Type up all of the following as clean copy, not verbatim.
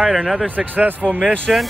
All right, another successful mission.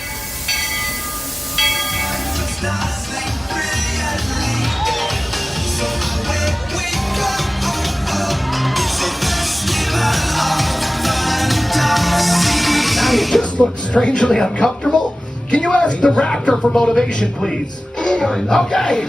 You just look strangely uncomfortable. Can you ask the raptor for motivation, please? Okay.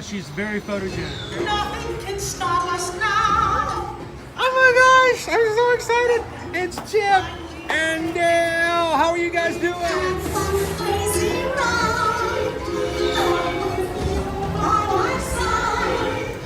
She's very photogenic. Nothing can stop us now. Oh my gosh, I'm so excited. It's Chip and Dale. How are you guys doing?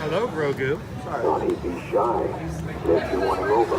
Hello, Grogu. Sorry. Don't be shy. If you want to go over.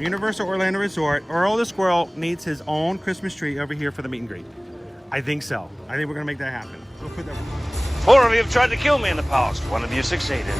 Universal Orlando Resort, Earl the Squirrel needs his own Christmas tree over here for the meet and greet. I think so. I think we're gonna make that happen. We'll put that. 4 of you have tried to kill me in the past. 1 of you succeeded.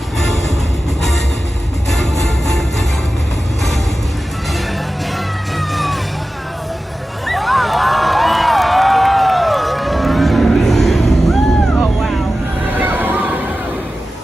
Oh wow.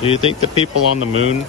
Do you think the people on the moon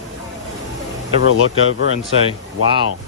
ever look over and say, wow,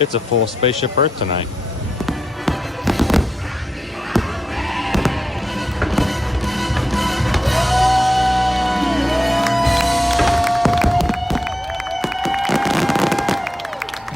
it's a full spaceship Earth tonight?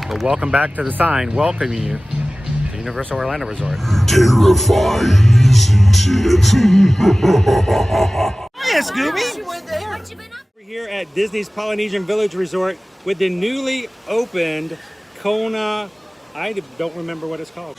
But welcome back to the sign welcoming you to Universal Orlando Resort. Terrifying, isn't it? Hiya, Scooby! We're here at Disney's Polynesian Village Resort with the newly opened Kona, I don't remember what it's called.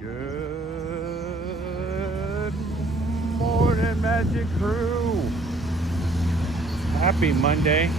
Good morning, Magic Crew. Happy Monday.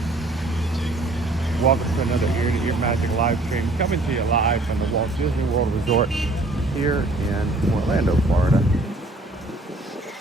Welcome to another Ear-to-Ear Magic live stream, coming to you live from the Walt Disney World Resort here in Orlando, Florida.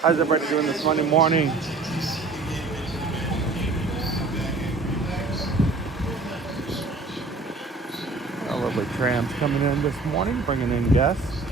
How's everybody doing this Monday morning? Our lovely trams coming in this morning, bringing in guests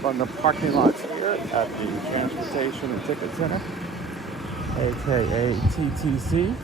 from the parking lots here at the Transportation and Ticket Center, aka TTC,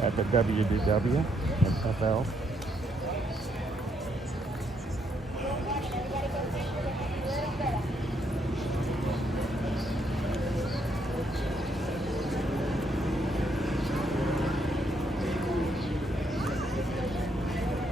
at the WDW and FL.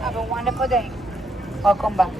Have a wonderful day. Welcome back.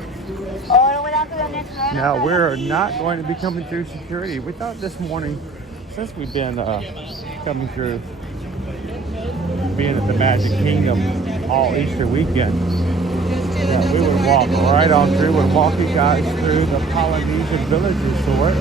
All the way down to the next round. Now, we're not going to be coming through security. We thought this morning, since we've been coming through, being at the Magic Kingdom all Easter weekend, that we would walk right on through and walk you guys through the Polynesian Village Resort.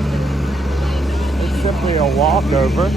It's simply a walkover.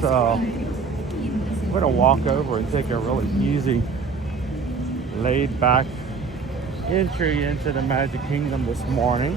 So we're gonna walk over and take a really easy, laid back entry into the Magic Kingdom this morning.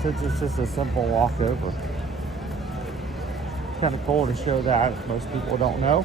Since it's just a simple walkover. Kind of cool to show that. Most people don't know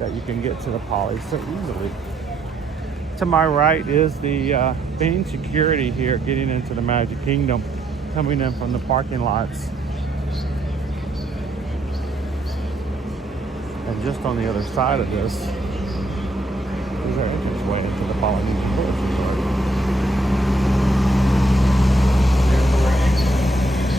that you can get to the Poly so easily. To my right is the main security here getting into the Magic Kingdom, coming in from the parking lots. And just on the other side of this is our entranceway into the Polynesian Village Resort.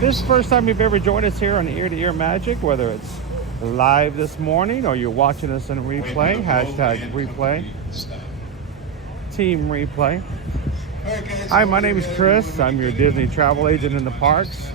This is the first time you've ever joined us here on Ear-to-Ear Magic, whether it's live this morning or you're watching us in replay, hashtag replay, team replay. Hi, my name is Chris. I'm your Disney travel agent in the parks.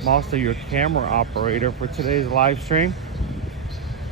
I'm also your camera operator for today's live stream.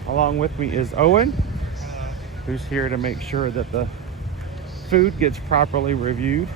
Along with me is Owen, who's here to make sure that the food gets properly reviewed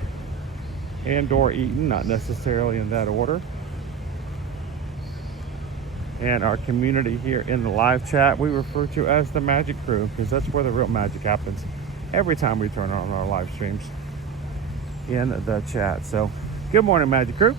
and or eaten, not necessarily in that order. And our community here in the live chat, we refer to as the Magic Crew, because that's where the real magic happens every time we turn on our live streams. in the chat. So good morning, Magic Crew.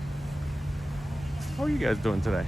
How are you guys doing today?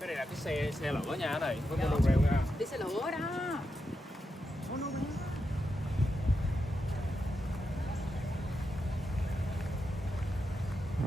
Cái này là cái xe lửa nhà này, với monorail nha. Đi xe lửa đó.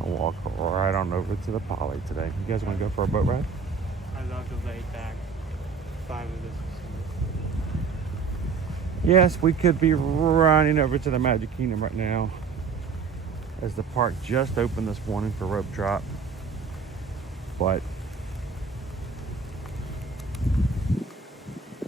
I'll walk right on over to the Poly today. You guys want to go for a boat ride? I love the laid back vibe of this. Yes, we could be running over to the Magic Kingdom right now, as the park just opened this morning for rope drop. But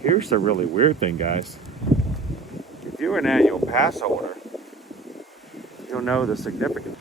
here's the really weird thing, guys. If you're an annual pass holder, you'll know the significance,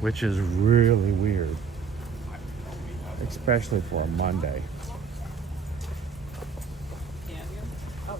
which is really weird, especially for a Monday.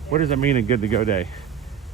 What does it mean a good to go day?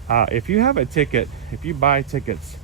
If you have a ticket, if you buy tickets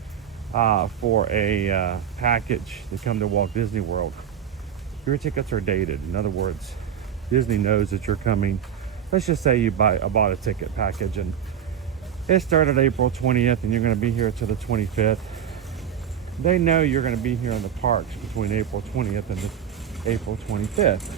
for a package to come to Walt Disney World, your tickets are dated. In other words, Disney knows that you're coming. Let's just say you bought a ticket package and it started April 20th and you're going to be here to the 25th. They know you're going to be here in the parks between April 20th and April 25th.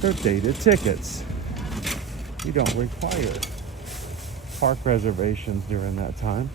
They're dated tickets. You don't require park reservations during that time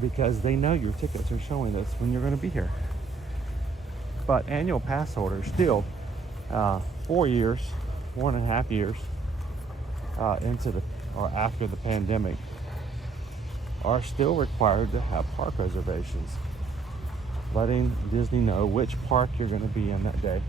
because they know your tickets are showing us when you're going to be here. But annual pass holders still 4 years, 1.5 years into the or after the pandemic are still required to have park reservations, letting Disney know which park you're going to be in that day,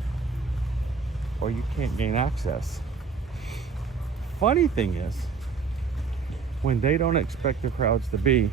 or you can't gain access. Funny thing is, when they don't expect the crowds to be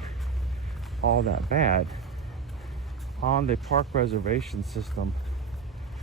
all that bad, on the park reservation system,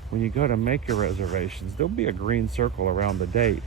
when you go to make your reservations, there'll be a green circle around the date.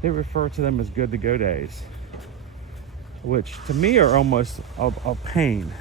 They refer to them as good to go days, which to me are almost a pain,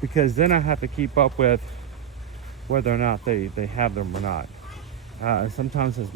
because then I have to keep up with whether or not they have them or not. Sometimes it's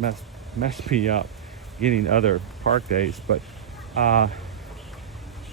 messed me up getting other park days, but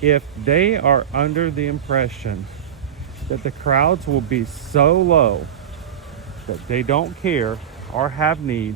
if they are under the impression that the crowds will be so low that they don't care or have need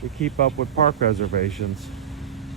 to keep up with park reservations,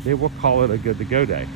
they will call it a good to go day,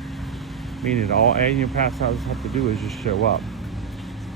meaning all annual pass holders have to do is just show up.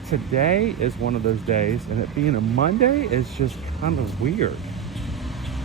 Today is one of those days, and it being a Monday is just kind of weird.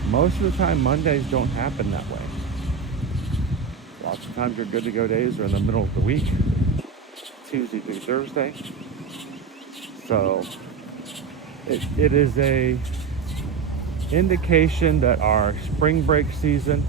Most of the time Mondays don't happen that way. Lots of times your good to go days are in the middle of the week, Tuesday through Thursday. So it is a indication that our spring break season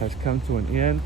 has come to an end.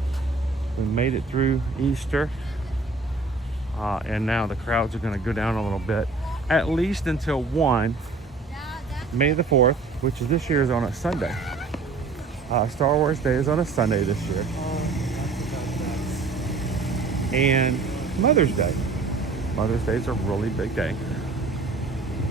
We made it through Easter, and now the crowds are going to go down a little bit, at least until May the 4th, which is this year is on a Sunday. Star Wars Day is on a Sunday this year. And Mother's Day. Mother's Day is a really big day.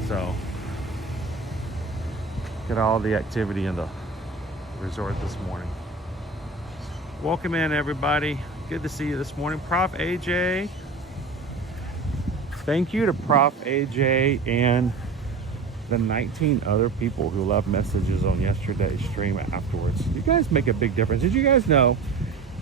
So, get all the activity in the resort this morning. Welcome in, everybody. Good to see you this morning. Prof AJ. Thank you to Prof AJ and the 19 other people who left messages on yesterday's stream afterwards. You guys make a big difference. Did you guys know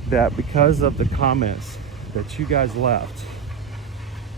that because of the comments that you guys left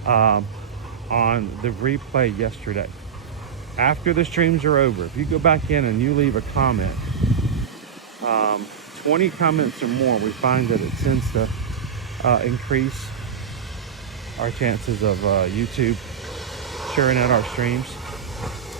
on the replay yesterday, after the streams are over, if you go back in and you leave a comment, 20 comments or more, we find that it tends to increase our chances of YouTube sharing out our streams.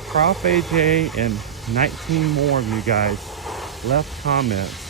Prof AJ and 19 more of you guys left comments.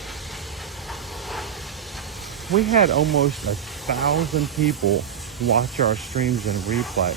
We had almost 1,000 people watch our streams in replay,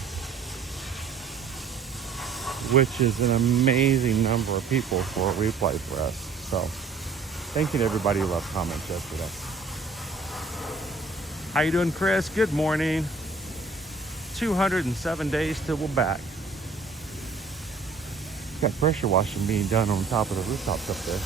which is an amazing number of people for a replay for us. So thank you to everybody who left comments yesterday. How you doing, Chris? Good morning. 207 days till we're back. Got pressure washing being done on top of the rooftops up there.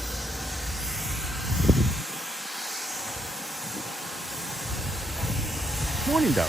morning though?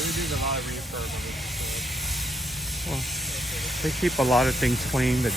We do a lot of refurb on this facility. Well, they keep a lot of things clean. They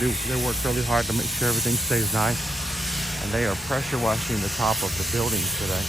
work really hard to make sure everything stays nice. And they are pressure washing the top of the buildings today.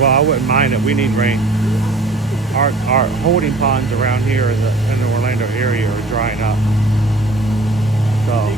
Well, I wouldn't mind it. We need rain. Our holding ponds around here in the Orlando area are drying up. So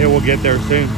it will get there soon.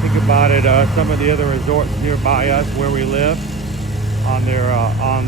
Think about it. Some of the other resorts nearby us where we live, on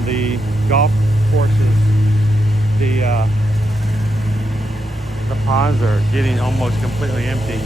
the golf courses, the ponds are getting almost completely empty.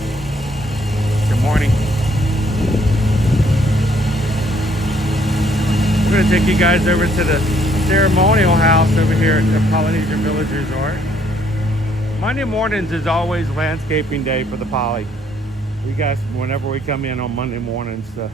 Good morning. We're going to take you guys over to the ceremonial house over here at the Polynesian Village Resort. Monday mornings is always landscaping day for the Poly. You guys, whenever we come in on Monday mornings to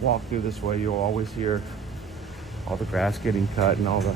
walk through this way, you'll always hear all the grass getting cut and all the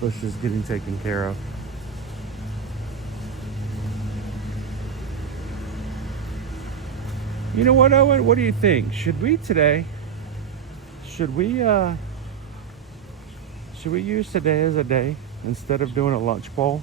bushes getting taken care of. You know what, Owen? What do you think? Should we use today as a day instead of doing a lunch bowl?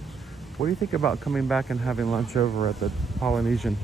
What do you think about coming back and having lunch over at the Polynesian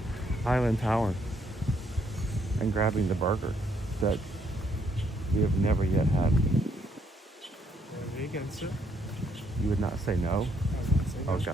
Island Tower and grabbing the burger that we have never yet had? Are you against it? You would not say no? I would say no. Okay.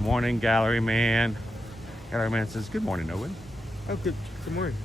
Morning, gallery man. Gallery man says, good morning, Owen. Oh, good morning.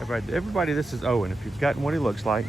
Everybody, this is Owen. If you've gotten what he looks like.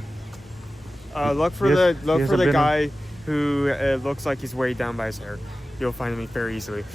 Look for the guy who looks like he's weighed down by his hair. You'll find me very easily.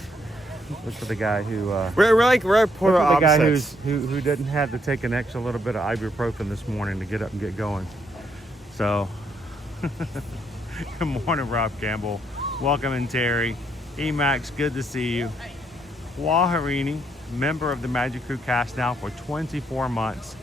Look for the guy who. We're polar look for the guy opposites. who didn't have to take an extra little bit of ibuprofen this morning to get up and get going. So, good morning, Rob Campbell. Welcome in, Terry. Emax, good to see you. Waharini, member of the Magic Crew cast now for 24 months.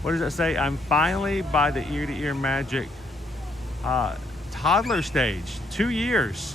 What does it say? I'm finally by the ear-to-ear magic toddler stage. 2 years.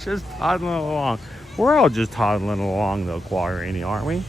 Just toddling along. We're all just toddling along though, Quarini, aren't we?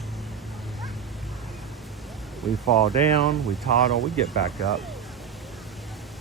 We fall down, we toddle, we get back up.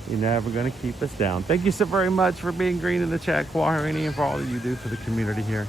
You're never going to keep us down. Thank you so very much for being green in the chat, Quarini, and for all that you do for the community here.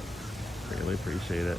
Really appreciate it.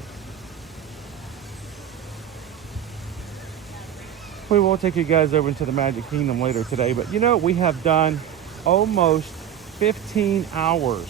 We will take you guys over into the Magic Kingdom later today, but you know, we have done almost 15 hours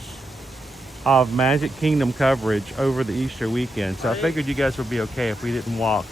of Magic Kingdom coverage over the Easter weekend. So I figured you guys would be okay if we didn't walk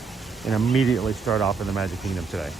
and immediately start off in the Magic Kingdom today.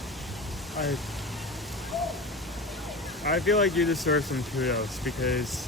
I feel like you deserve some kudos because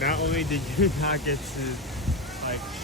not only did you not get to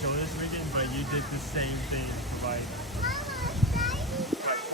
show this weekend, but you did the same thing for like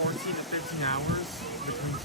14 to 15 hours between 2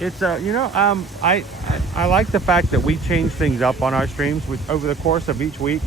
days. It's you know, I like the fact that we change things up on our streams over the course of each week,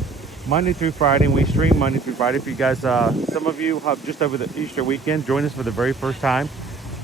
Monday through Friday. And we stream Monday through Friday. If you guys, some of you have just over the Easter weekend joined us for the very first time.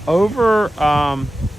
Over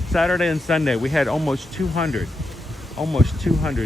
Saturday and Sunday, we had almost 200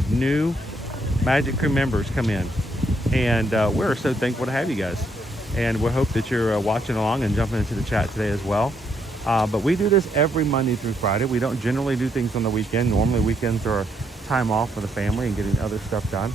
new Magic Crew members come in, and we're so thankful to have you guys. And we hope that you're watching along and jumping into the chat today as well. But we do this every Monday through Friday. We don't generally do things on the weekend. Normally weekends are time off for the family and getting other stuff done.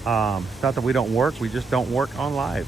It's not that we don't work, we just don't work on live.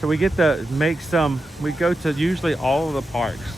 So we get to make we go to usually all of the parks.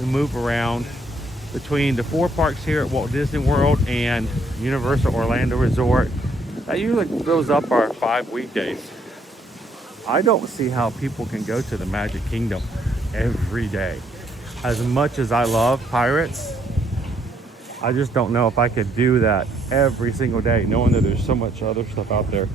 We move around between the 4 parks here at Walt Disney World and Universal Orlando Resort. That usually fills up our 5 weekdays. I don't see how people can go to the Magic Kingdom every day. As much as I love Pirates, I just don't know if I could do that every single day, knowing that there's so much other stuff out there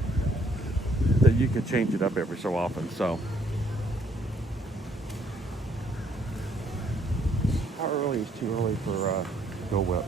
that you can change it up every so often. So, how early is too early for Go Whip?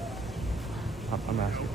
I'm asking.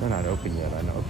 They're not open yet, I know.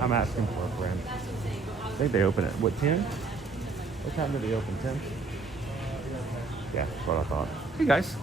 I'm asking for a friend. I think they open at, what, 10? What time do they open, 10? Yeah, that's what I thought. Hey guys.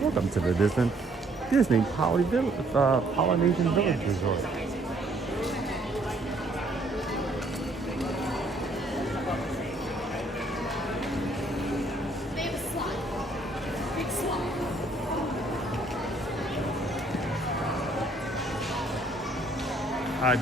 Welcome to the Disney Polynesian Village Resort.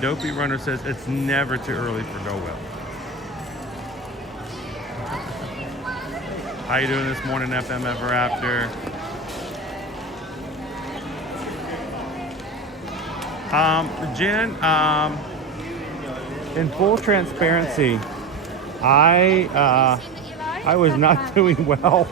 Dopey Runner says it's never too early for Go Well. How you doing this morning, FM Ever After? Jen, in full transparency, I was not doing well.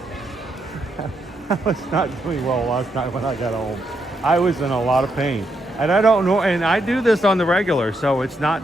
I was not doing well last night when I got home. I was in a lot of pain. And I don't know, and I do this on the regular, so it's not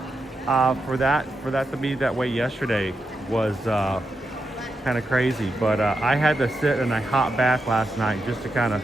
for that to be that way yesterday was kind of crazy. But I had to sit in a hot bath last night just to kind of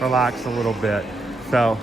relax a little bit. So,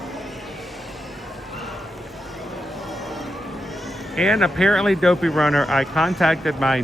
and apparently, Dopey Runner, I contacted my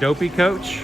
Dopey coach,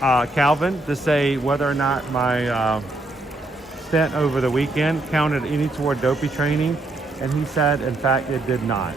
Calvin, to say whether or not my stint over the weekend counted any toward Dopey training, and he said, in fact, it did not.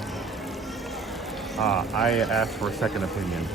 I asked for a second opinion.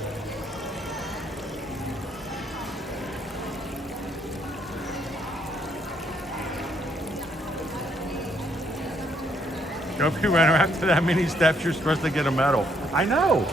Dopey Runner, after that many steps, you're supposed to get a medal. I know.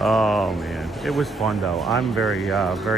Oh man, it was fun though. I'm very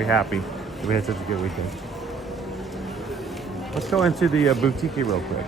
happy. We had such a good weekend. Let's go into the boutique real quick.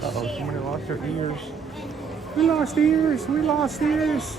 Uh-oh, somebody lost their ears. We lost ears. We lost ears.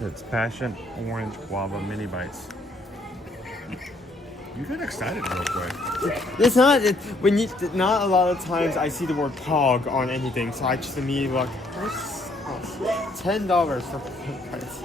It's passion orange guava mini bites. You get excited real quick. It's not not a lot of times I see the word POG on anything, so I just immediately look. $10 for price.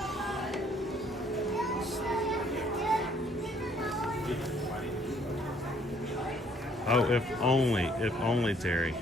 Oh, if only, Terry.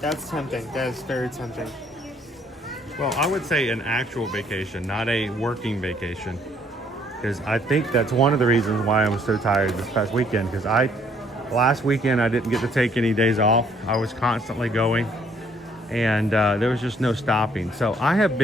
That's tempting. That is very tempting. Well, I would say an actual vacation, not a working vacation. Because I think that's one of the reasons why I was so tired this past weekend. Because last weekend I didn't get to take any days off. I was constantly going. And there was just no stopping. So I've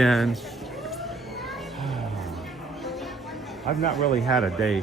not really had a day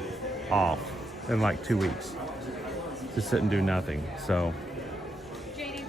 off in like 2 weeks. Just sit and do nothing. So. You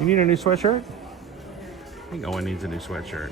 need a new sweatshirt? I think Owen needs a new sweatshirt.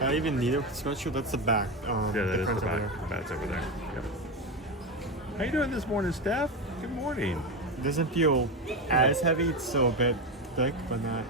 I even need a sweatshirt. That's the back. Yeah, that is the back. The back's over there. Yep. How you doing this morning, Steph? Good morning. It doesn't feel as heavy. It's still a bit thick, but not.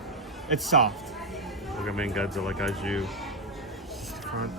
It's soft. Look at me, Godzilla Kaiju. Front.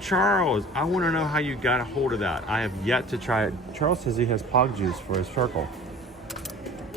Charles, I want to know how you got a hold of that. I have yet to try it. Charles says he has Pog juice for his circle.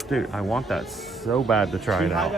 Dude, I want that so bad to try it out.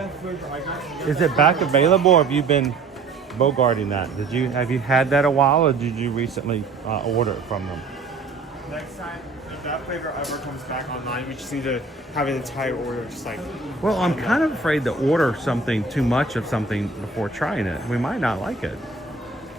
Is it back available, or have you been bogarting that? Have you had that a while, or did you recently order it from them? Next time, if that flavor ever comes back online, we just need to have an entire order. Just like. Well, I'm kind of afraid to order something too much of something before trying it. We might not like it.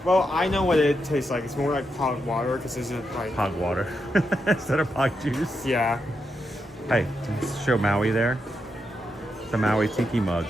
Well, I know what it tastes like. It's more like Pog water because it's like Pog water instead of Pog juice. Yeah. Hey, let's show Maui there. The Maui Tiki mug.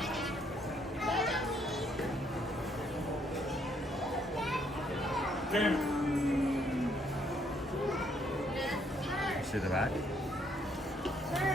See the back?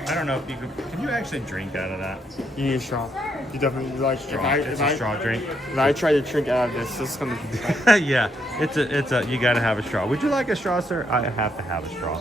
I don't know if you can you actually drink out of that? You need a straw. You definitely like Straw. It's a straw drink. If I try to drink out of this, it's gonna be Yeah, it's a you gotta have a straw. Would you like a straw, sir? I have to have a straw.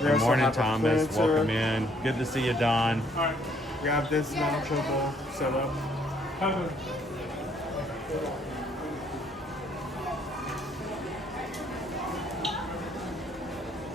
Good morning, Thomas. Welcome in. Good to see you, Don. Alright. Grab this nacho bowl, set up.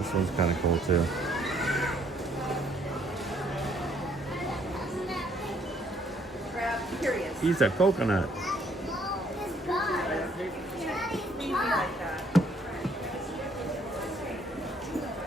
This one's kind of cool too. He's a coconut.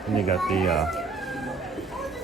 And you got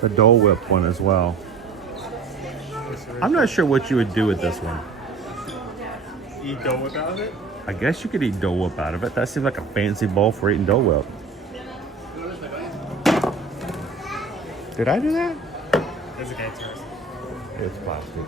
the Dole Whip one as well. I'm not sure what you would do with this one. Eat Dole Whip out of it? I guess you could eat Dole Whip out of it. That seems like a fancy bowl for eating Dole Whip. Did I do that? It's okay, it's yours. It's plastic.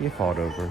You fought over.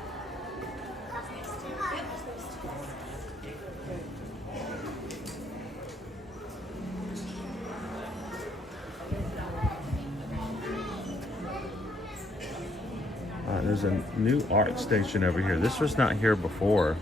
There's a new art station over here. This was not here before.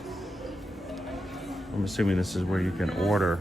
I'm assuming this is where you can order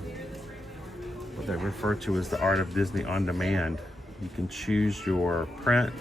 what they refer to as the Art of Disney on Demand. You can choose your print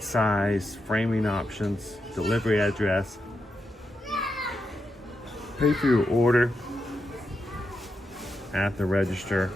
size, framing options, delivery address, pay for your order at the register.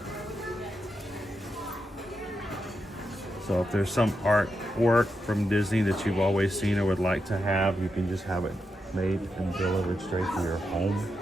So if there's some artwork from Disney that you've always seen or would like to have, you can just have it made and delivered straight to your home.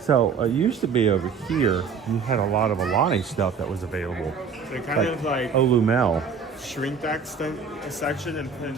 So it used to be over here, you had a lot of Alani stuff that was available. They kind of like Olumel. shrink that section and put it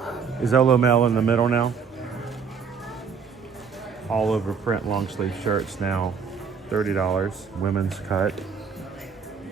on. Is Olumel in the middle now? All over print long sleeve shirts now, $30, women's cut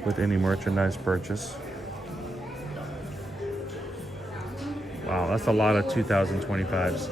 with any merchandise purchase. Wow, that's a lot of 2025s.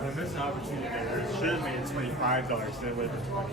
I missed an opportunity there. It should have made it $25, then it would have been $20.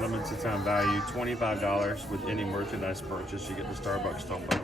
Limited time value, $25 with any merchandise purchase. You get the Starbucks tumbler.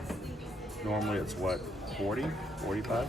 Normally it's what, 40, 45?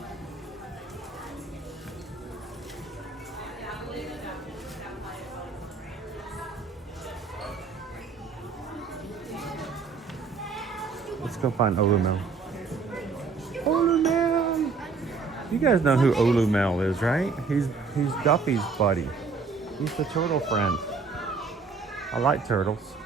Let's go find Olumel. Olumel! You guys know who Olumel is, right? He's Duffy's buddy. He's the turtle friend. I like turtles.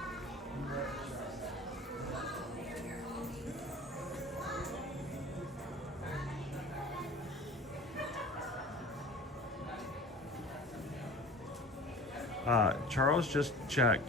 Charles just checked.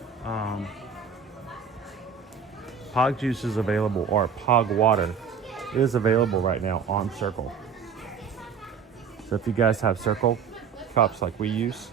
Pog juice is available, or Pog water is available right now on Circle. So if you guys have Circle cups like we use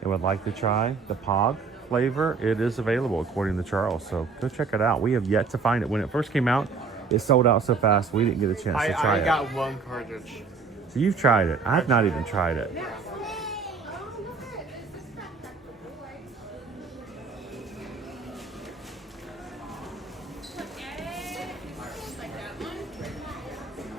and would like to try the Pog flavor, it is available according to Charles. So go check it out. We have yet to find it. When it first came out, it sold out so fast we didn't get a chance to try it. I got one cartridge. So you've tried it. I've not even tried it.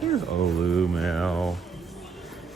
Here's Olumel.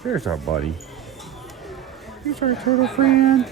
There's our buddy. Here's our turtle friend.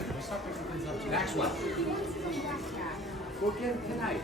Next one. Book in tonight.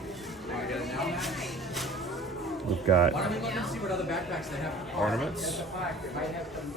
We've got Why don't we look and see what other backpacks they have? ornaments, They might have some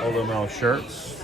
Olumel shirts,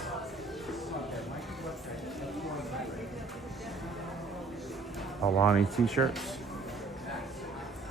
Alani t-shirts.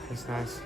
That's nice.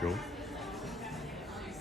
Cool.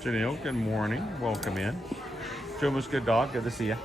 Janelle, good morning. Welcome in. Jomo's good dog. Good to see you.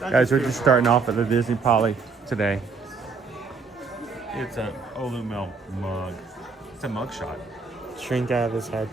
Guys, we're just starting off at the Disney Poly today. It's an Olumel mug. It's a mug shot. Shrink out of his head.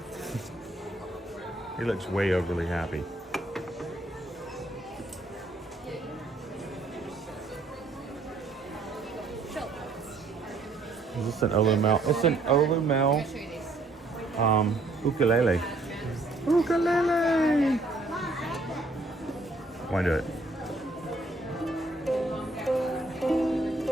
He looks way overly happy. Is this an Olumel? It's an Olumel ukulele. Ukulele! Want to do it?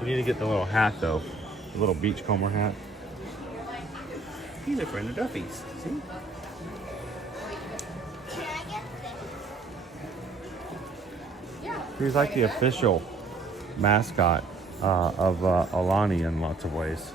You need to get the little hat though, the little beachcomber hat. He's a friend of Duffy's. See? He's like the official mascot of Alani in lots of ways.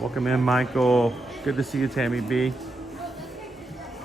Welcome in, Michael. Good to see you, Tammy B.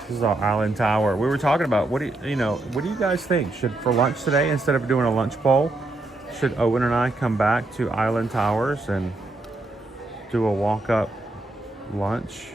This is our Island Tower. We were talking about what do you guys think? Should for lunch today, instead of doing a lunch bowl, should Owen and I come back to Island Towers and do a walk-up lunch?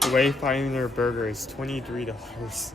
The Wayfinder burger is $23.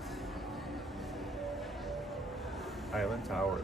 Island Tower.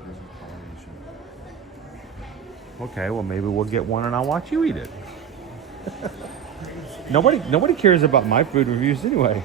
Okay, well maybe we'll get one and I'll watch you eat it. Nobody cares about my food reviews anyway.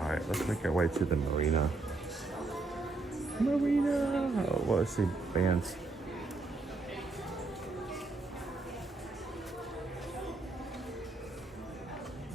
All right, let's make our way to the marina. Marina. Oh, well, let's see bands.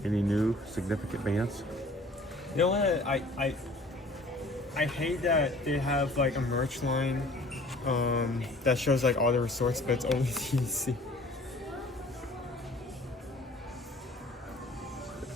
Any new significant bands? You know what? I hate that they have like a merch line that shows like all the resorts, but it's only DC.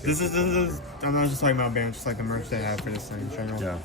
This is I'm not just talking about bands, just like the merch they have for this thing in general. Yeah.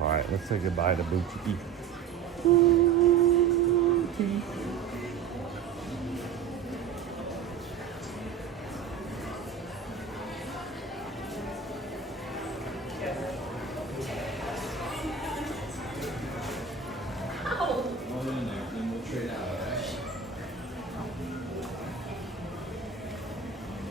All right, let's say goodbye to Boutique. Boutique.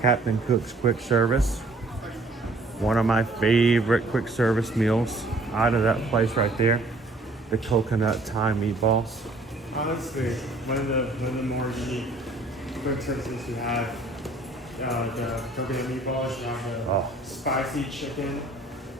Captain Cook's Quick Service. One of my favorite quick service meals out of that place right there. The coconut thyme meatballs. Honestly, one of the more unique quick services you have. The coconut meatballs, you have the spicy chicken.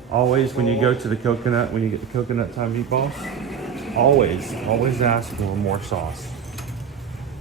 Always when you go to the coconut, when you get the coconut thyme meatballs, always ask for more sauce.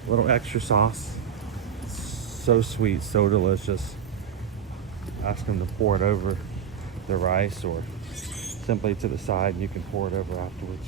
A little extra sauce. So sweet, so delicious. Ask them to pour it over the rice or simply to the side and you can pour it over afterwards.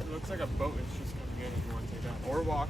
It looks like a boat is just coming in if you want to take that. Or walk.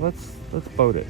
Let's boat it.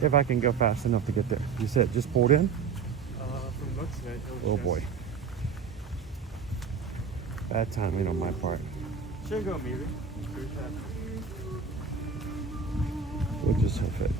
If I can go fast enough to get there. You said just pulled in? From looks of it. Oh boy. Bad timing on my part. Should go maybe. We'll just hoof it.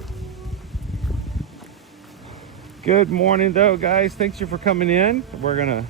Good morning though, guys. Thanks you for coming in. We're gonna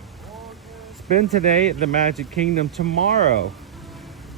spend today at the Magic Kingdom. Tomorrow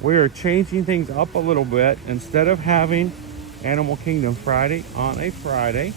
we are changing things up a little bit. Instead of having Animal Kingdom Friday on a Friday,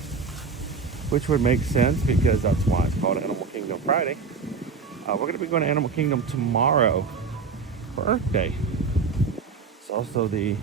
which would make sense because that's why it's called Animal Kingdom Friday, we're gonna be going to Animal Kingdom tomorrow for Earth Day. It's also the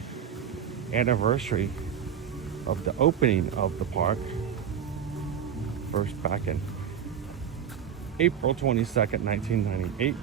anniversary of the opening of the park, first back in April 22nd, 1998.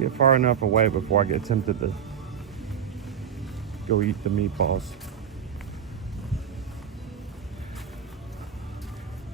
get far enough away before I get tempted to go eat the meatballs.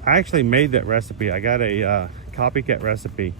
I actually made that recipe. I got a copycat recipe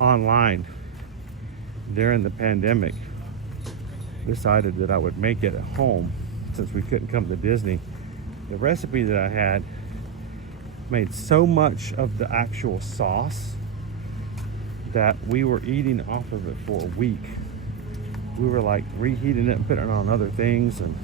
online during the pandemic. Decided that I would make it at home since we couldn't come to Disney. The recipe that I had made so much of the actual sauce that we were eating off of it for a week. We were like reheating it and putting it on other things and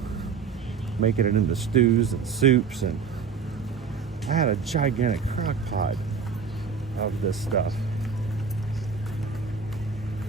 making it into stews and soups, and I had a gigantic crock pot of this stuff,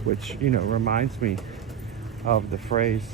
which, you know, reminds me of the phrase,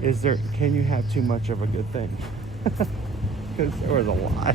can you have too much of a good thing? Because there was a lot.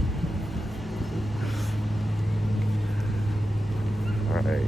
All right,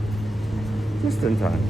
just in time.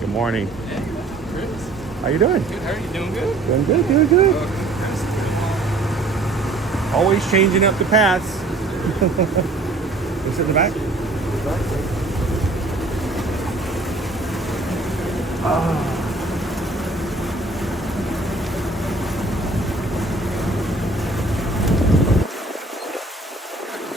Good morning. Hey, Chris. How you doing? Good. How are you? Doing good? Doing good, doing good. That's pretty Always changing up the paths. You sit in the back?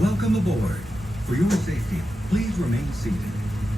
Welcome aboard. For your safety, please remain seated,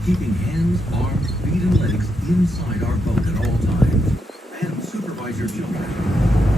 keeping hands, arms, feet, and legs inside our boat at all times. And supervise your children.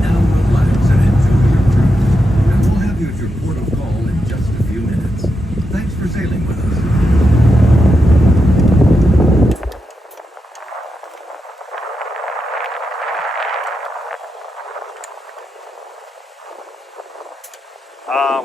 Now relax and enjoy your cruise. And we'll have you at your port of call in just a few minutes. Thanks for sailing with us.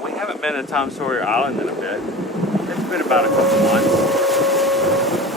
We haven't been to Tom Sawyer Island in a bit. It's been about a couple months.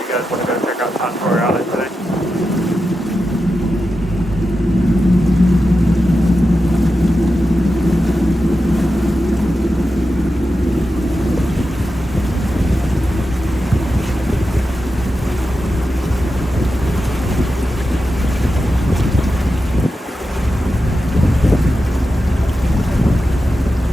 You guys want to go check out Tom Sawyer Island today?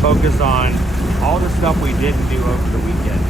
Focus on all the stuff we didn't do over the weekend.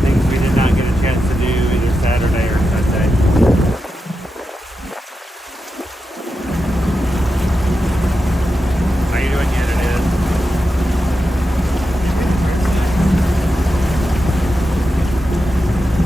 Things we did not get a chance to do either Saturday or Sunday. How you doing, yet it is?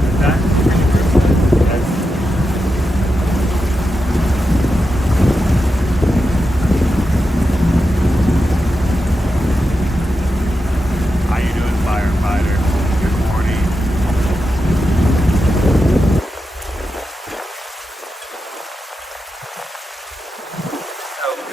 What's that?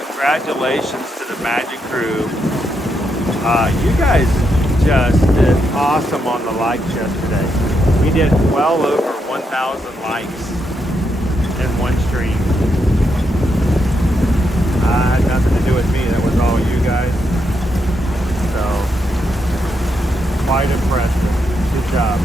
Congratulations to the Magic Crew. You guys just did awesome on the likes yesterday. We did well over 1,000 likes in one stream. Had nothing to do with me, that was all you guys. So, quite impressive. Good job.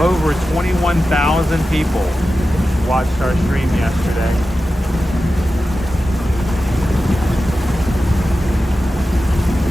Over 21,000 people watched our stream yesterday.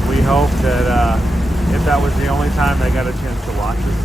We hope that if that was the only time they got a chance to watch us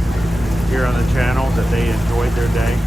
here on the channel, that they enjoyed their day.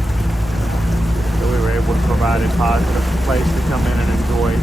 That we were able to provide a positive place to come in and enjoy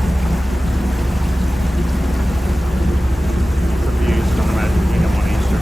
some views from the Magic Kingdom on Easter.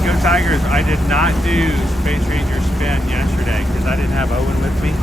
Go Tigers, I did not do Space Ranger Spin yesterday because I didn't have Owen with me.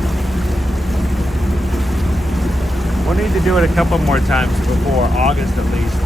We'll need to do it a couple more times before August at least.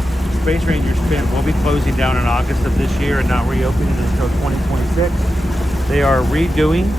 Space Ranger Spin will be closing down in August of this year and not reopening until 2026. They are redoing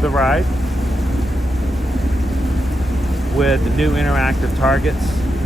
the ride with new interactive targets,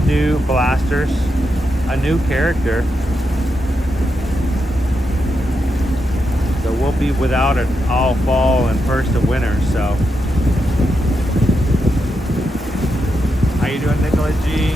new blasters, a new character. So we'll be without it all fall and first of winter. So how you doing, Nicola G?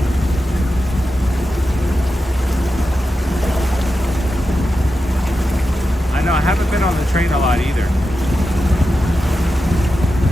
I know I haven't been on the train a lot either.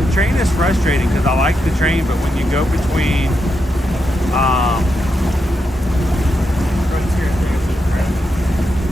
The train is frustrating because I like the train, but when you go between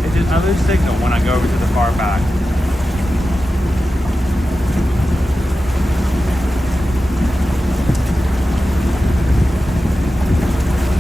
it just I lose signal when I go over to the far back.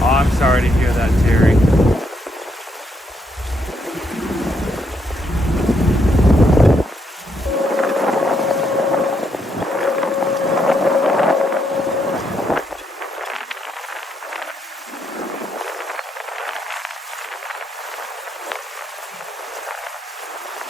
Oh, I'm sorry to hear that, Terry.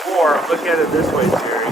Or look at it this way, Terry.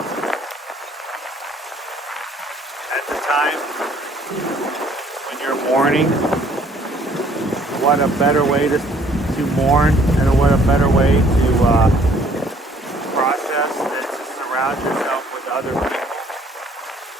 At the time when you're mourning, what a better way to mourn, and what a better way to process than to surround yourself with other people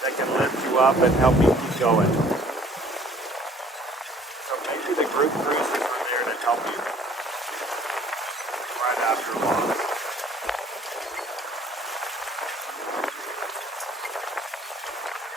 that can lift you up and help you keep going. So maybe the group cruises are there to help you right after loss.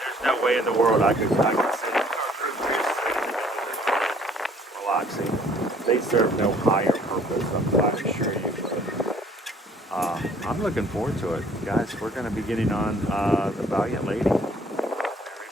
There's no way in the world I could say our group cruises relaxing. They serve no higher purpose, I'm glad to assure you. I'm looking forward to it. Guys, we're going to be getting on the Valiant Lady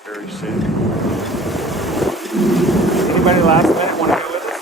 very, very soon. Anybody last minute want to go with us?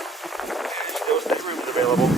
There's still rooms available.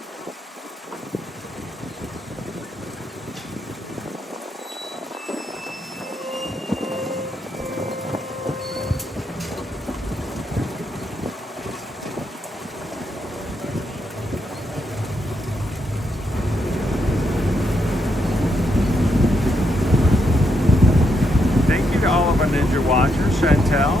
Ninja Watcher, Chantel,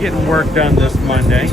getting work done this Monday.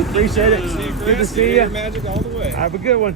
Appreciate it. Good to see you. Magic all the way. Have a good one.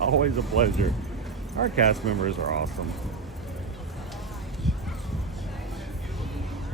Always a pleasure. Our cast members are awesome.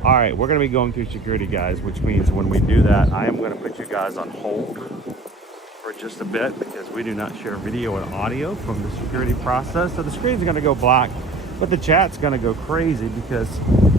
All right, we're going to be going through security, guys, which means when we do that, I am going to put you guys on hold for just a bit because we do not share video and audio from the security process. So the screen's going to go black, but the chat's going to go crazy because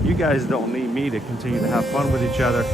you guys don't need me to continue to have fun with each other.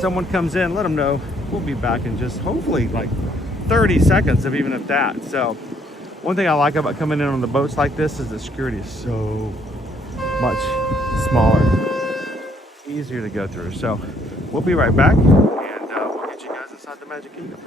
Someone comes in, let them know. We'll be back in just hopefully like 30 seconds, even if that. So one thing I like about coming in on the boats like this is the security is so much smaller. Easier to go through. So we'll be right back and we'll get you guys inside the Magic Kingdom.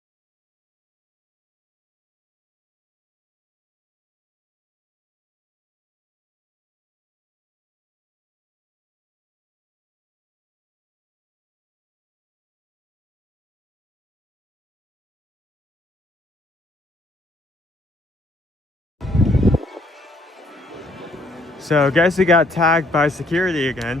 So guess we got tagged by security again.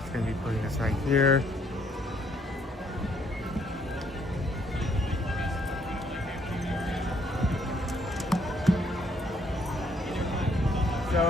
It's gonna be putting us right here. So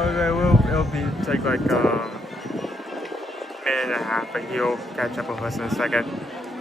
it'll take like minute and a half, but he'll catch up with us in a second.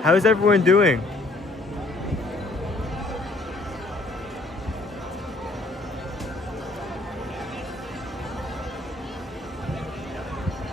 How's everyone doing?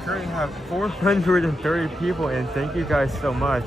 Currently have 430 people in. Thank you guys so much.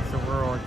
It's the world.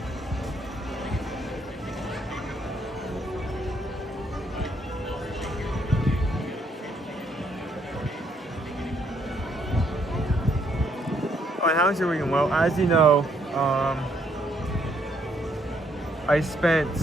Oh, and how's your weekend? Well, as you know, I spent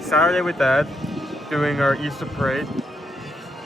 Saturday with Dad doing our Easter parade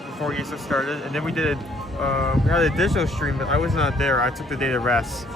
before Easter started, and then we did we had a digital stream, but I was not there. I took the day to rest,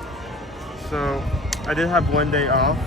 so I did have one day off.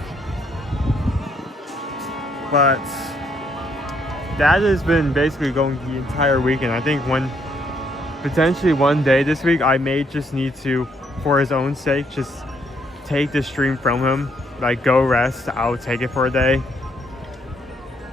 But Dad has been basically going the entire weekend. I think potentially one day this week, I may just need to, for his own sake, just take the stream from him. Like, go rest. I'll take it for a day.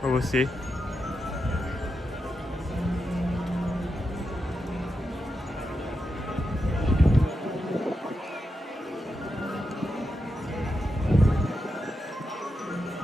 But we'll see.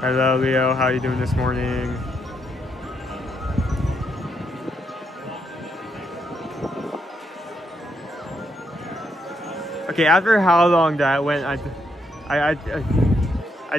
Hello, Leo. How are you doing this morning? Okay, after how long that went, I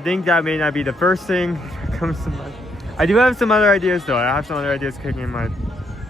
think that may not be the first thing that comes to mind. I do have some other ideas though. I have some other ideas kicking in my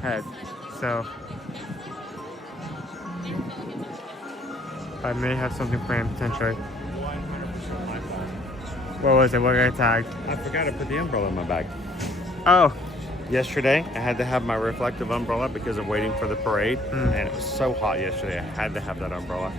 head, so I may have something planned potentially. What was it? What got tagged? I forgot to put the umbrella in my bag. Oh. Yesterday, I had to have my reflective umbrella because I'm waiting for the parade, and it was so hot yesterday, I had to have that umbrella.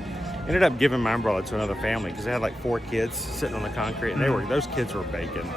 Ended up giving my umbrella to another family because they had like 4 kids sitting on the concrete, and those kids were baking.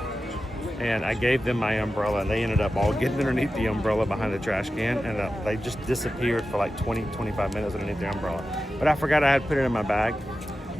And I gave them my umbrella, and they ended up all getting underneath the umbrella behind the trash can, and they just disappeared for like 20-25 minutes underneath the umbrella. But I forgot I had put it in my bag.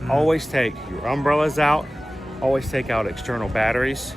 Always take your umbrellas out. Always take out external batteries.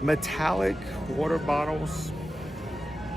Metallic water bottles,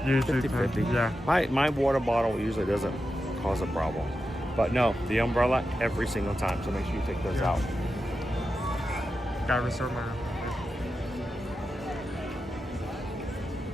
Usually 50-50. Yeah. My water bottle usually doesn't cause a problem. But no, the umbrella every single time, so make sure you take those out. Gotta resort my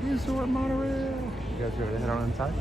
Resort monorail. You guys ready to head on inside?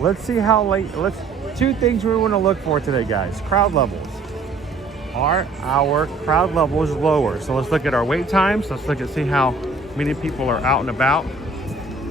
Let's see how late. Two things we want to look for today, guys. Crowd levels. Are our crowd levels lower? So let's look at our wait times. Let's look at see how many people are out and about.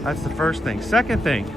That's the first thing. Second thing,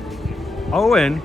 Owen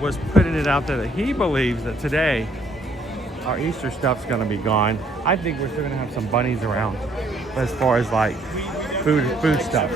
was putting it out there that he believes that today our Easter stuff's gonna be gone. I think we're still gonna have some bunnies around as far as like food stuff.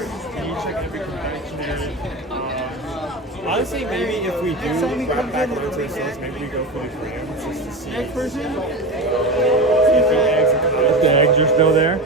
Honestly, maybe if we do wrap back onto ourselves, maybe we go for the grams just to see. Egg version? See if the eggs are coming. If the eggs are still there?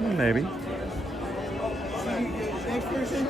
Maybe. Egg version?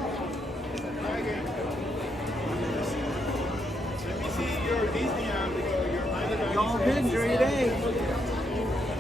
Y'all good during the day.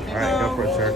All right, go for it, sir.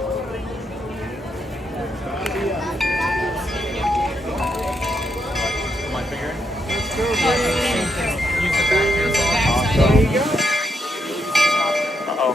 My finger. Let's go, Use the back here as well. There you go. Uh-oh.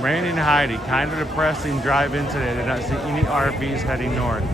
Randy and Heidi, kind of depressing drive-in today. Did not see any RVs heading north.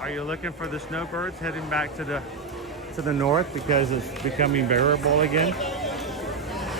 Are you looking for the snowbirds heading back to the north because it's becoming bearable again?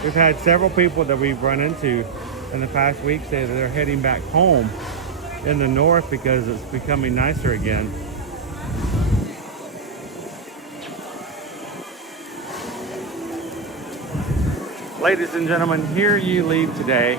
We've had several people that we've run into in the past week say that they're heading back home in the north because it's becoming nicer again. Ladies and gentlemen, here you leave today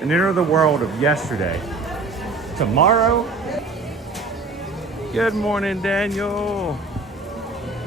and enter the world of yesterday. Tomorrow Good morning, Daniel.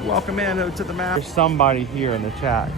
Welcome in to the map. There's somebody here in the chat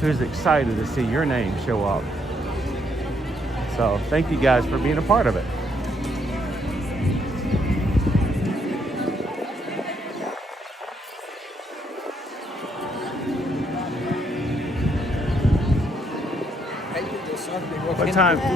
who's excited to see your name show up. So thank you guys for being a part of it.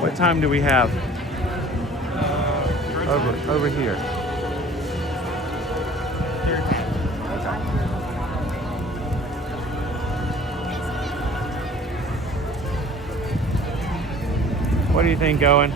What time do we have? Over here. What do you think, Owen?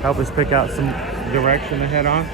Help us pick out some direction to head on.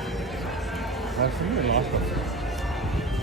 Somebody lost us.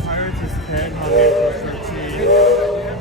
Pirates is 10, Honduras is 13,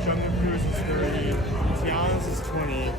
Jungle Cruise is 30, Tiana's is 20.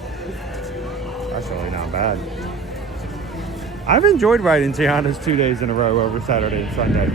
That's really not bad. I've enjoyed riding Tiana's 2 days in a row over Saturday and Sunday.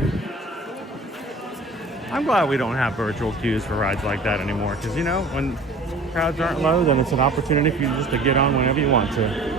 I'm glad we don't have virtual queues for rides like that anymore, because, you know, when crowds aren't low, then it's an opportunity for you just to get on whenever you want to.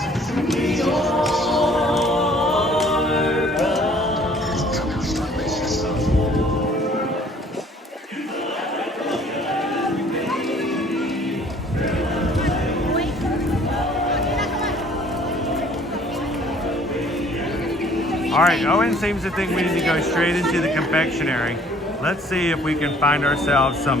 All right, Owen seems to think we need to go straight into the confectionery. Let's see if we can find ourselves some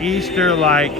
Easter-like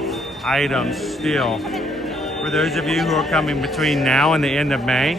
items still. For those of you who are coming between now and the end of May.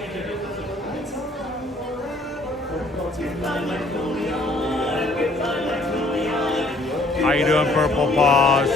How you doing, Purple Paws?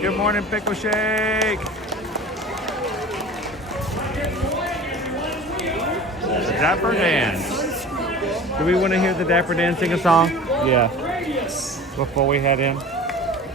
Good morning, Pickle Shake. The Dapper Dance. Do we want to hear the Dapper Dan sing a song? Yeah. Before we head in.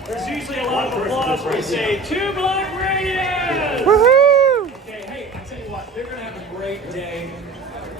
There's usually a lot of applause when we say 2 Block Radius! Woohoo! Okay, hey, I tell you what, they're gonna have a great day.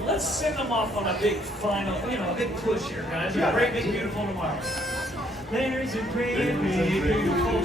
Let's send them off on a big final, a big push here, guys. A great, big, beautiful tomorrow. There's a great, big, beautiful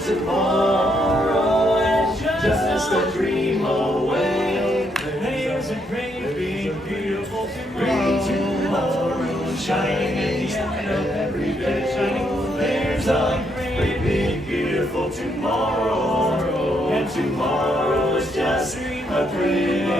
tomorrow. It's just a dream away. There's a great, big, beautiful tomorrow. Shining in the end of every day. Shining. There's a great, big, beautiful tomorrow. And tomorrow is just a dream.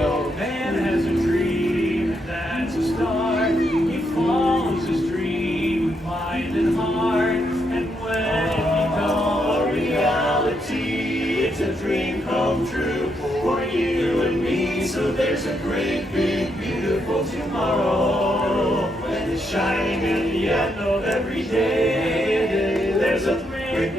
Old man has a dream, that's a start. He follows his dream with mind and heart. And when it becomes a reality, it's a dream come true for you and me. So there's a great, big, beautiful tomorrow. And it's shining in the end of every day. There's a great,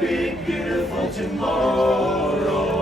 big, beautiful tomorrow.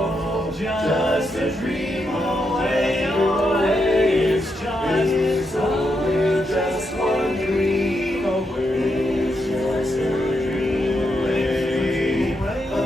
Just a dream away, away. It's just only just one dream away. It's just a dream away. A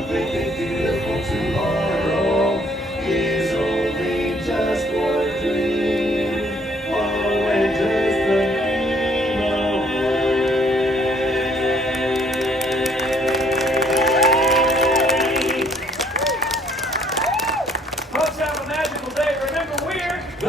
great, big, beautiful tomorrow is only just one dream away. Just a dream away.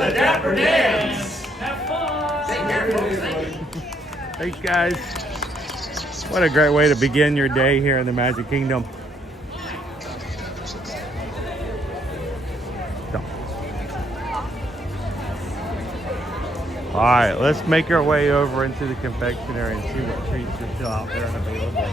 a dapper dance. Have fun. Thanks, guys. What a great way to begin your day here in the Magic Kingdom. All right, let's make our way over into the confectionery and see what treats are still out there and available.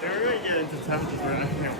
So we're gonna get into temperatures right now.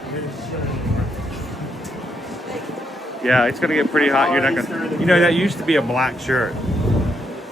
Yeah, it's gonna get pretty hot. You're not gonna, you know, that used to be a black shirt.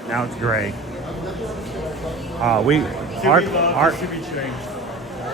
Now it's gray.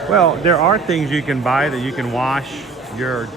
Well, there are things you can buy that you can wash your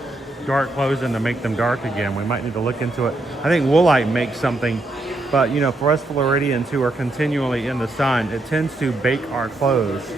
dark clothes in to make them dark again. We might need to look into it. I think Woolite makes something, but you know, for us Floridians who are continually in the sun, it tends to bake our clothes.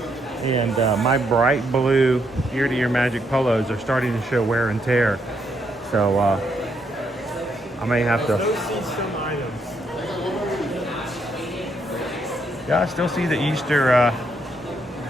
And my bright blue ear-to-ear Magic polos are starting to show wear and tear. So I may have to. Yeah, I still see the Easter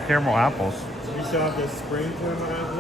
caramel apples. We still have the spring caramel apple.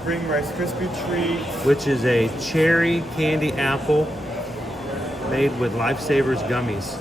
Spring Rice Krispie treat, which is a cherry candy apple made with Lifesavers gummies.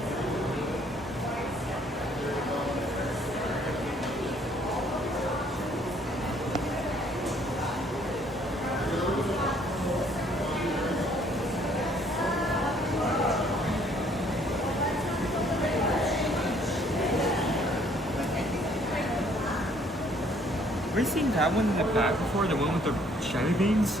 Have we seen that one in the back before? The one with the jelly beans?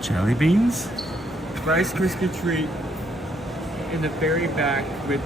Jelly beans? Rice Krispie treat in the very back with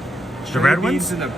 The red jelly beans ones? and a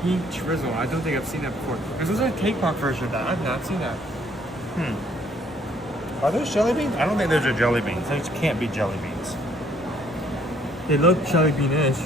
pink drizzle. I don't think I've seen that before. There's also a cake pop version of that. I've not seen that. Are those jelly beans? I don't think those are jelly beans. Those can't be jelly beans. They look jelly bean-ish.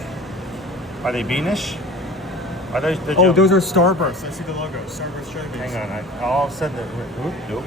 Are they beanish? Are those the Oh, those are Starburst. I see the logo. Starburst jelly beans. Hang on, I all said that. Nope.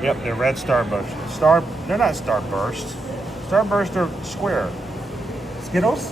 Yep, they're red Starburst. They're not Starburst. Starburst are square. Skittles?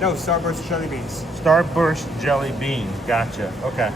No, Starburst jelly beans. Starburst jelly beans. Gotcha. Okay.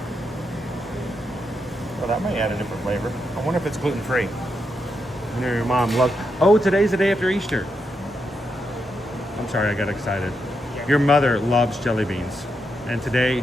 Well, that may add a different flavor. I wonder if it's gluten free. I know your mom loves. Oh, today's the day after Easter. I'm sorry, I got excited. Your mother loves jelly beans, and today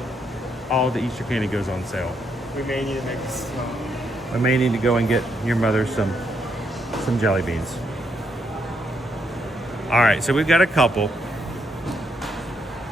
all the Easter candy goes on sale. We may need to make this. I may need to go and get your mother some jelly beans. All right, so we've got a couple.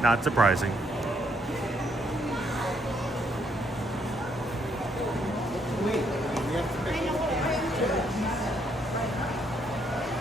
Not surprising.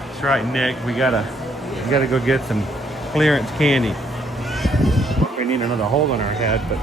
That's right, Nick. We gotta go get some clearance candy. We need another hole in our head, but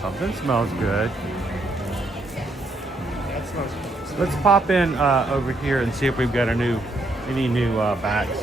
something smells good. That smells good. Let's pop in over here and see if we've got any new bags.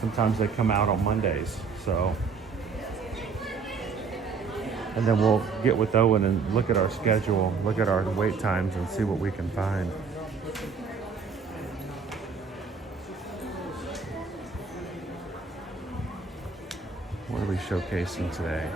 Sometimes they come out on Mondays, so. And then we'll get with Owen and look at our schedule, look at our wait times, and see what we can find. What are we showcasing today?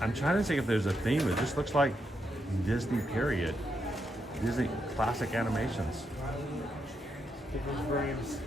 I'm trying to think if there's a theme. It just looks like Disney period. Disney classic animations. People's brains.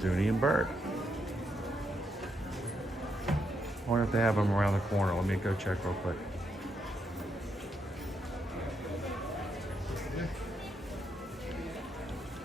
Dooney and Bert. I wonder if they have them around the corner. Let me go check real quick.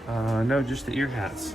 No, just the ear hats.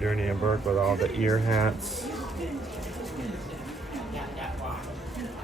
Dooney and Burke with all the ear hats.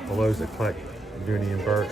Below's that collect Dooney and Burke.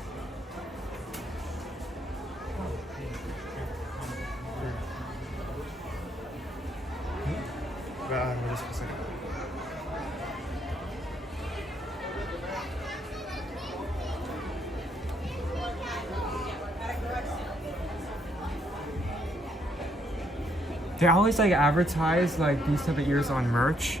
They always like advertise like these type of ears on merch,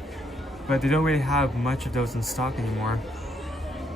but they don't really have much of those in stock anymore.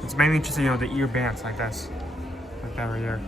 It's mainly just, you know, the ear bands like this, like that right there.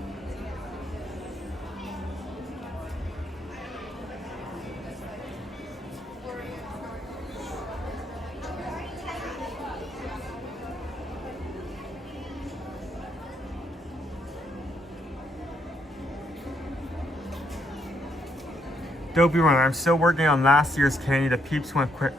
Dopey Runner, I'm still working on last year's candy. The peeps went quick.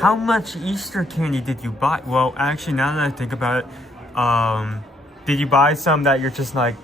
How much Easter candy did you buy? Well, actually, now that I think about it, did you buy some that you're just like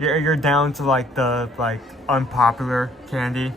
you're down to like the unpopular candy?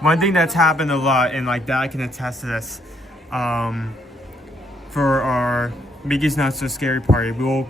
One thing that's happened a lot, and like Dad can attest to this, for our Mickey's Not So Scary party, we will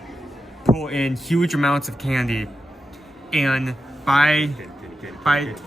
pull in huge amounts of candy, and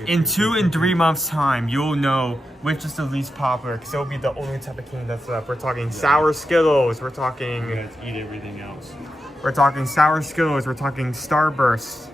in 2 and 3 months time, you'll know which is the least popular, because it'll be the only type of candy that's left. We're talking sour Skittles, we're talking... You guys eat everything else. We're talking sour Skittles, we're talking Starburst.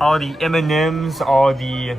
All the M&Ms, all the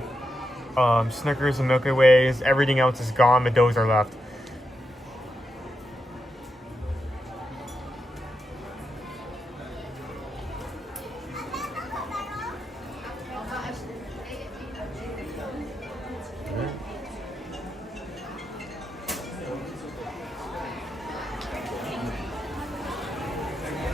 Snickers and Milky Ways, everything else is gone, but those are left.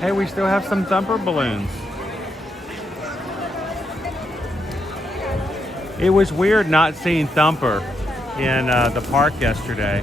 Hey, we still have some Thumper balloons. It was weird not seeing Thumper in the park yesterday.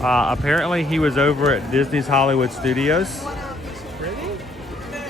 Apparently he was over at Disney's Hollywood Studios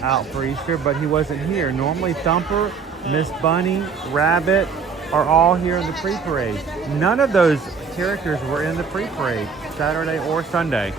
out for Easter, but he wasn't here. Normally Thumper, Miss Bunny, Rabbit are all here in the pre-parade. None of those characters were in the pre-parade, Saturday or Sunday.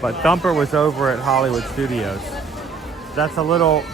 But Thumper was over at Hollywood Studios. That's a little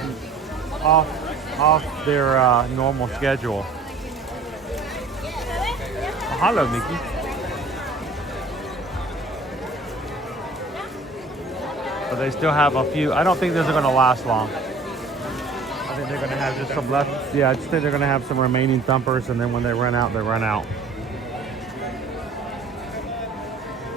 off their normal schedule. Oh, hello, Mickey. But they still have a few. I don't think those are going to last long. I think they're going to have just some left. Yeah, I just think they're going to have some remaining Thumpers, and then when they run out, they run out.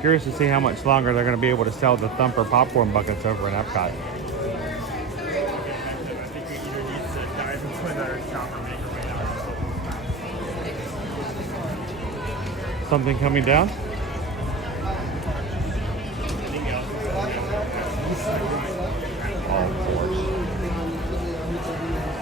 Curious to see how much longer they're going to be able to sell the Thumper popcorn buckets over in Epcot. Something coming down?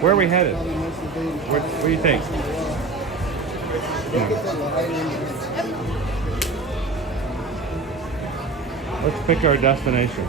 Where are we headed? What do you think? Let's pick our destination.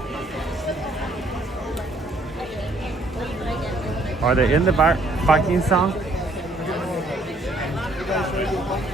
Are they in the Viking song?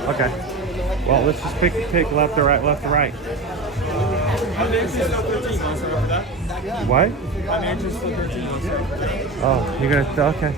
Okay. Well, let's just pick left or right, left or right. What? Oh, you're gonna, okay.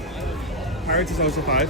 Pirates is also 5.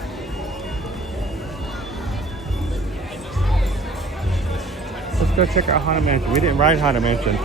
Let's go check out Haunted Mansion. We didn't ride Haunted Mansion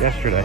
yesterday.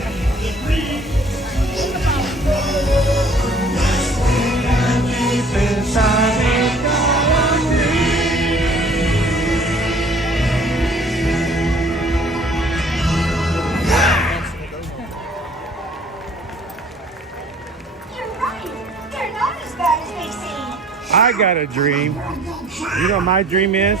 I got a dream. You know what my dream is?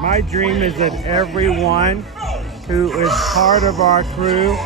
My dream is that everyone who is part of our crew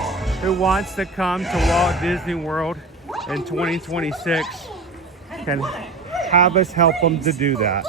who wants to come to Walt Disney World in 2026 can have us help them to do that.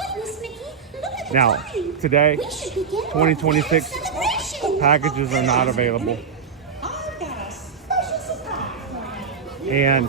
Now, today, 2026 packages are not available. And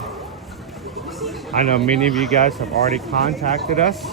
I know many of you guys have already contacted us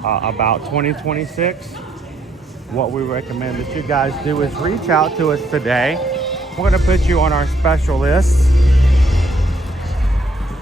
about 2026. What we recommend that you guys do is reach out to us today. We're going to put you on our special list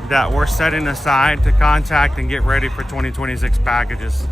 that we're setting aside to contact and get ready for 2026 packages.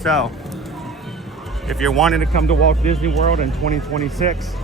So, if you're wanting to come to Walt Disney World in 2026,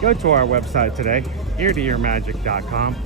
go to our website today, eartoearmagic.com.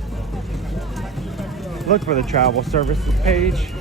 Look for the travel services page.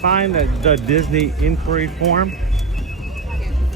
Find the Disney inquiry form.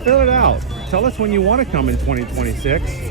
Fill it out. Tell us when you want to come in 2026.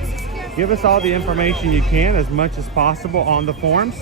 Give us all the information you can, as much as possible, on the forms.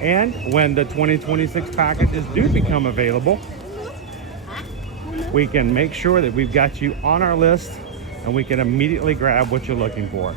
And when the 2026 packages do become available, we can make sure that we've got you on our list and we can immediately grab what you're looking for.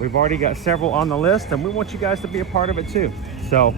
We've already got several on the list and we want you guys to be a part of it too. So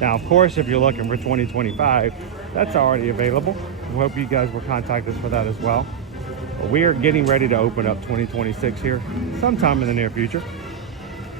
now, of course, if you're looking for 2025, that's already available. We hope you guys will contact us for that as well. But we are getting ready to open up 2026 here sometime in the near future.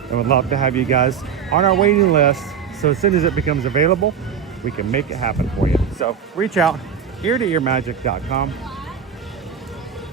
And would love to have you guys on our waiting list, so as soon as it becomes available, we can make it happen for you. So reach out, eartoearmagic.com.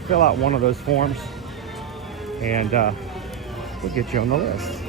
Fill out one of those forms and we'll get you on the list.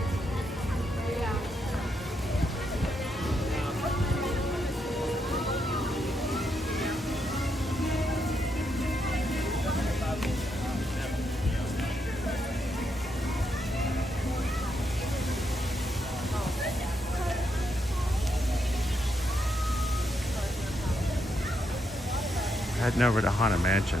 Heading over to Haunted Mansion.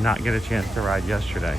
Not get a chance to ride yesterday.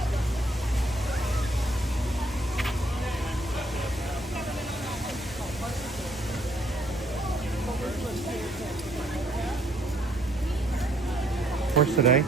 For today,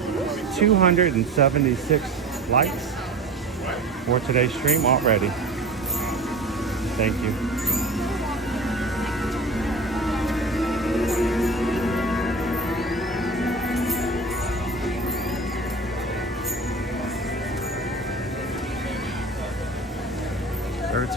276 likes for today's stream already. Thank you.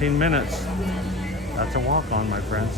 Minutes. That's a walk on, my friends.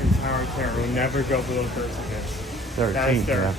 Entire tour will never go below 13 minutes. 13, that is their yeah.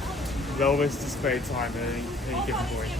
lowest display time at any given point.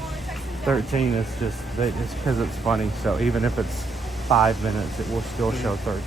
13 is just, it's because it's funny. So even if it's 5 minutes, it will still show 13.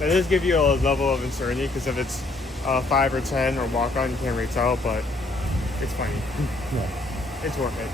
That does give you a level of uncertainty, because if it's 5 or 10 or walk on, you can't really tell, but it's funny. Yeah. It's worth it.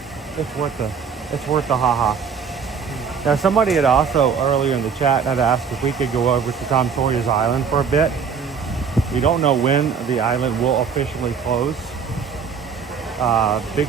It's worth the haha. Now, somebody had also earlier in the chat had asked if we could go over to Tom Sawyer's Island for a bit. We don't know when the island will officially close. Big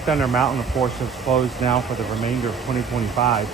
Thunder Mountain, of course, is closed now for the remainder of 2025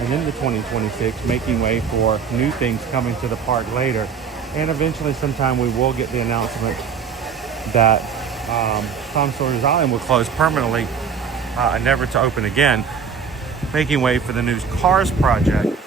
and into 2026, making way for new things coming to the park later. And eventually, sometime, we will get the announcement that Tom Sawyer's Island will close permanently and never to open again, making way for the new Cars project.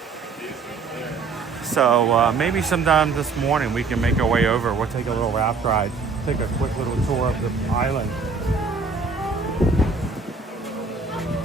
So maybe sometime this morning we can make our way over. We'll take a little raft ride, take a quick little tour of the island.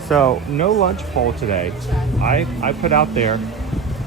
So no lunch poll today. I put out there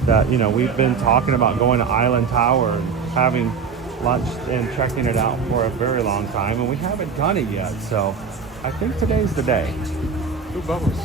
that, you know, we've been talking about going to Island Tower and having lunch and checking it out for a very long time, and we haven't done it yet. So I think today's the day. Ooh, bubbles.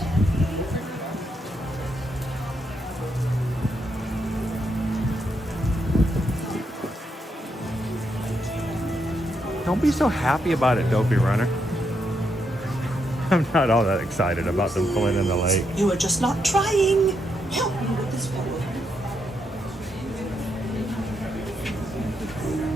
Don't be so happy about it, Dopey Runner. I'm not all that excited about them pulling in the lake. You are just not trying. Help me with this fellow.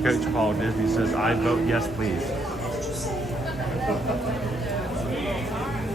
Coach Paul Disney says, I vote yes, please.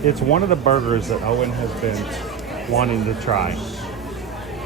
It's one of the burgers that Owen has been wanting to try.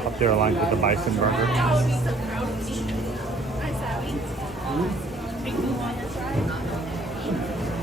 Up there like with the bison burger.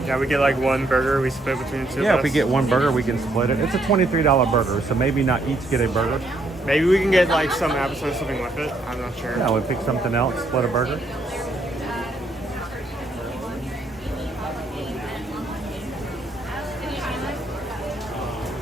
Yeah, we get like one burger, we split between the two Yeah, of if we us. get one burger, we can split it. It's a $23 burger, so maybe not each get a burger. Maybe we can get like some appetizer something with it. I'm not sure. Yeah, we pick something else, split a burger.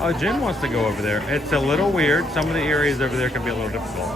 Oh, Jen wants to go over there. It's a little weird. Some of the areas over there can be a little difficult.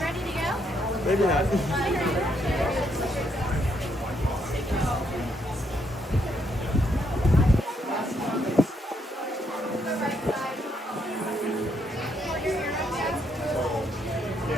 Ready to go? Maybe not.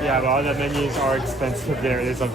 Yeah, but all the menus are expensive there. There's a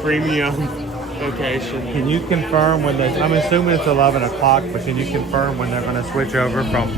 premium location. Can you confirm when I'm assuming it's 11 o'clock, but can you confirm when they're going to switch over from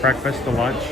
breakfast to lunch?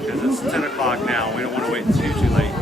Because it's 10 o'clock now. We don't want to wait too late.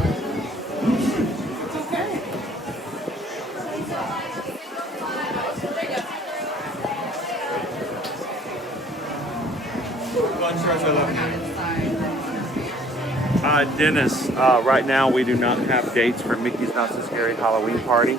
Lunch starts at 11. Dennis, right now we do not have dates for Mickey's Not So Scary Halloween party.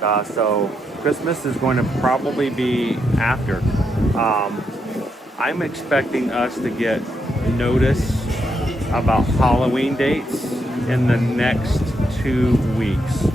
So Christmas is going to probably be after. I'm expecting us to get notice about Halloween dates in the next 2 weeks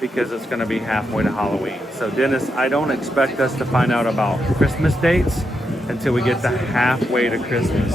because it's going to be halfway to Halloween. So Dennis, I don't expect us to find out about Christmas dates until we get to halfway to Christmas.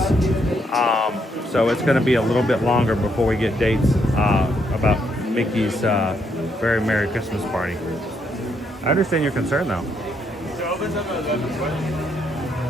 So it's going to be a little bit longer before we get dates about Mickey's Very Merry Christmas party. I understand your concern though. So opens up at 11.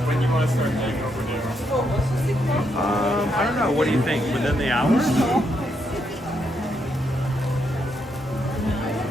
When you want to start eating over there? I don't know. What do you think? Within the hour?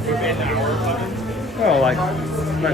Within an hour, 11? Well, like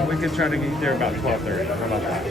we could try to get there about 12:30. How about that?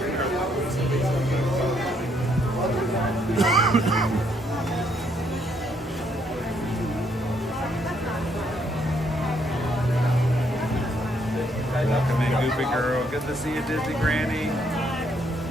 Welcome in, Goofy Girl. Good to see you, Disney Granny.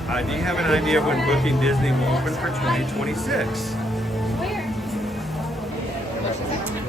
Do you have an idea when Booking Disney will open for 2026?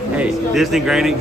Hey, Disney Granny,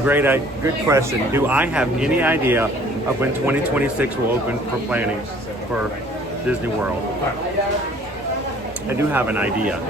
good question. Do I have any idea of when 2026 will open for planning for Disney World? I do have an idea.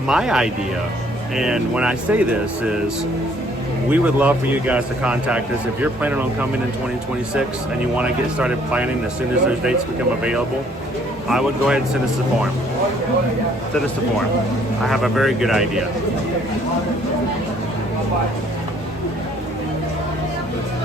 My idea, and when I say this, is we would love for you guys to contact us. If you're planning on coming in 2026 and you want to get started planning as soon as those dates become available, I would go ahead and send us the form. I have a very good idea.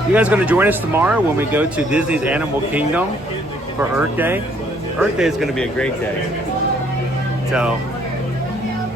You guys going to join us tomorrow when we go to Disney's Animal Kingdom for Earth Day? Earth Day is going to be a great day. So,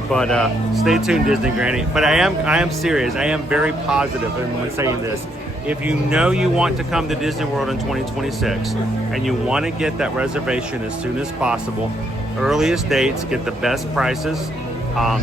but stay tuned, Disney Granny. But I am serious. I am very positive in saying this. If you know you want to come to Disney World in 2026 and you want to get that reservation as soon as possible, earliest dates, get the best prices.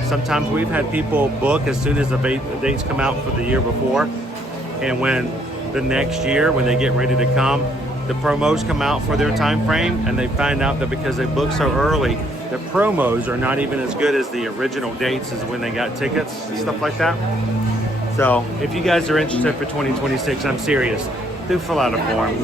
Sometimes we've had people book as soon as the dates come out for the year before. And when the next year, when they get ready to come, the promos come out for their time frame and they find out that because they booked so early, the promos are not even as good as the original dates as when they got tickets and stuff like that. So if you guys are interested for 2026, I'm serious, do fill out a form.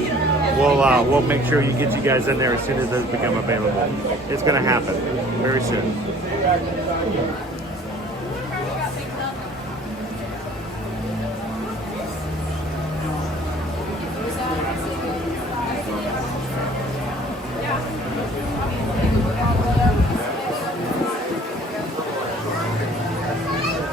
We'll make sure you get you guys in there as soon as those become available. It's gonna happen very soon.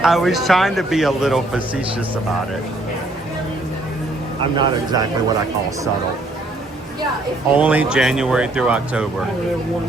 I was trying to be a little facetious about it. I'm not exactly what I call subtle. Only January through October. You want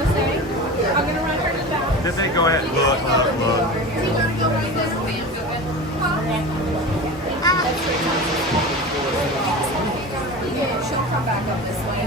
to say? Disney, go ahead. Look. She'll come back up this way.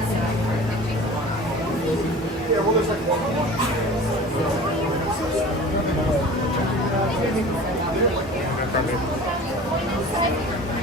Yeah, well, there's like one more.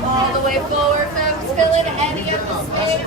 All the way forward, folks. Fill in any of the space.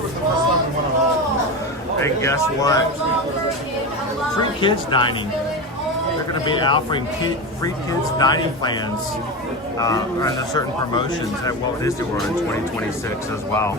Hey, guess what? Free kids dining. They're going to be offering free kids dining plans under certain promotions at Walt Disney World in 2026 as well.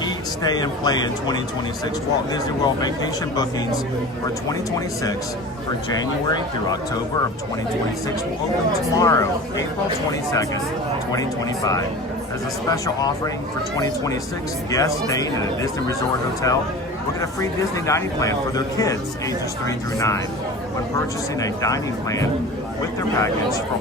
Eat, Stay, and Play in 2026. Walt Disney World vacation bookings for 2026 for January through October of 2026 will open tomorrow, April 22nd, 2025. As a special offering for 2026, guests staying at a Disney Resort Hotel will get a free Disney dining plan for their kids ages 3 through 9 when purchasing a dining plan with their package for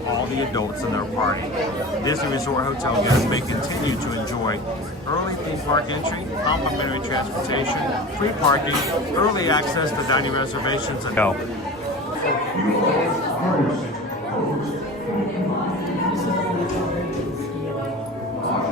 all the adults in their party. Disney Resort Hotel guests may continue to enjoy early theme park entry, complimentary transportation, free parking, early access to dining reservations, and help.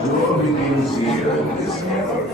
Our begins here in this era.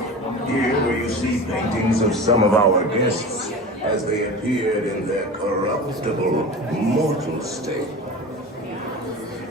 Here where you see paintings of some of our guests as they appeared in their corruptible, mortal state.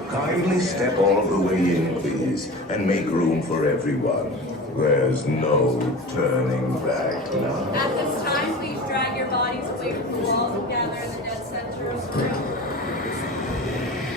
Kindly step all of the way in, please, and make room for everyone. There's no turning back now. At this time, please drag your bodies away from the walls and gather in the dead center of the room.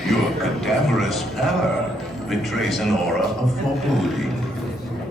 Your cadaverous pallor betrays an aura of foreboding,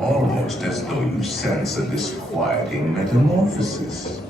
almost as though you sense a disquieting metamorphosis.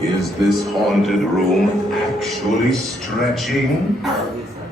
Is this haunted room actually stretching?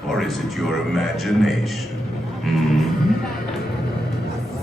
Or is it your imagination?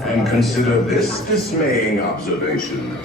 And consider this dismaying observation.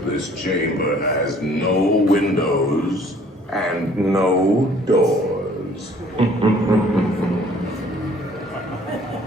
This chamber has no windows and no doors.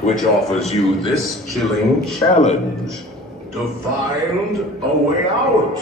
Which offers you this chilling challenge to find a way out.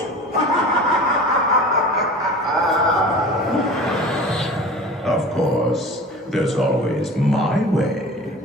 Of course, there's always my way.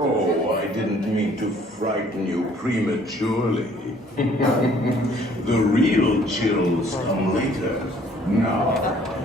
Oh, I didn't mean to frighten you prematurely. The real chills come later. Now,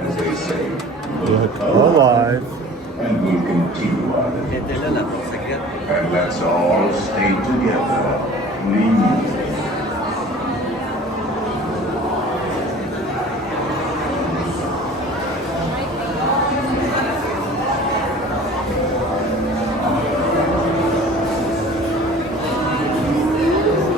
as they say, look alive. And we'll continue on. And let's all stay together, please.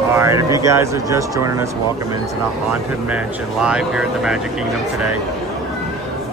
Alright, if you guys are just joining us, welcome into the Haunted Mansion live here at the Magic Kingdom today.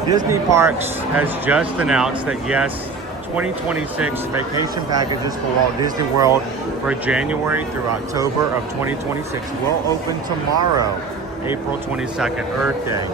Disney Parks has just announced that yes, 2026 vacation packages for Walt Disney World for January through October of 2026 will open tomorrow, April 22nd, Earth Day.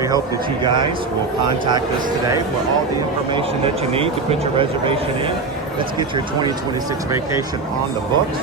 We hope that you guys will contact us today with all the information that you need to put your reservation in. Let's get your 2026 vacation on the books.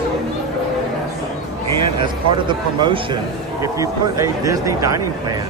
And as part of the promotion, if you put a Disney dining plan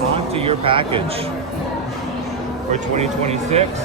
onto your package for 2026,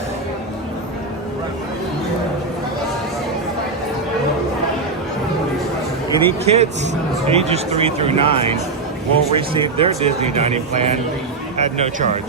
any kids ages 3 through 9 will receive their Disney dining plan at no charge.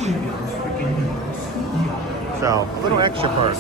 So a little extra perk.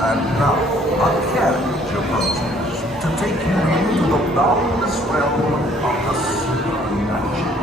And now, a carriage approaches to take you into the boundless realm of the supernatural.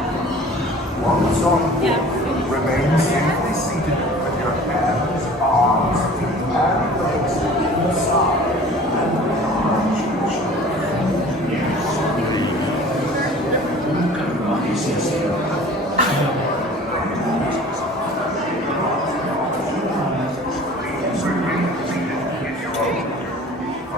Once on board, remain safely seated with your hands, arms, feet, and legs inside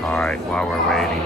All right, while we're waiting.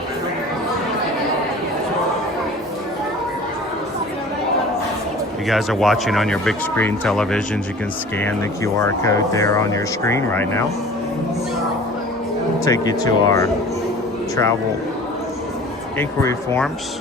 You guys are watching on your big screen televisions. You can scan the QR code there on your screen right now. We'll take you to our travel inquiry forms.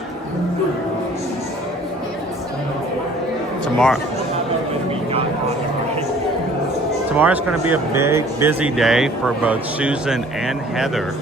Tomorrow's going to be a big, busy day for both Susan and Heather,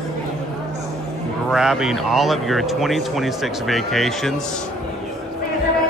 grabbing all of your 2026 vacations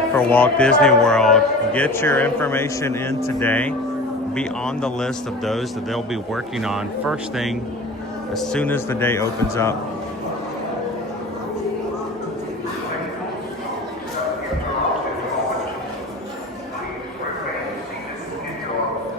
for Walt Disney World. Get your information in today. Be on the list of those that they'll be working on first thing as soon as the day opens up.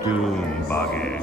Doom buggy.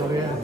Oh yeah.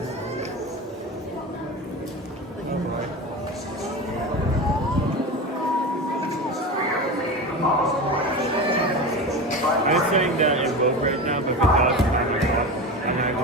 I'm sitting there in boat right now, but without turning it off. And I'm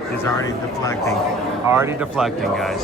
just He's already deflecting. Already deflecting, guys.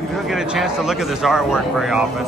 You don't get a chance to look at this artwork very often.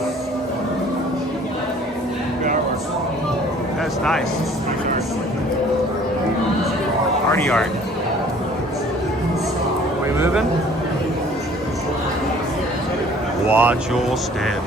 That's nice. Arty art. We moving? Watch your step.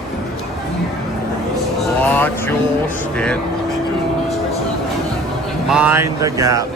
Watch your step. Mind the gap.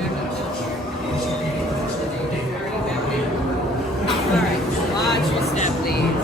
Alright, watch your step, please.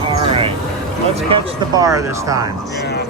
Alright. Let's catch the bar this time. Yeah.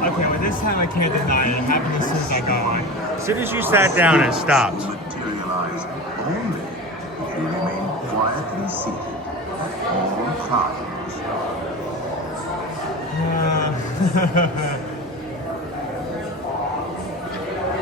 Okay, well this time I can't deny it. It happened as soon as I got on. As soon as you sat down, it stopped. Materialize only if you remain quietly seated at all times.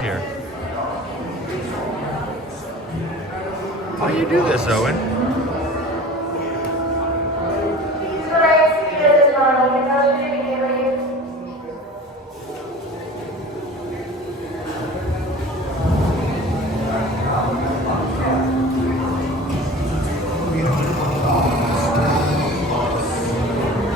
Here. Why do you do this, Owen?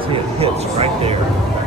See, it hits right there.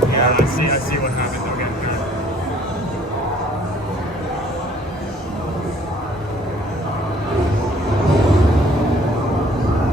Yeah, I see what happened. Okay, good.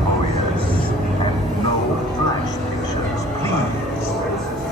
Oh yes, and no flash pictures, please.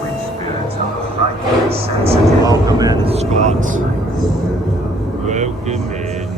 When spirits are frightened, sensitive. Welcome in, squats. Welcome in.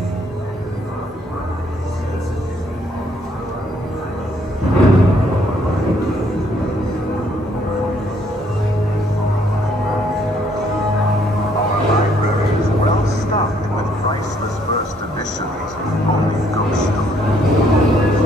Our library is well stocked with priceless first editions, only ghost stories,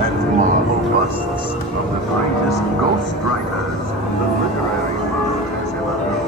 and marvel busts of the greatest ghost writers the literary world has ever known.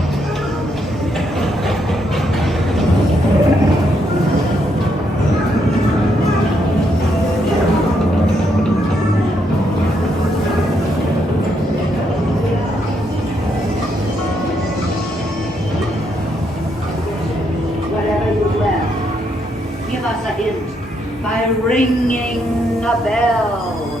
ringing a bell.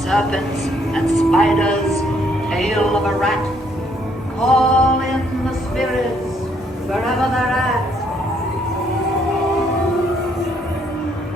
Serpents and spiders, tail of a rat, call in the spirits wherever they're at.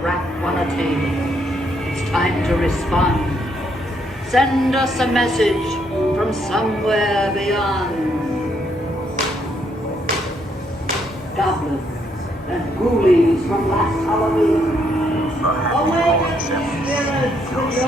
Rap on a table, it's time to respond. Send us a message from somewhere beyond. Goblins and ghoulies from last Halloween, awaken spirits with your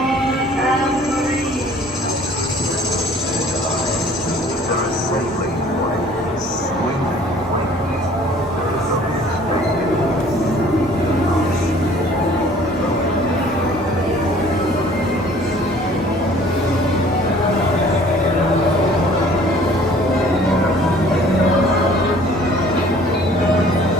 tambourine.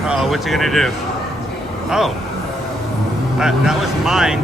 Uh-oh, what's he gonna do? Oh, that was mine.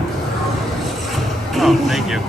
Oh, thank you.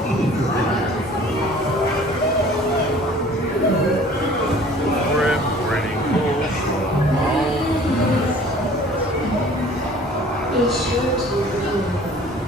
Be sure to bring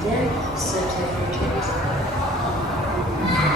death certificate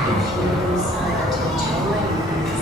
if you decide to join us.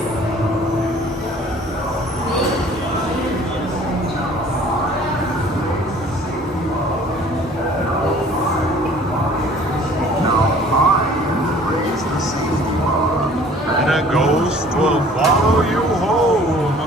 And a ghost will follow you home.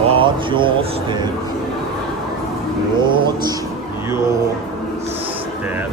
Watch your step. Watch your step.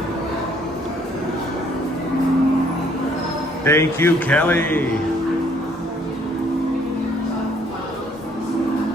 Thank you, Kelly.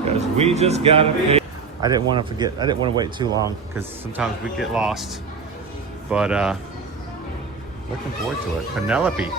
Because we just gotta pay. I didn't want to forget. I didn't want to wait too long because sometimes we get lost. But looking forward to it. Penelope,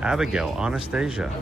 Abigail, Anastasia,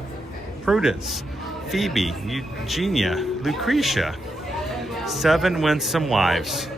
Prudence, Phoebe, Eugenia, Lucretia. 7 winsome wives.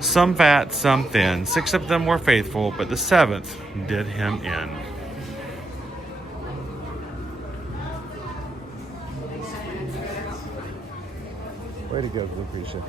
Some fat, some thin. 6 of them were faithful, but the 7th did him in. Way to go, Lucretia.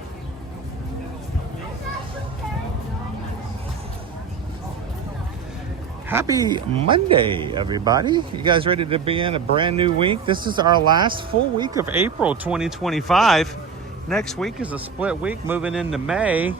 Happy Monday, everybody. You guys ready to be in a brand new week? This is our last full week of April 2025. Next week is a split week moving into May.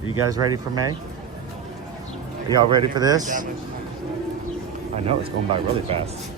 Are you guys ready for May? Are y'all ready for this? I know it's going by really fast.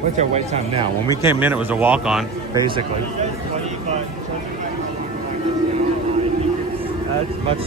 What's our wait time now? When we came in, it was a walk-on, basically.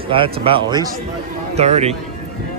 That's about at least 30.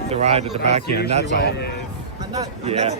The ride at the back end, that's all. Yeah.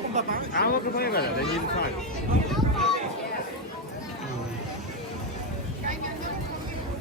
I won't complain about it. They need time.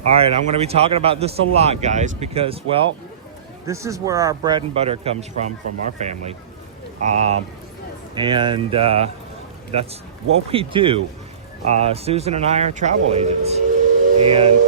All right, I'm going to be talking about this a lot, guys, because, well, this is where our bread and butter comes from our family. That's what we do. Susan and I are travel agents. And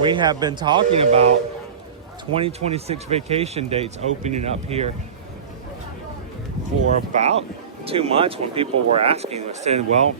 we have been talking about 2026 vacation dates opening up here for about 2 months when people were asking us, saying, well,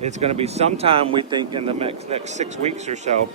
it's going to be sometime, we think, in the next 6 weeks or so.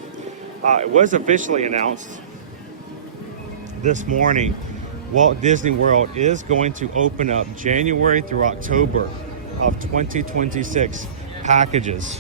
It was officially announced this morning. Walt Disney World is going to open up January through October of 2026 packages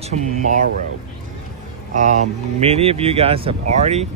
tomorrow. Many of you guys have already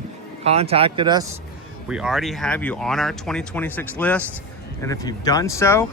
contacted us. We already have you on our 2026 list. And if you've done so,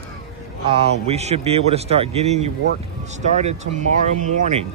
we should be able to start getting your work started tomorrow morning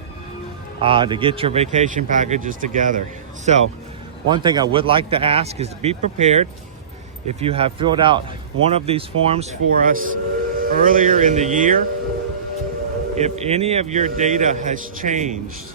to get your vacation packages together. So one thing I would like to ask is to be prepared. If you have filled out one of these forms for us earlier in the year, if any of your data has changed,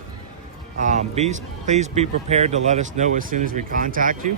please be prepared to let us know as soon as we contact you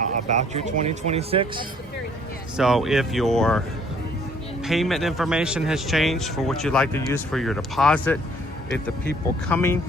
about your 2026. So if your payment information has changed for what you'd like to use for your deposit, if the people coming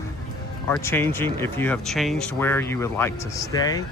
are changing, if you have changed where you would like to stay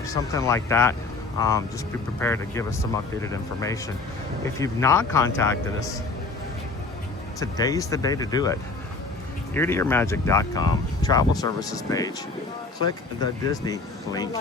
or something like that, just be prepared to give us some updated information. If you've not contacted us, today's the day to do it. eartoearmagic.com, travel services page. Click the Disney link.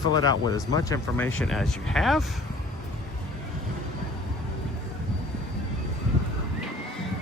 Fill it out with as much information as you have.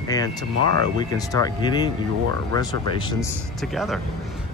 And tomorrow we can start getting your reservations together.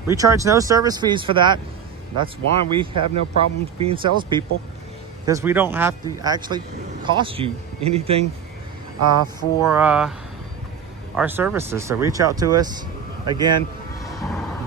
We charge no service fees for that. That's why we have no problems being salespeople, because we don't have to actually cost you anything for our services. So reach out to us. Again,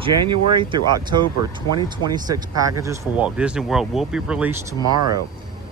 January through October 2026 packages for Walt Disney World will be released tomorrow.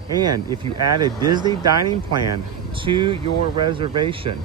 And if you add a Disney dining plan to your reservation,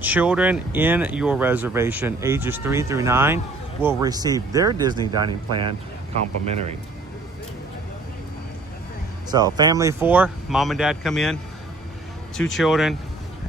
children in your reservation ages 3 through 9 will receive their Disney dining plan complimentary. So family 4, mom and dad come in, 2 children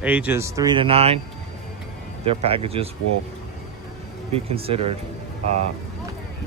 ages 3 to 9, their packages will be considered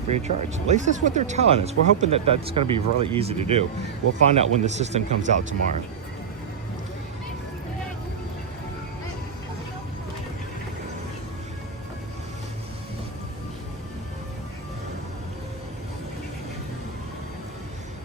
free of charge. At least that's what they're telling us. We're hoping that that's going to be really easy to do. We'll find out when the system comes out tomorrow.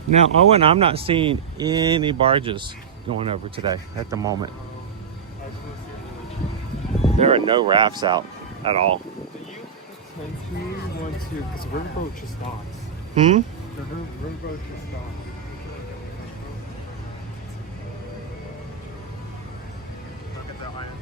Now, Owen, I'm not seeing any barges going over today at the moment. There are no rafts out at all. Do you potentially want to, because riverboat just docks. Hmm? The riverboat just docks. Look at the island.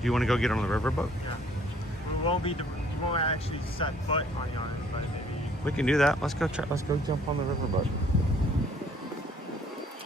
Do you want to go get on the riverboat? Yeah. We won't actually set foot on the island, but maybe. We can do that. Let's go jump on the riverboat.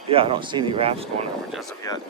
Yeah, I don't see any rafts going over just of yet.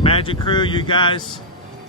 Magic Crew, you guys,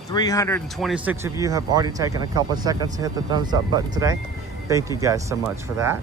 326 of you have already taken a couple of seconds to hit the thumbs up button today. Thank you guys so much for that.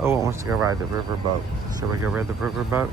Owen wants to go ride the river boat. Shall we go ride the river boat?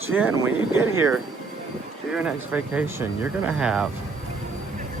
Jen, when you get here to your next vacation, you're gonna have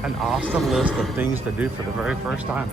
an awesome list of things to do for the very first time.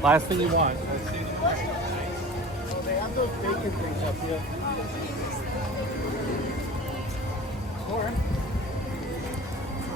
Last thing you want. They have those bacon things up here.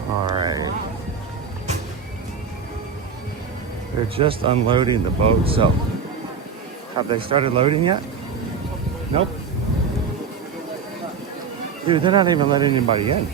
All right. They're just unloading the boat, so have they started loading yet? Nope. Dude, they're not even letting anybody in.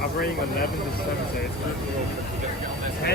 Operating 11 to 7, so it's not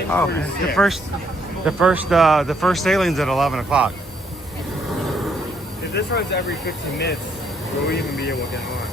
Oh, the first sailing's at 11 o'clock. If this runs every 15 minutes, will we even be able to get on?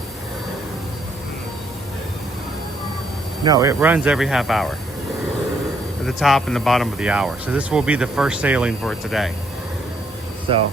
No, it runs every half hour. At the top and the bottom of the hour. So this will be the first sailing for today. So.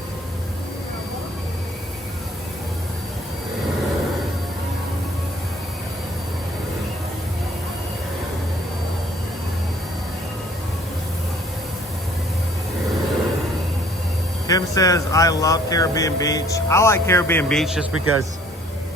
Tim says, I love Caribbean Beach. I like Caribbean Beach just because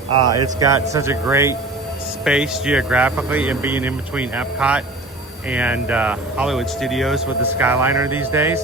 it's got such a great space geographically and being in between Epcot and Hollywood Studios with the Skyliner these days.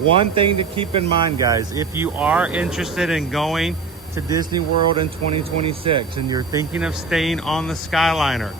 One thing to keep in mind, guys, if you are interested in going to Disney World in 2026 and you're thinking of staying on the Skyliner,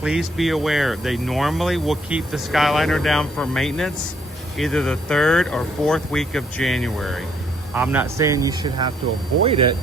please be aware they normally will keep the Skyliner down for maintenance either the 3rd or 4th week of January. I'm not saying you should have to avoid it.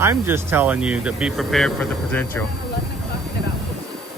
I'm just telling you to be prepared for the potential.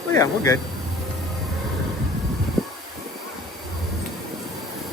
Well, yeah, we're good.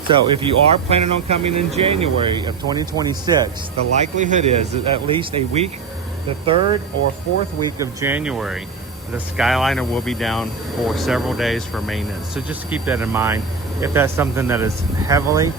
So if you are planning on coming in January of 2026, the likelihood is that at least a week, the 3rd or 4th week of January, the Skyliner will be down for several days for maintenance. So just keep that in mind if that's something that is heavily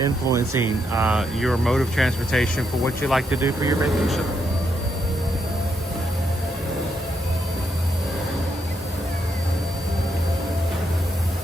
influencing your mode of transportation for what you like to do for your vacation.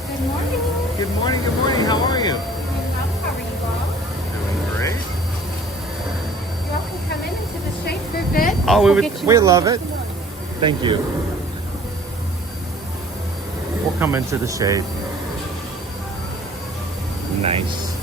Good morning. Good morning, good morning. How are you? How are you all? Doing great. You all can come in into the shade for a bit. Oh, We'll get you we on love the it. Thank you. We'll come into the shade. Nice.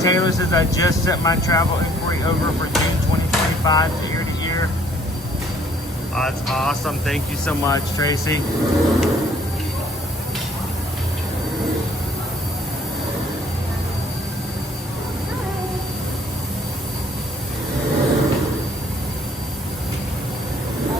Taylor says, I just sent my travel inquiry over for June 2025 ear to ear. That's awesome. Thank you so much, Tracy. All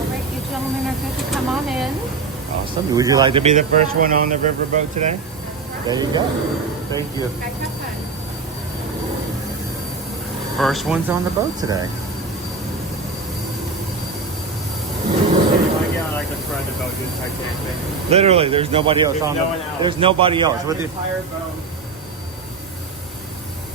right, you gentlemen are good to come on in. Awesome. Would you like to be the first one on the riverboat today? There you go. Thank you. Guys, have fun. First one's on the boat today. Like the front of the boat, do the Titanic thing. Literally, there's nobody else There's on no the one else. There's nobody else. Yeah, With the you. entire boat.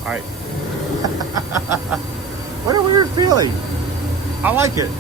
All right. What a weird feeling. I like it.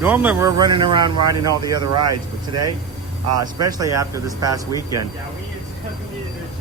Normally we're running around riding all the other rides, but today, especially after this past weekend, Yeah,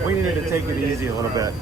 we needed to take it easy a little bit.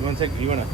You want to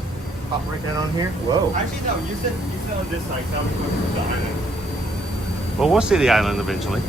pop right down on here? Whoa. Actually, no. You said on this side. So I was going to the island. Well, we'll see the island eventually.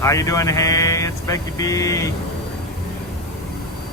How you doing? Hey, it's Becky B.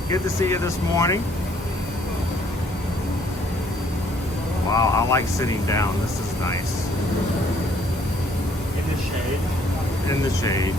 Good to see you this morning. Wow, I like sitting down. This is nice. In the shade. In the shade.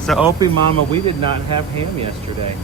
So Opie Mama, we did not have ham yesterday.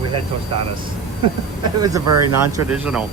We had tostadas. It was a very non-traditional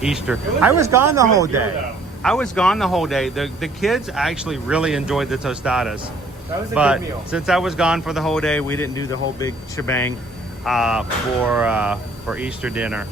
Easter. I was gone the whole day. I was gone the whole day. The kids actually really enjoyed the tostadas. That was a But good meal. since I was gone for the whole day, we didn't do the whole big shebang for Easter dinner.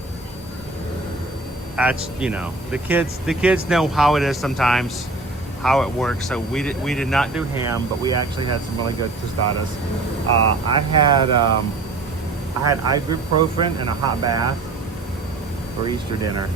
That's, you know, the kids know how it is sometimes, how it works. So we did not do ham, but we actually had some really good tostadas. I had ibuprofen and a hot bath for Easter dinner.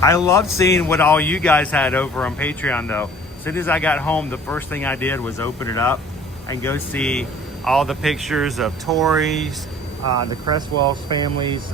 I loved seeing what all you guys had over on Patreon, though. As soon as I got home, the first thing I did was open it up and go see all the pictures of Tori's, the Cresswell's families,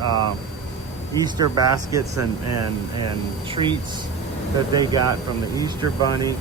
Easter baskets and treats that they got from the Easter Bunny.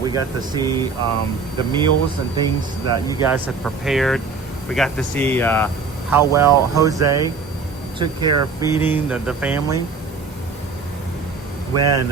We got to see the meals and things that you guys had prepared. We got to see how well Jose took care of feeding the family when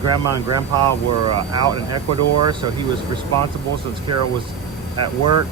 Grandma and Grandpa were out in Ecuador, so he was responsible since Carol was at work.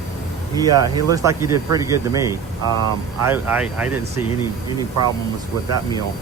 He looks like he did pretty good to me. I didn't see any problems with that meal,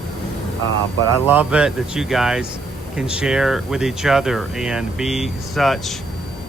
but I love it that you guys can share with each other and be such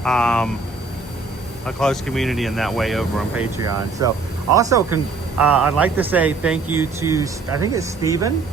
a close community in that way over on Patreon. So also I'd like to say thank you to, I think it's Steven,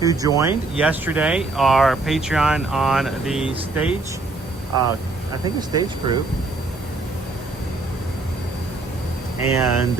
who joined yesterday our Patreon on the stage, I think it's stage crew. And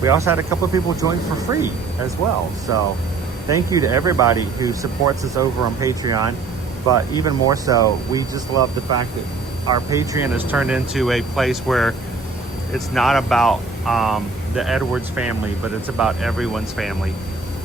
we also had a couple of people join for free as well. So thank you to everybody who supports us over on Patreon. But even more so, we just love the fact that our Patreon has turned into a place where it's not about the Edwards family, but it's about everyone's family.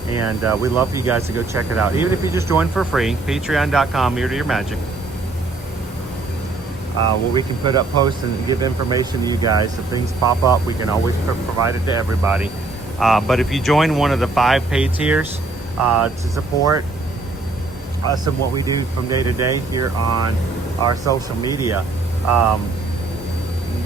And we love for you guys to go check it out. Even if you just join for free, patreon.com, ear to your magic. Where we can put up posts and give information to you guys. If things pop up, we can always provide it to everybody. But if you join one of the 5 paid tiers to support us and what we do from day to day here on our social media,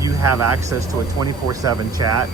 you have access to a 24/7 chat.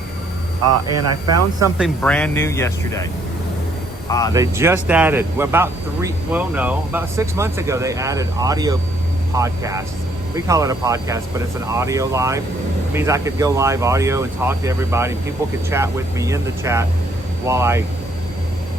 And I found something brand new yesterday. They just added, about 6 months ago, they added audio podcasts. We call it a podcast, but it's an audio live. It means I could go live audio and talk to everybody. People could chat with me in the chat while I'm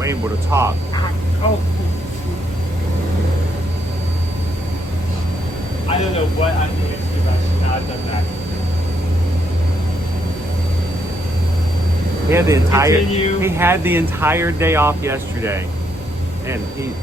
able to talk. Oh. I don't know what I think it's because I should not have done that. He had the entire day off yesterday, and he's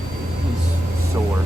sore.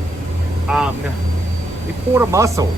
He pulled a muscle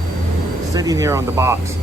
sitting here on the box.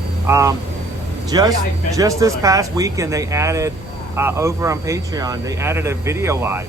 Just this past weekend, they added over on Patreon. They added a video live.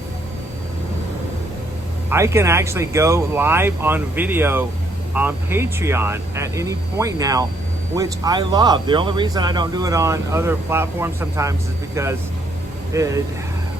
I can actually go live on video on Patreon at any point now, which I love. The only reason I don't do it on other platforms sometimes is because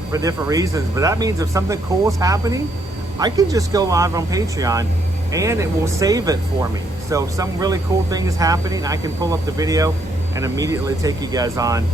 for different reasons. But that means if something cool is happening, I can just go live on Patreon and it will save it for me. So if some really cool thing is happening, I can pull up the video and immediately take you guys on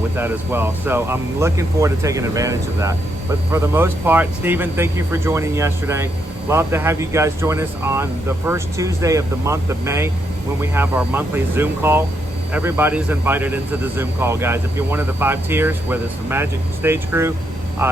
with that as well. So I'm looking forward to taking advantage of that. But for the most part, Stephen, thank you for joining yesterday. Love to have you guys join us on the first Tuesday of the month of May when we have our monthly Zoom call. Everybody's invited into the Zoom call, guys. If you're one of the 5 tiers, whether it's the Magic Stage Crew,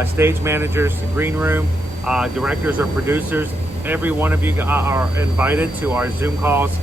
stage managers, green room, directors or producers, every one of you are invited to our Zoom calls.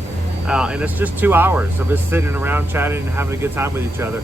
And it's just 2 hours of us sitting around chatting and having a good time with each other.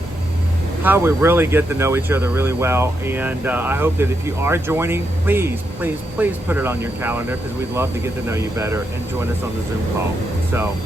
How we really get to know each other really well. And I hope that if you are joining, please put it on your calendar, because we'd love to get to know you better and join us on the Zoom call. So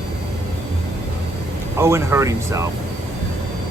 Owen hurt himself.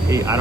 I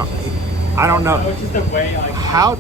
don't know. It's just the way, like, how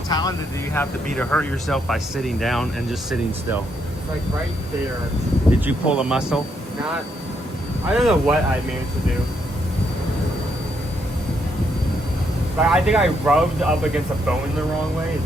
talented do you have to be to hurt yourself by sitting down and just sitting still? it's like right there. Did you pull a muscle? Not. I don't know what I managed to do. Like, I think I rubbed up against a bone the wrong way.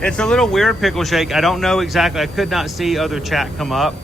It's a little weird, Pickle Shake. I don't know exactly. I could not see other chat come up.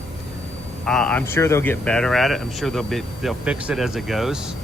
I'm sure they'll get better at it. I'm sure they'll fix it as it goes.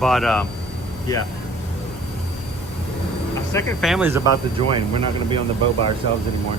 But yeah. Our second family is about to join. We're not going to be on the boat by ourselves anymore.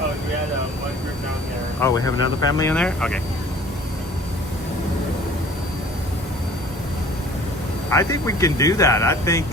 Oh, we had one group down there. Oh, we have another family in there? Okay. I think we can do that. I think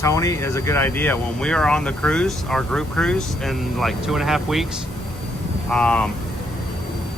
Tony is a good idea. When we are on the cruise, our group cruise, in like 2.5 weeks,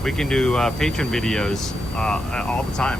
we can do patron videos all the time.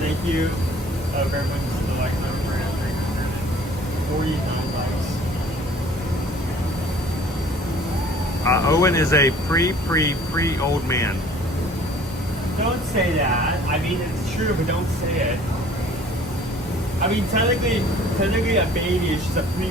Thank you, everyone, for the like number and 349 likes. Owen is a pre old man. Don't say that. I mean, it's true, but don't say it. I mean, technically, a baby is just a pre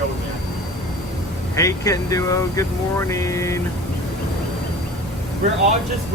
old man. Hey, Kitten Duo. Good morning. We're all just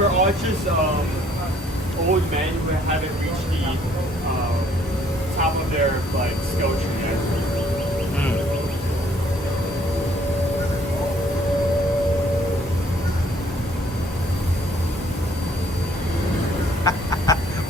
old men who haven't reached the top of their like skill tree yet.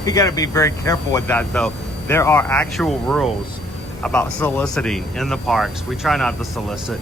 We got to be very careful with that, though. There are actual rules about soliciting in the parks. We try not to solicit.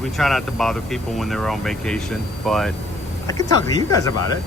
We try not to bother people when they're on vacation, but I can talk to you guys about it.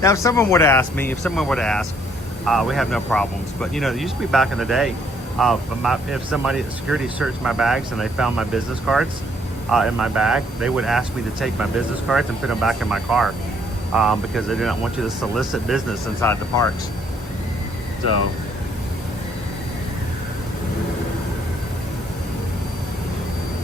Now, if someone would ask me, we have no problems. But, you know, it used to be back in the day, if somebody at security searched my bags and they found my business cards in my bag, they would ask me to take my business cards and put them back in my car. Because they do not want you to solicit business inside the parks. So,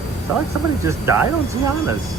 I feel like somebody just died on Tiana's.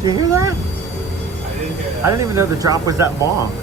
Did you hear that? I didn't hear that. I didn't even know the drop was that long.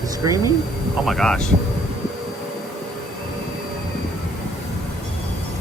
The screaming? Oh my gosh.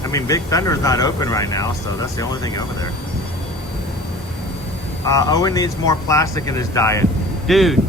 I mean, Big Thunder is not open right now, so that's the only thing over there. Owen needs more plastic in his diet. Dude,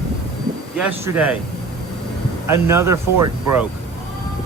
yesterday, another fork broke.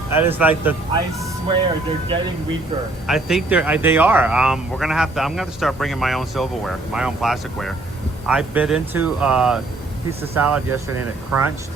That is like the... I swear, they're getting weaker. I think they are. I'm gonna have to start bringing my own silverware, my own plasticware. I bit into a piece of salad yesterday and it crunched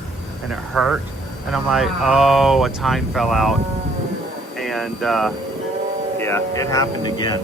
and it hurt. And I'm like, oh, a tine fell out. And yeah, it happened again.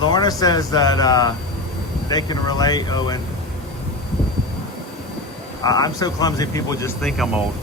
Lorna says that they can relate, Owen. I'm so clumsy, people just think I'm old.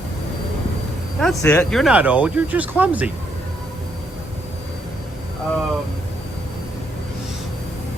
That's it. You're not old. You're just clumsy. I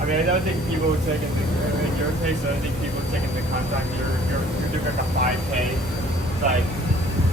mean, I don't think people would take into, in your case, I don't think people would take into contact you're doing like a 5K, like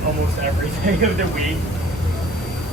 almost every day of the week.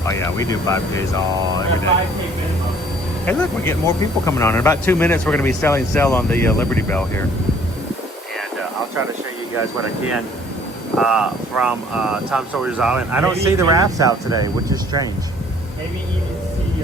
Oh yeah, we do 5Ks every day. 5K minimum. Hey look, we're getting more people coming on. In about 2 minutes, we're going to be selling sail on the Liberty Bell here. And I'll try to show you guys what I can from Tom Sawyer's Island. I don't see the rafts out today, which is strange. Maybe even see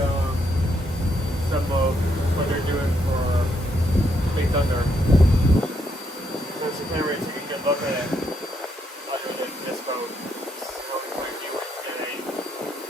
some of what they're doing for Big Thunder. Since you can't really take a good look at it other than this boat. What we try to do is get a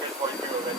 good point of view of it.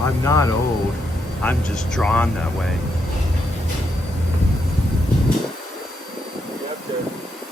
I'm not old. I'm just drawn that way.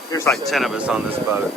There's like 10 of us on this boat.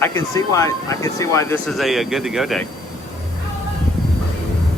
I can see why this is a good to go day.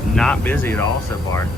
Not busy at all so far.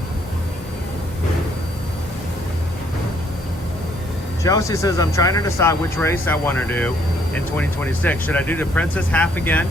Chelsea says, I'm trying to decide which race I want to do in 2026. Should I do the Princess half again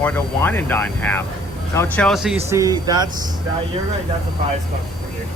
or the Wine and Dine half? Now, Chelsea, you see, You're right, that's a bias question for you.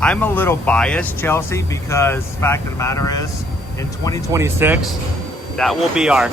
I'm a little biased, Chelsea, because the fact of the matter is, in 2026, that will be our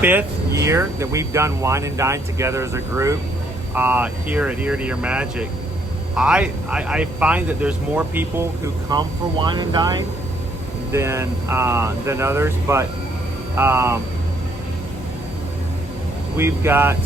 5th year that we've done Wine and Dine together as a group here at Ear to Ear Magic. I find that there's more people who come for Wine and Dine than others, but we've got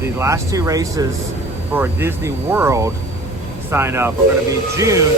the last 2 races for Disney World sign up. We're going to be June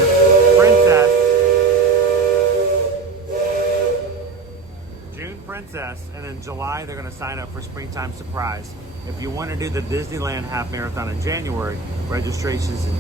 Princess, and in July they're going to sign up for Springtime Surprise. If you want to do the Disneyland Half Marathon in January, registration's in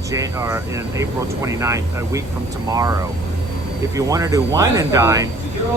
April 29th, a week from tomorrow. If you want to do Wine and Dine,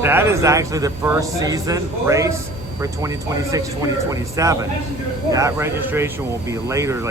that is actually the first season race for 2026-2027. That registration will be later.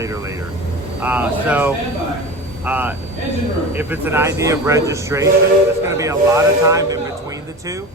If it's an idea of registration, there's going to be a lot of time in between the two.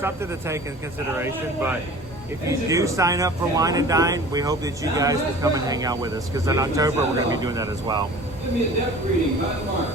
Something to take in consideration, but if you do sign up for Wine and Dine, we hope that you guys will come and hang out with us, because in October we're going to be doing that as well. Give me a depth reading, by the mark.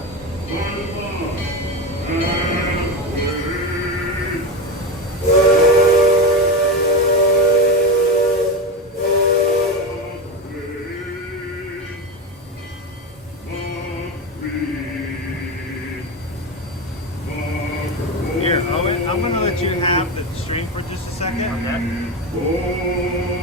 Here, Owen, I'm going to let you have the stream for just a second. Okay.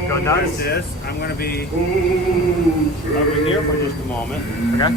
Go notice this. I'm going to be over here for just a moment. Okay.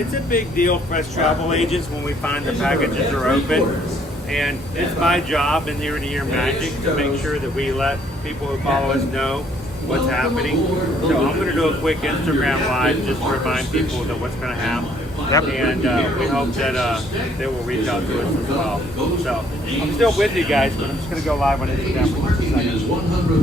It's a big deal for us travel agents when we find the packages are open. And it's my job in Ear to Ear Magic to make sure that we let people who follow us know what's happening. So I'm going to do a quick Instagram live just to remind people that what's going to happen. Yep. And we hope that they will reach out to us as well. So I'm still with you guys, but I'm just going to go live on Instagram for just a second. His 100th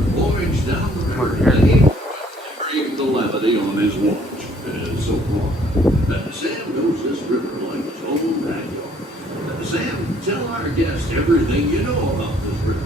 voyage down the river, and he braved the levity on his watch. So wrong. Sam knows this river like his own backyard. Sam, tell our guests everything you know about this river.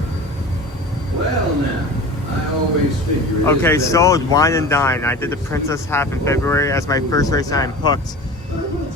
Well, now, I always figure. Okay, so Wine and Dine. I did the Princess half in February as my first race, and I'm hooked.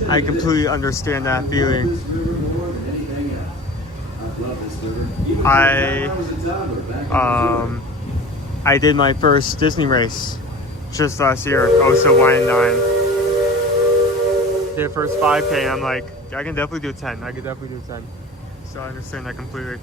I completely understand that feeling. I did my first Disney race just last year, also Wine and Dine. Did the first 5K, and I'm like, I can definitely do 10. I can definitely do 10. So I understand that completely.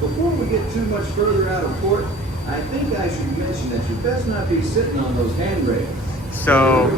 Before we get too much further out of port, I think I should mention that you best not be sitting on those handrails. So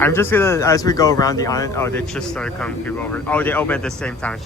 I'm just gonna, as we go around the island. Oh, they just started coming people over. Oh, they open at the same time.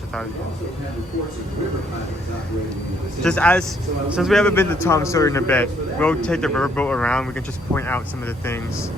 Since we haven't been to Tom Sawyer in a bit, we'll take the riverboat around. We can just point out some of the things,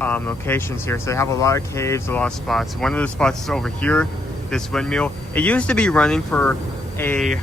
locations here. So they have a lot of caves, a lot of spots. One of the spots is over here, this windmill. It used to be running for a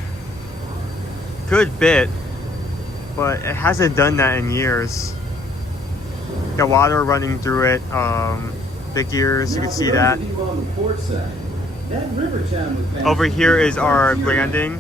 good bit, but it hasn't done that in years. The water running through it, the gears, you can see that. Over here is our landing.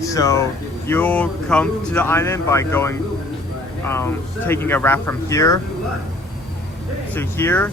So you'll come to the island by going, taking a raft from here to here.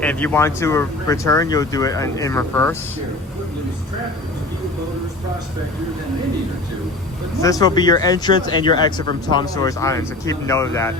And if you want to return, you'll do it in reverse. This will be your entrance and your exit from Tom Sawyer's Island, so keep note of that.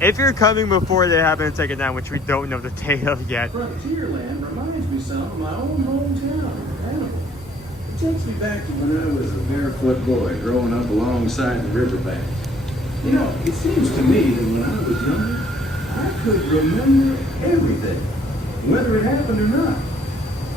If you're coming before they happen to take it down, which we don't know the date of yet. Frontierland reminds me some of my own hometown, Hannibal. It takes me back to when I was a barefoot boy growing up alongside the riverbank. You know, it seems to me that when I was younger, I could remember everything, whether it happened or not.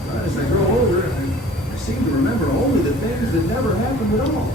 But as I grow older, I seem to remember only the things that never happened at all.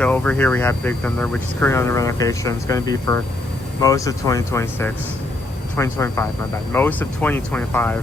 So over here we have Big Thunder, which is currently under renovation. It's going to be for most of 2025, my bad. Most of 2025.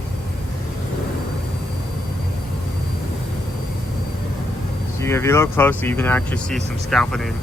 So if you look closely, you can actually see some scaffolding.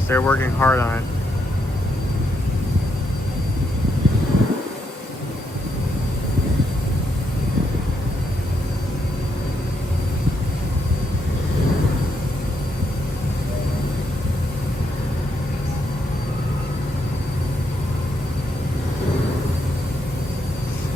So they're working hard on it.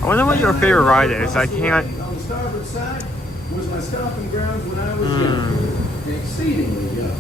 I wonder what your favorite ride is. I can't. On the starboard side was my stomping grounds when I was young. Exceedingly young.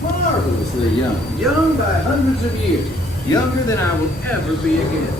Marvelously young. Young by hundreds of years. Younger than I will ever be again.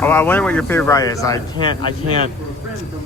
Oh, I wonder what your favorite ride is. I can't.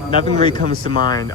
Nothing really comes to mind.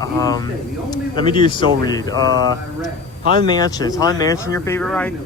Let me do a soul read. Haunted Mansion. Is Haunted Mansion your favorite ride?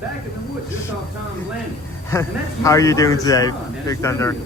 Back in the woods just off Tom's Landing. How are you doing today, Big Thunder?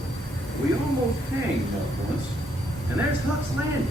We almost hanged Huck once, and there's Huck's Landing.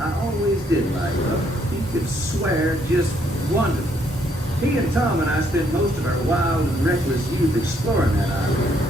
I always did like Huck. He could swear just wonderful. He and Tom and I spent most of our wild and reckless youth exploring that island.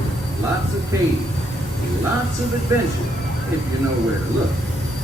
Lots of caves, lots of adventure, if you know where to look.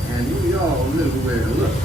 And we all knew where to look.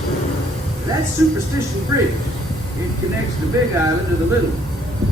That's Superstition Bridge. It connects the big island to the little one.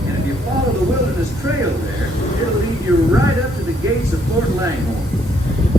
And if you follow the wilderness trail there, it'll lead you right up to the gates of Fort Langhorne.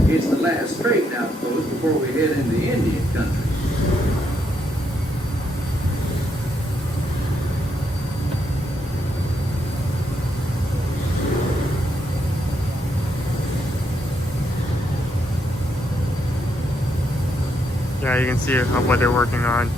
It's the last straight outpost before we head into Indian country. Yeah, you can see what they're working on.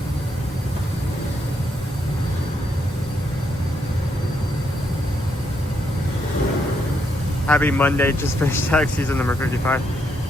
Happy Monday, just finished tax season number 55.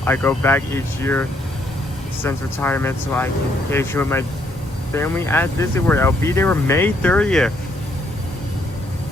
I go back each year since retirement so I can vacation with my family at Disney World. I'll be there May 30th.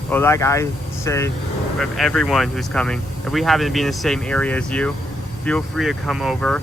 Well, like I say with everyone who's coming, if we happen to be in the same area as you, feel free to come over.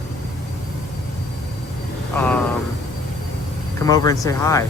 Come over and say hi.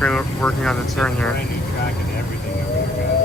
We're working on the turn here. Brand new track and everything over there,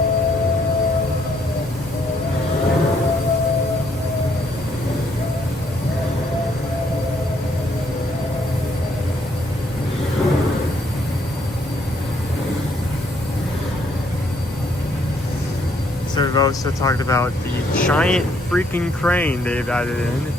So we've also talked about the giant freaking crane they've added in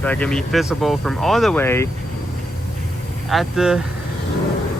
that can be visible from all the way at the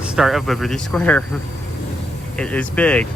start of Liberty Square. It is big.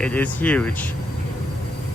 It is huge.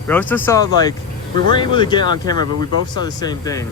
We also saw, like, we weren't able to get it on camera, but we both saw the same thing.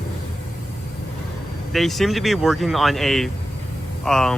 They seem to be working on a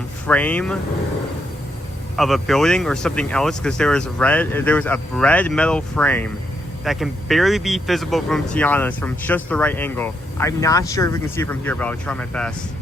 frame of a building or something else, because there was a red metal frame that can barely be visible from Tiana's from just the right angle. I'm not sure if we can see it from here, but I'll try my best.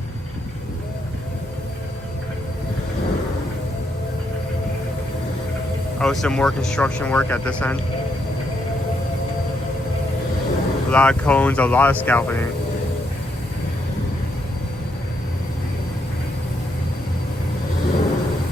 Oh, some more construction work at this end. A lot of cones, a lot of scaffolding.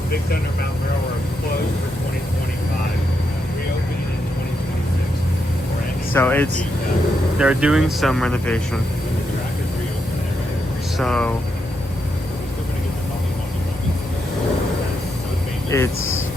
Big Thunder Mountain Railroad closed for 2025. Reopening in 2026. So they're doing some renovation. So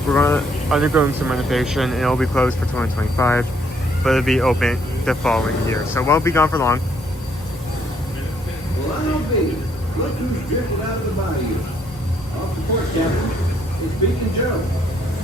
we're undergoing some renovation, and it'll be closed for 2025, but it'll be open the following year. So it won't be gone for long. Well, I'll be. Look who's drifted out of the bayou. Off the port, Captain. It's Beacon Joe.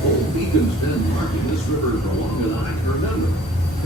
Old Beacon's been marking this river for longer than I can remember.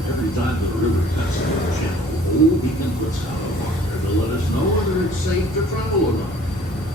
Every time the river cuts into the channel, Old Beacon puts out a marker to let us know whether it's safe to travel or not.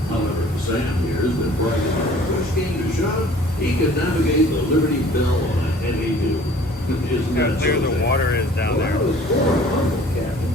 However, Sam here has been bragging about the push game to shove. He can navigate the Liberty Bell on a heavy dew. How clear the water is down there. Well, it was born humble, Captain.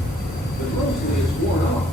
But mostly it's worn off.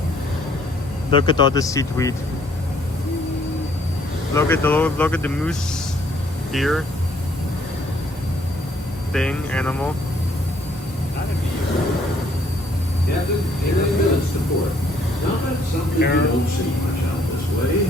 Look at all the seaweed. Look at the moose, deer, thing, animal. Yeah, planted in a minutes to pour it. Now that's something you don't see much out this way.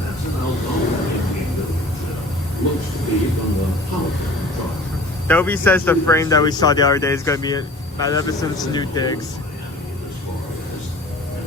That's an Algonquin village that looks to be from the Powhatan tribe. Dobie says the frame that we saw the other day is going to be Magnificent's new digs. And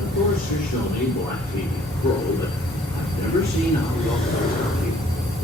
of course, there's Shawnee black-tailed crow that I've never seen out of the county.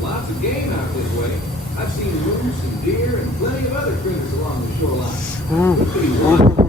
Lots of game out this way. I've seen moose and deer and plenty of other critters along the shoreline. Could be one.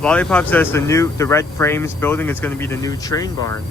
Lollipop says the red frames building is going to be the new train barn.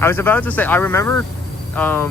I was about to say, I remember, I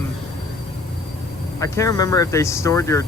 can't remember if they stored their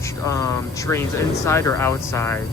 trains inside or outside.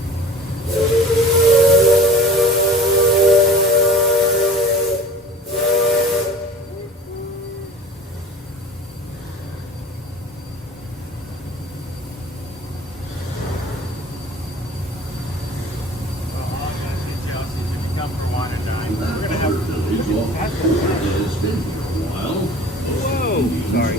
Sorry.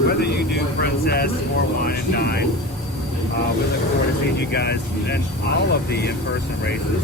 Whether you do Princess or Wine and Dine, we look forward to seeing you guys and all of the in-person races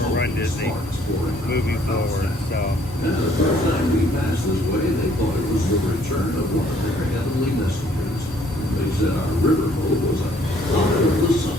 for Run Disney moving forward. So, the first time we passed this way, they thought it was the return of one of their heavenly messengers. They said our riverboat was a product of the sun.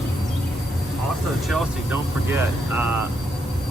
Also, Chelsea, don't forget,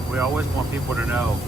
we always want people to know,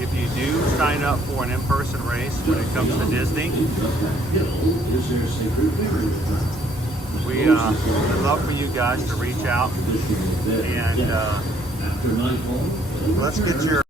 if you do sign up for an in-person race when it comes to Disney, we would love for you guys to reach out and let's get your...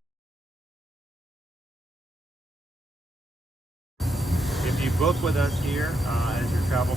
If you book with us here as your travel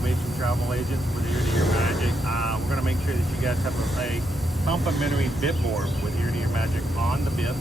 agents with Ear to Ear Magic, we're going to make sure that you guys have a complimentary bib board with Ear to Ear Magic on the bib.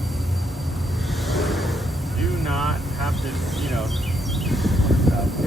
Do not have to, you don't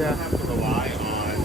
have to rely on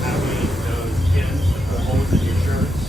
having those pins to put holes in your shirts.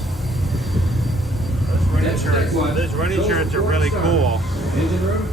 Those running shirts are really cool.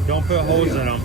Don't put holes in them.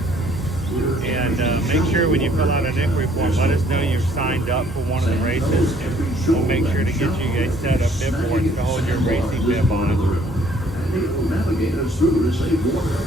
And make sure when you fill out an inquiry form, let us know you've signed up for one of the races, and we'll make sure to get you a set of bib boards to hold your racing bib on. And it will navigate us through to safe water.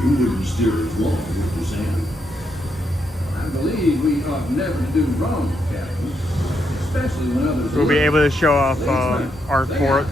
You wouldn't steer as long, would you, Sam? I believe we ought never to do wrong, Captain. Especially when others... We'll be able to show off our fort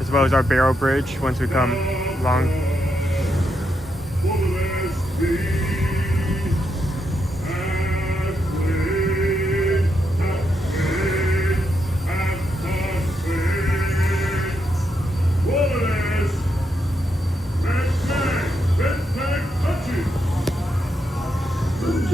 as well as our barrel bridge once we come along.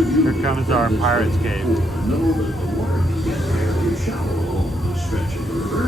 Here comes our Pirates Cave. Know that the water can get fairly shallow along this stretch of the river.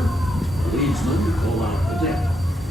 Leadsmen pull out the deck.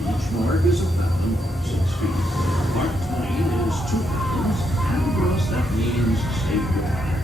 Each mark is 1 fathom, 6 feet. Mark 20 is 2 fathoms, and for us that means safe water.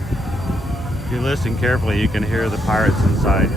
If you listen carefully, you can hear the pirates inside.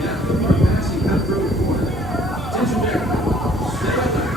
Captain, we're passing Cutthroat Corner. Attention there. Stay up there.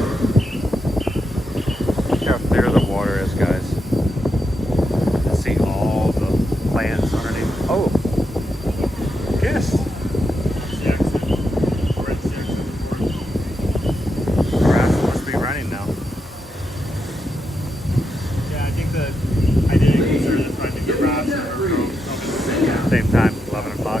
Same time, 11 o'clock.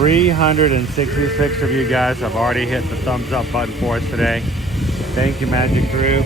366 of you guys have already hit the thumbs up button for us today. Thank you, Magic Crew.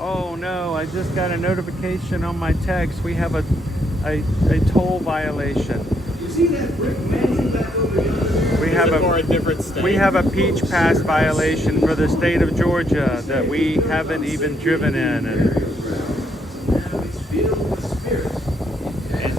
Oh no, I just got a notification on my text. We have a toll violation. You see that brick mansion back over yonder? We have For a different state. We have a peach pass violation for the state of Georgia that we haven't even driven in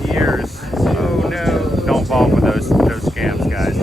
years. Oh no! Don't fall for those scams, guys.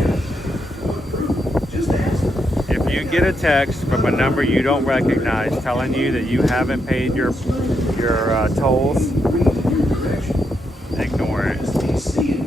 If you get a text from a number you don't recognize telling you that you haven't paid your tolls, ignore it.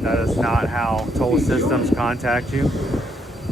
That is not how toll systems contact you,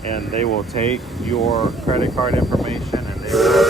and they will take your credit card information and they will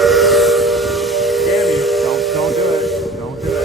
scam you. Don't do it. Don't do it.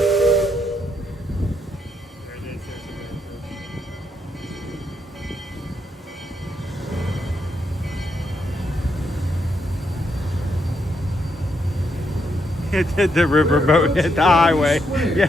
It did the riverboat hit the highway. Yeah,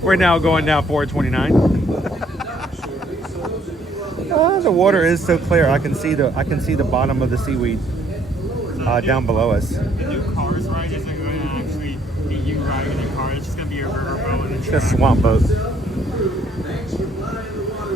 we're now going down 429. The water is so clear. I can see the bottom of the seaweed down below us. The new cars ride isn't going to actually be you driving the car. It's just going to be a riverboat. It's a swamp boat.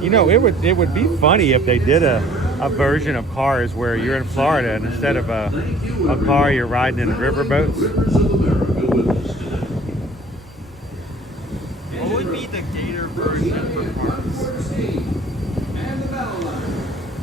You know, it would be funny if they did a version of Cars where you're in Florida and instead of a car, you're riding in riverboats. What would be the gator version for Cars?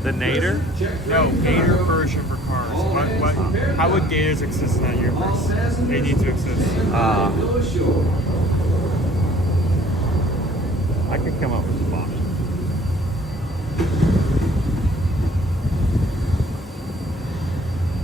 The Nader? No, gator version for Cars. How would gators exist in that universe? They need to exist. I could come up with some options.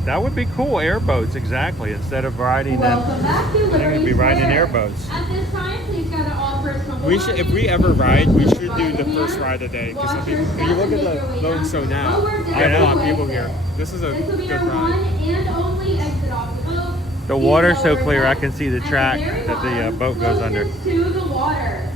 That would be cool, airboats, exactly. Instead of riding Welcome back to they're going to be Liberty riding Square. airboats. At this time, please gather all personal We should, if we ever ride, we should do the first ride of the day. Because if you look at the loading show now, we have a lot of people here. This is a This will be good our one ride. and only exit off the boat. The water's so clear, I can see the track that the boat goes under. Closest to the water.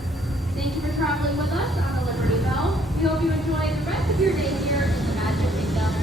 Thank you for traveling with us on the Liberty Bell. We hope you enjoy the rest of your day here in the Magic Kingdom.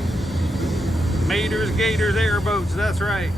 Maters, gators, airboats, that's right.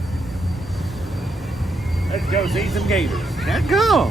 Let's go see some gators. Let's go.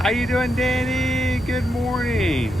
How you doing, Danny? Good morning.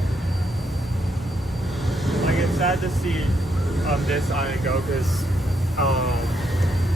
Like, it's sad to see this on and go because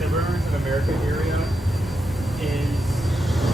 the Rivers in America area is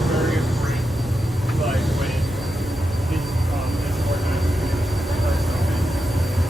very important. Like when this organization starts open.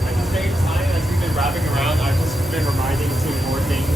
At the same time, as we've been wrapping around, I've just been reminding to more things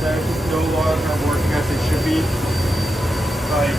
that are just no longer working as they should be. Like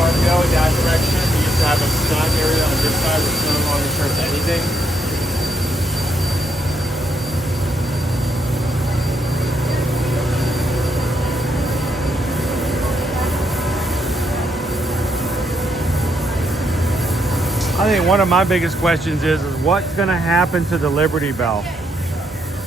our go in that direction, we used to have a snack area on this side which no longer serves anything. I think one of my biggest questions is what's going to happen to the Liberty Bell?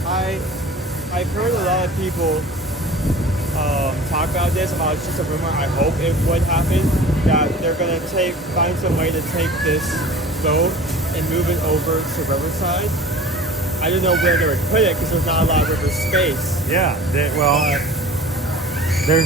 I've heard a lot of people talk about this, about it's just a rumor. I hope it would happen, that they're going to find some way to take this boat and move it over to Riverside. I don't know where they would put it because there's not a lot of river space. Yeah, there's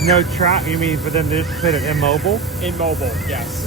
no track. You mean for them to just put it immobile? Immobile, yes.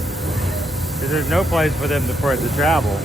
Because there's no place for them for it to travel.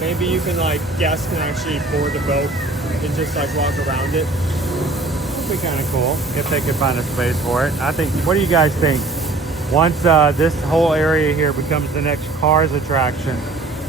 Maybe you can, like, guests can actually board the boat and just, like, walk around it. That'd be kind of cool if they could find a space for it. I think. What do you guys think? Once this whole area here becomes the next Cars attraction,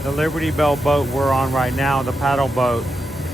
the Liberty Bell boat we're on right now, the paddle boat,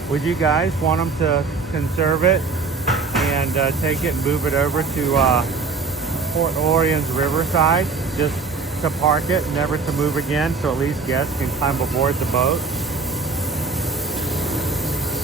would you guys want them to conserve it and take it and move it over to Port Orleans Riverside, just to park it, never to move again, so at least guests can climb aboard the boat?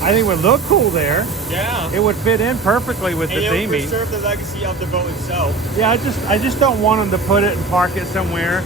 I think it would look cool there. Yeah. It would fit in perfectly with the And it would theming. preserve the legacy of the boat itself. Yeah, I just don't want them to put it and park it somewhere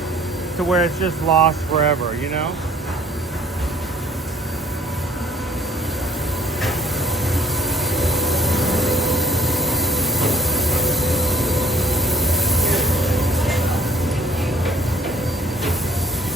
to where it's just lost forever, you know?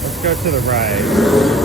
Let's go to the right.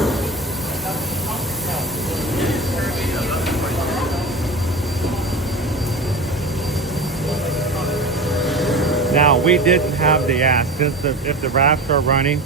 Now, we didn't have the ask. If the rafts are running,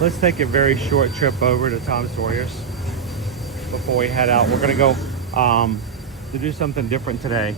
let's take a very short trip over to Tom Sawyer's before we head out. We're going to go to do something different today.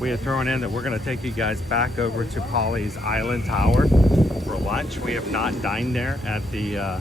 We had thrown in that we're going to take you guys back over to Polly's Island Tower for lunch. We have not dined there at the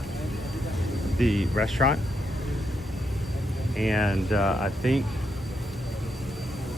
restaurant. And I think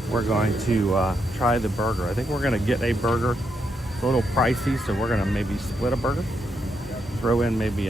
we're going to try the burger. I think we're going to get a burger. It's a little pricey, so we're gonna maybe split a burger, throw in maybe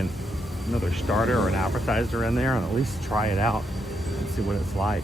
another starter or an appetizer in there, and at least try it out and see what it's like.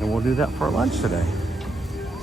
And we'll do that for lunch today.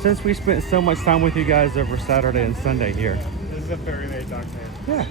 Since we spent so much time with you guys over Saturday and Sunday here. This is a very late dock day. Yeah.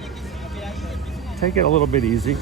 Take it a little bit easy.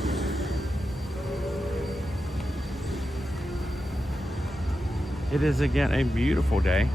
It is again a beautiful day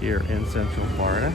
here in Central Florida.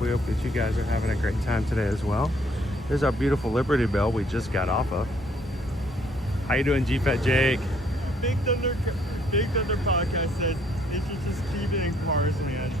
We hope that you guys are having a great time today as well. There's our beautiful Liberty Bell we just got off of. How you doing, G-Fat Jake? Big Thunder podcast says they should just keep it in Cars Land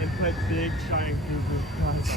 and put big giant Google eyes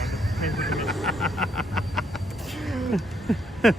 on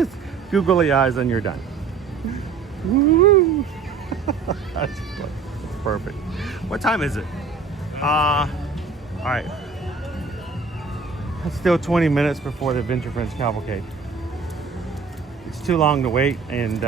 it. Googly eyes and you're done. Woo! That's perfect. What time is it? All right. It's still 20 minutes before the Adventure Friends Cavalcade. It's too long to wait, and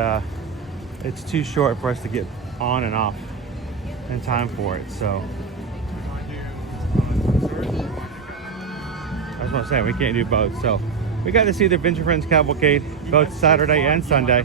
it's too short for us to get on and off in time for it. So that's what I'm saying. We can't do both. So we got to see the Adventure Friends Cavalcade both Saturday and Sunday.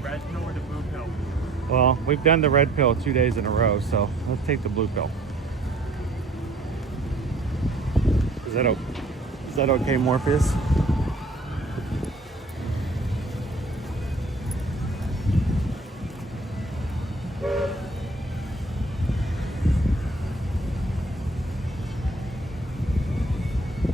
Well, we've done the red pill 2 days in a row, so let's take the blue pill. Is that okay, Morpheus?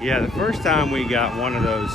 Yeah, the first time we got one of those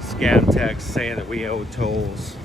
scam texts saying that we owed tolls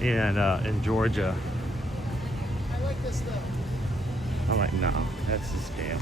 in Georgia. I like this stuff. I'm like, no, that's a scam.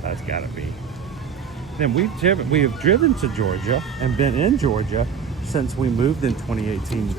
That's gotta be. Then we have driven to Georgia and been in Georgia since we moved in 2018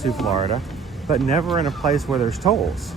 to Florida, but never in a place where there's tolls.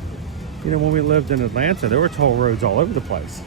You know, when we lived in Atlanta, there were toll roads all over the place.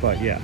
But yeah,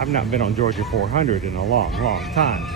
I've not been on Georgia 400 in a long time.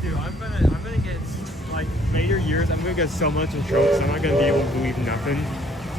Dude, I'm gonna get, like, later years, I'm gonna get so much in trouble because I'm not gonna be able to believe nothing.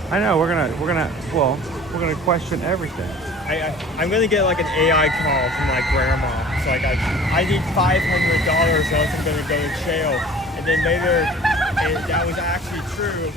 I know, we're gonna question everything. I'm gonna get like an AI call from my grandma. It's like I need $500 else I'm gonna go to jail. And then later, that was actually true,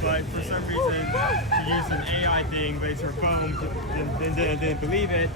but for some reason she used an AI thing, raised her phone, and didn't believe it.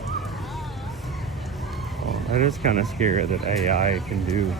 Well, it is kind of scary that AI can do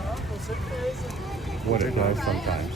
what it does sometimes.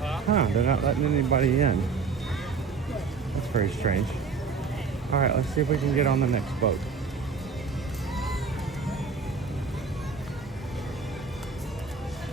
Huh, they're not letting anybody in. That's very strange. All right, let's see if we can get on the next boat.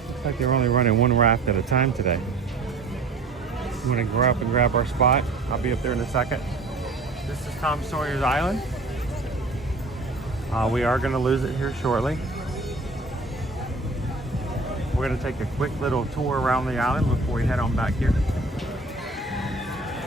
Looks like they're only running one raft at a time today. I'm gonna go up and grab our spot. I'll be up there in a second. This is Tom Sawyer's Island. We are gonna lose it here shortly. We're gonna take a quick little tour around the island before we head on back here.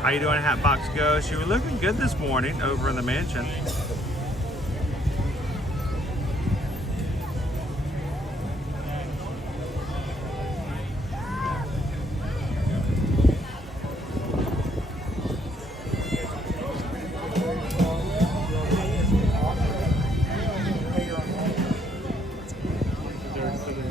How you doing, Hatbox Ghost? You were looking good this morning over in the mansion.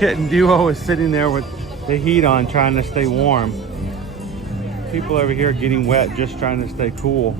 kitten duo is sitting there with the heat on trying to stay warm. People over here getting wet just trying to stay cool.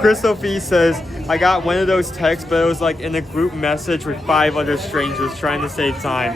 Christophe says, I got one of those texts, but it was like in a group message with 5 other strangers trying to save time.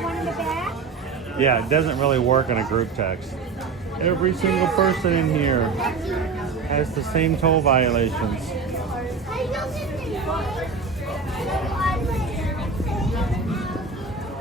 Yeah, it doesn't really work in a group text. Every single person in here has the same toll violations.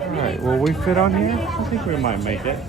Alright, will we fit on here? I think we might make it.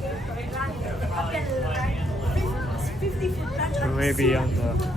Maybe on the...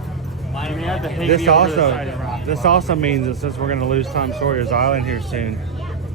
This also means that since we're going to lose Tom Sawyer's Island here soon,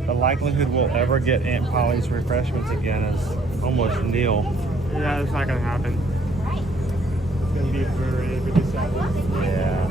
the likelihood we'll ever get Aunt Polly's refreshments again is almost nil. Yeah, it's not going to happen. It's going to be very, really sad. Yeah.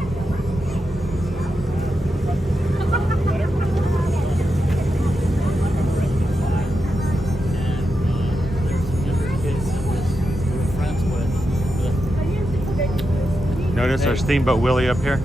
Notice our Steamboat Willie up here.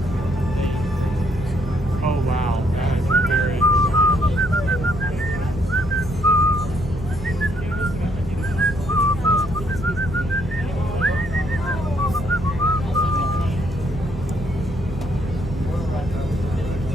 Oh wow, that is very.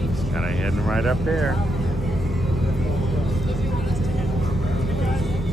It's kind of heading right up there.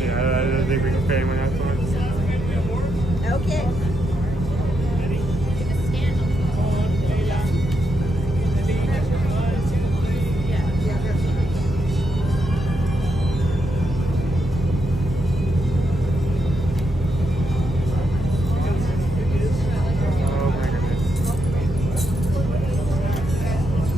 Yeah, I don't think we can pay him when that's on. Okay.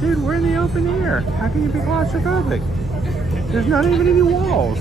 Dude, we're in the open air. How can you be claustrophobic? There's not even any walls.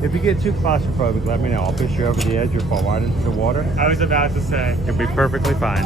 If you get too claustrophobic, let me know. I'll push you over the edge or fall right into the water. I was about to say. You'll be perfectly fine.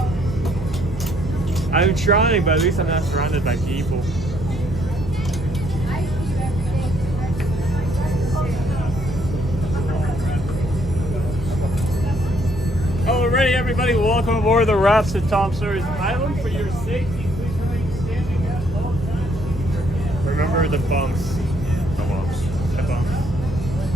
I'm trying, but at least I'm not surrounded by people. Alrighty, everybody, welcome aboard the rafts at Tom Sawyer's Island. For your safety, please remain standing at all times. Remember the bumps. The bumps. The bumps.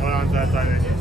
One on that side of you.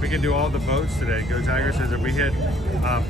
We can do all the boats today. Go Tiger says that we hit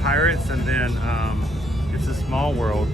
Pirates and then It's a Small World.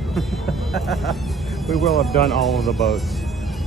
We will have done all of the boats.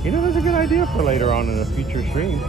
You know, that's a good idea for later on in a future stream.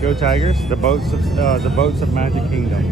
Go Tigers! The boats of Magic Kingdom.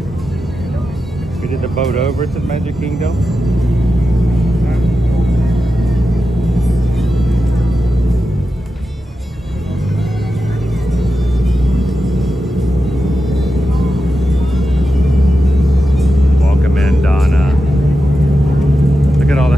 We did the boat over to Magic Kingdom.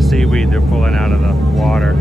Seaweed they're pulling out of the water.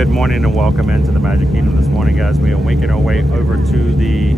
good morning and welcome into the Magic Kingdom this morning, guys. We are making our way over to the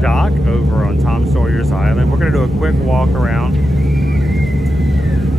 dock over on Tom Sawyer's Island. We're going to do a quick walk around.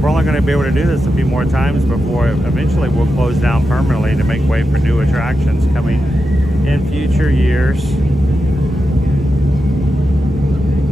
We're only going to be able to do this a few more times before eventually we'll close down permanently to make way for new attractions coming in future years.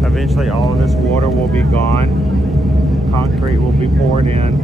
Eventually all of this water will be gone. Concrete will be poured in.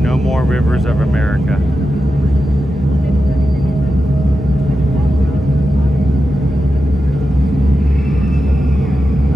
No more rivers of America.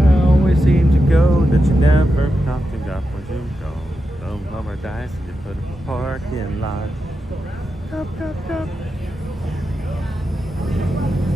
I always seem to go that you never come to God for you go. Don't rubber dice and you put a parking lot. Cup, cup, cup.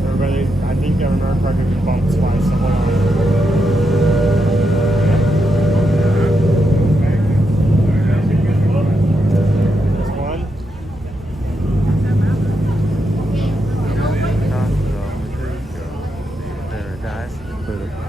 Everybody, I think I remember correctly, we bumped twice, so hold on.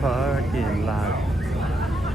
Parking lot.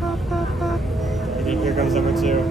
I think here comes number 2.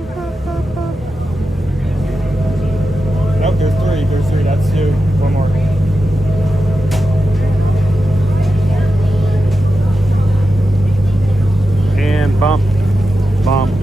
Nope, there's 3. There's 3. That's 2. One more. And bump, bump,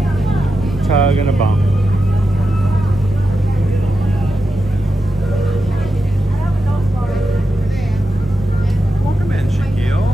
tug and a bump. Welcome in, Shaquille.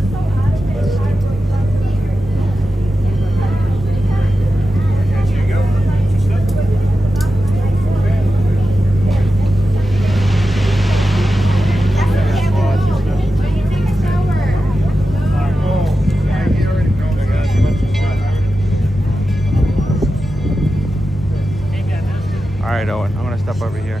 All right, Owen, I'm gonna step over here.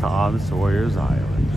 Tom Sawyer's Island.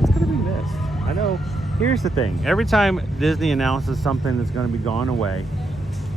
It's gonna be missed. I know. Here's the thing. Every time Disney announces something that's gonna be gone away,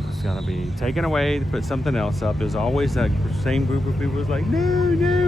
it's gonna be taken away to put something else up, there's always that same group of people who's like, no,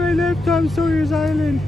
I love Tom Sawyer's Island.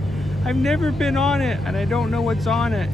I've never been on it and I don't know what's on it,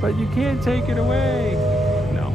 but you can't take it away. No.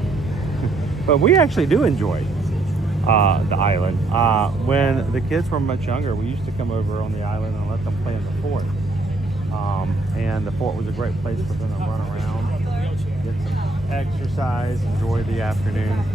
But we actually do enjoy the island. When the kids were much younger, we used to come over on the island and let them play in the fort. And the fort was a great place for them to run around, get some exercise, enjoy the afternoon.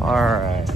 All right.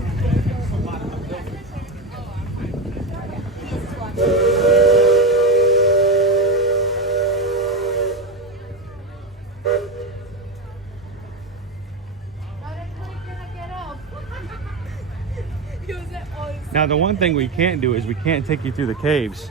Now the one thing we can't do is we can't take you through the caves.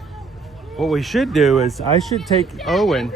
What we should do is I should take Owen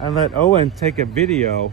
and let Owen take a video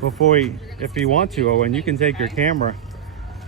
before he, if you want to, Owen, you can take your camera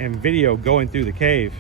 and video going through the cave.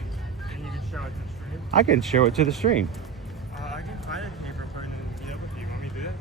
And you can show it to the stream? I can show it to the stream. I can find a camera and put it in the video if you want me to do that.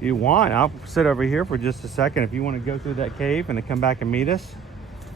You want? I'll sit over here for just a second if you want to go through that cave and then come back and meet us.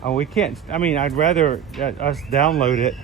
Oh, we can't. I mean, I'd rather us download it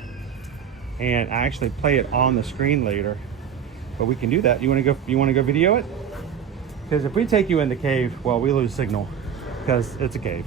and actually play it on the screen later. But we can do that. You want to go? You want to go video it? Because if we take you in the cave, well, we lose signal because it's a cave.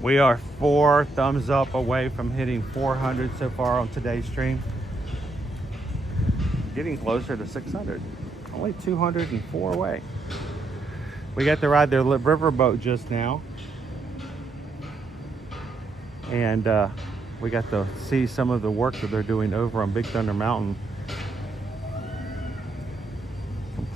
We are 4 thumbs up away from hitting 400 so far on today's stream. Getting closer to 600. Only 204 away. We got to ride their riverboat just now. And we got to see some of the work that they're doing over on Big Thunder Mountain.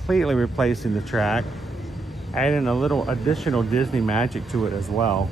completely replacing the track, adding a little additional Disney magic to it as well.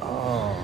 Oh,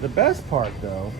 the best part though,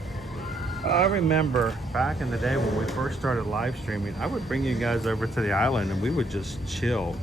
I remember back in the day when we first started live streaming, I would bring you guys over to the island and we would just chill,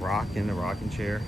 rock in the rocking chair.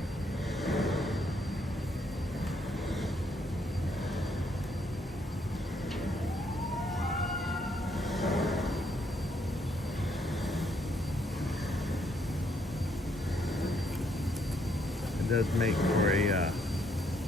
It does make for a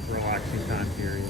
relaxing time period.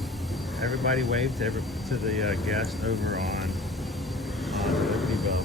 Everybody wave to the guest over on the Liberty Bell.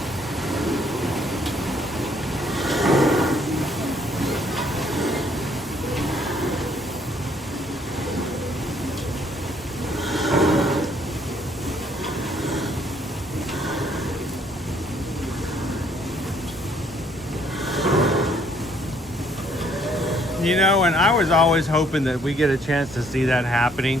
You know, and I was always hoping that we get a chance to see that happening,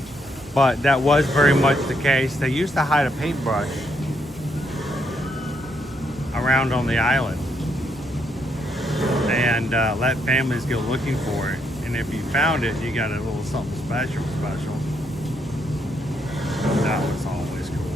but that was very much the case. They used to hide a paintbrush around on the island and let families go looking for it. And if you found it, you got a little something special. That was always cool.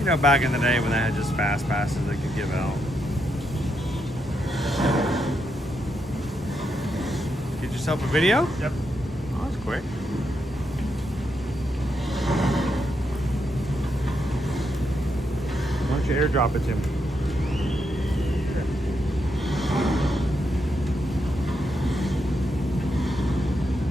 You know, back in the day when they had just fast passes they could give out. Get yourself a video? Yep. Oh, that's quick. Why don't you airdrop it to me?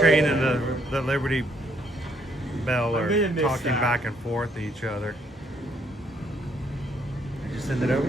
Train and the Liberty Bell are talking back and forth to each other. Did you send it over?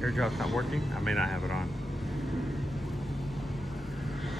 Airdrop's not working? I may not have it on.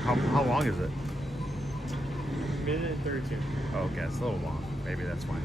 How long is it? Minute and 32. Oh, okay, it's a little long. Maybe that's why.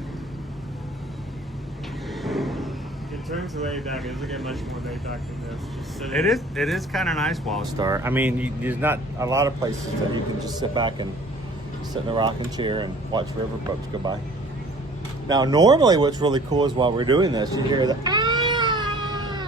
In terms of laid back, it doesn't get much more laid back than this. Just sitting. It is kind of nice while Star. I mean, there's not a lot of places that you can just sit back and sit in a rocking chair and watch river boats go by. Now, normally what's really cool is while we're doing this, you hear the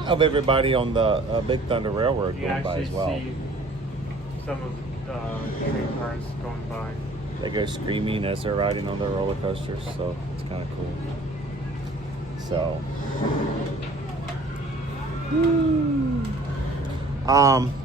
of everybody on the Big Thunder Railroad going by as well. See some of the train cars going by. They go screaming as they're riding on their roller coasters, so it's kind of cool. So,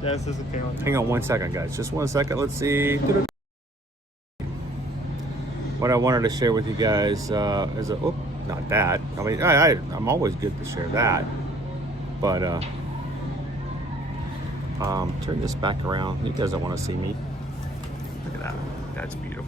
This is a feeling. hang on one second, guys. Just 1 second. Let's see. What I wanted to share with you guys is not that. I mean, I'm always good to share that, but turn this back around. You guys don't want to see me. Look at that. That's beautiful.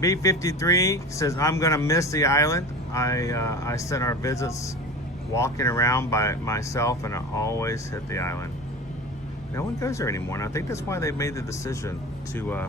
B53 says, I'm gonna miss the island. I spent our visits walking around by myself and I always hit the island. No one goes there anymore, and I think that's why they made the decision to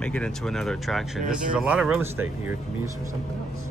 make it into another attraction. Yeah, This is a lot of real estate here. It can be used for something else.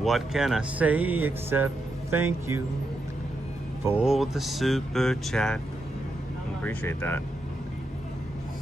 What can I say except thank you for the super chat? I appreciate that.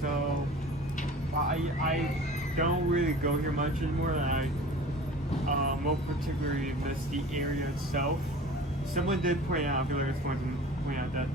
So, I don't really go here much anymore. I won't particularly miss the area itself. Someone did point out, I feel like it's going to point out that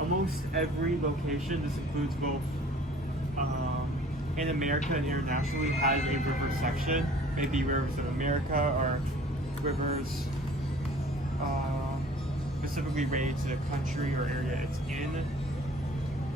almost every location, this includes both in America and internationally, has a river section. Maybe Rivers of America or rivers specifically related to the country or area it's in.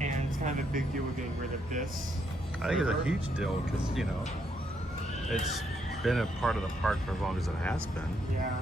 And it's kind of a big deal with getting rid of this. I think it's a huge deal because, you know, it's been a part of the park for as long as it has been. Yeah.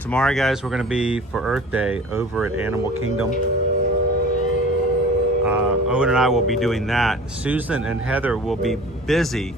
Tomorrow, guys, we're going to be for Earth Day over at Animal Kingdom. Owen and I will be doing that. Susan and Heather will be busy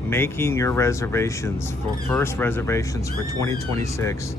making your reservations for first reservations for 2026.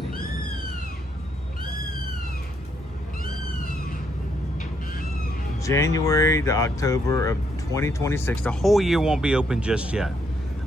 January to October of 2026. The whole year won't be open just yet.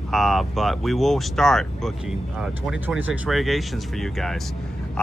But we will start booking 2026 reservations for you guys.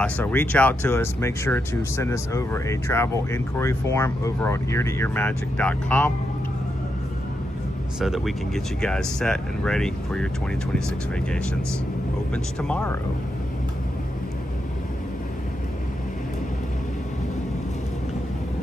So reach out to us. Make sure to send us over a travel inquiry form over on eartoearmagic.com so that we can get you guys set and ready for your 2026 vacations. Opens tomorrow.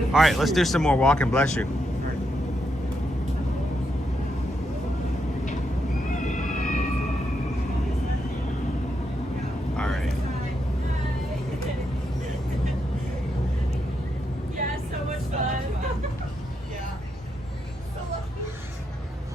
All right, let's do some more walking. Bless you.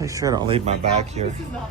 Make sure I don't leave my bag here. Well,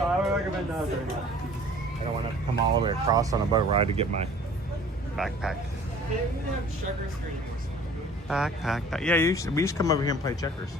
I would recommend not doing that. I don't want to come all the way across on a boat ride to get my backpack. They even have checkers for you. Backpack. Yeah, we used to come over here and play checkers.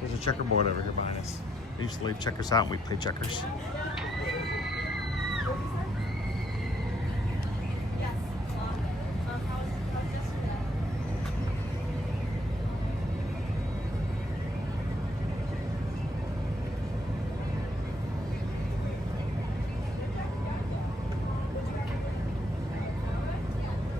There's a checkerboard over here behind us. We used to leave checkers out and we'd play checkers.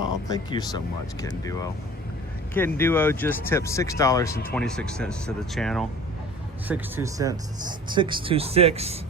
Oh, thank you so much, Kitten Duo. Kitten Duo just tipped $6.26 to the channel. 626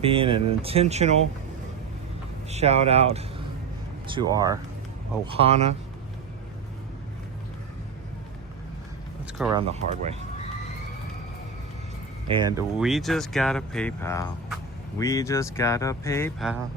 being an intentional shout out to our Ohana. Let's go around the hard way. And we just got a PayPal. We just got a PayPal.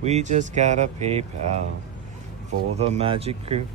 We just got a PayPal for the Magic Crew.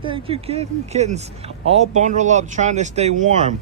Thank you, kittens. All bundled up trying to stay warm.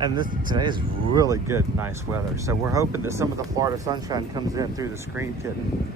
And today is really good, nice weather. So we're hoping that some of the Florida sunshine comes in through the screen, kitten.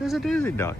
There's a doozy duck.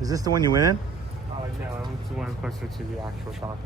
Is this the one you went in? No, I went to the one closer to the actual dock.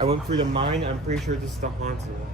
I went through the mine. I'm pretty sure this is the haunted one.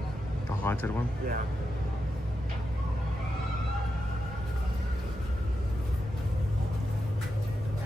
The haunted one? Yeah.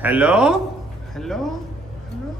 Hello? Hello? Hello?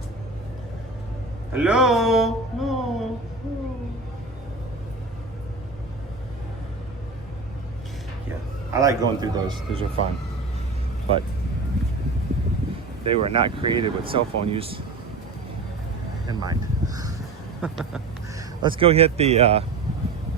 Hello? No. Yeah, I like going through those. Those are fun. But they were not created with cell phone use in mind. Let's go hit the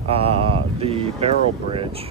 barrel bridge.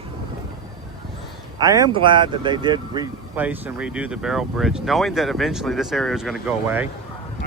I am glad that they did replace and redo the barrel bridge, knowing that eventually this area is going to go away.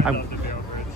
I love the barrel bridge.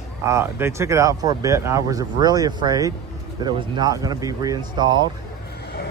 They took it out for a bit, and I was really afraid that it was not going to be reinstalled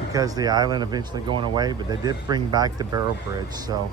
because the island eventually going away, but they did bring back the barrel bridge. So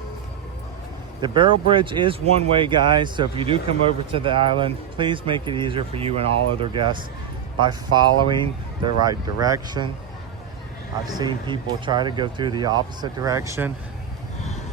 The barrel bridge is one way, guys, so if you do come over to the island, please make it easier for you and all other guests by following the right direction. I've seen people try to go through the opposite direction,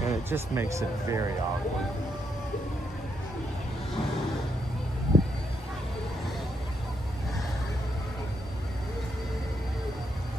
and it just makes it very awkward.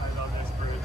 I love this bridge.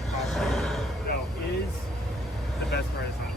No, it is the best part of the summer.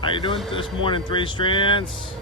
How you doing this morning, Three Strands?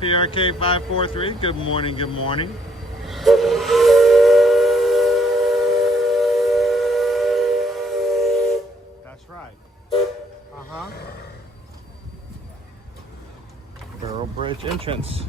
PRK 543, good morning, good morning. That's right. Uh-huh. Barrel Bridge entrance.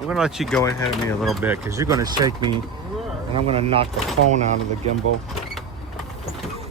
I'm gonna let you go ahead of me a little bit because you're gonna shake me and I'm gonna knock the phone out of the gimbal.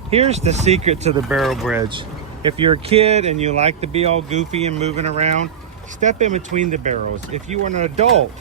Here's the secret to the barrel bridge. If you're a kid and you like to be all goofy and moving around, step in between the barrels. If you are an adult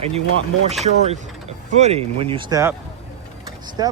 and you want more sure footing when you step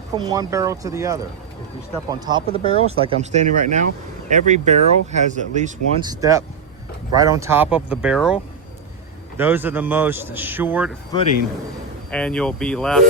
from one barrel to the other. If you step on top of the barrels, like I'm standing right now, every barrel has at least one step right on top of the barrel. Those are the most short footing, and you'll be left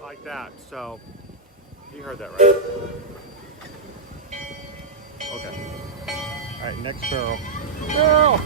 like that. So you heard that right. Okay. All right, next barrel. Barrel!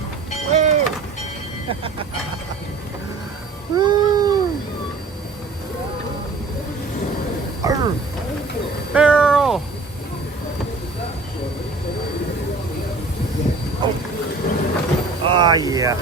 Woo! Woo! Arr! Barrel! Oh, yeah.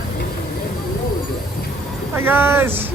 Hi, guys.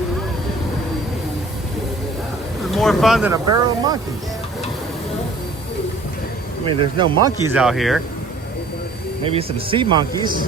This is more fun than a barrel of monkeys. I mean, there's no monkeys out here. Maybe some sea monkeys.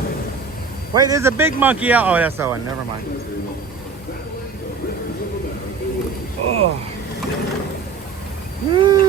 Wait, there's a big monkey out. Oh, that's Owen. Never mind. Oh. Woo.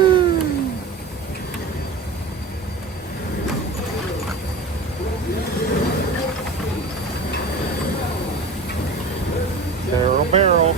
Barrel, barrel.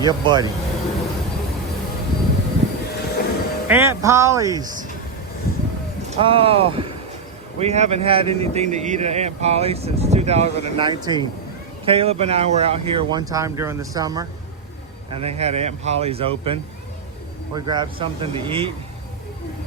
Yeah, buddy. Aunt Polly's. Oh, we haven't had anything to eat at Aunt Polly's since 2019. Caleb and I were out here one time during the summer, and they had Aunt Polly's open. We grabbed something to eat,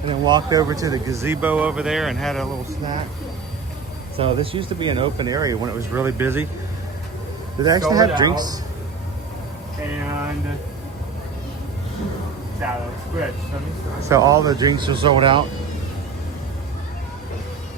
and then walked over to the gazebo over there and had a little snack. So this used to be an open area when it was really busy. Did they actually have drinks? And salad, squid. So all the drinks are sold out?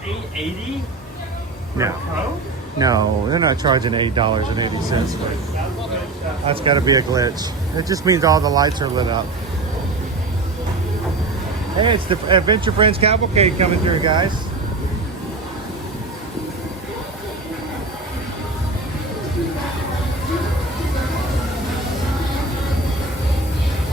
$8.80? No. No, they're not charging $8.80. That's got to be a glitch. It just means all the lights are lit up. Hey, it's the Adventure Friends Cavalcade coming through, guys.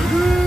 Salut!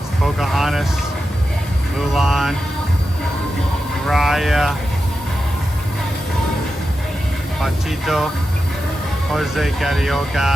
It's Pocahontas, Mulan, Raya, Panchito, Jose Carioca.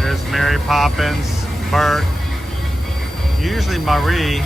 There's Mary Poppins, Bert, usually Marie,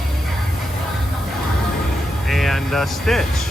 and Stitch.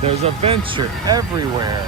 There's adventure everywhere.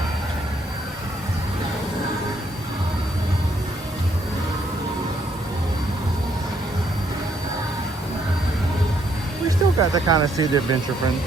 We still got to kind of see the Adventure Friends.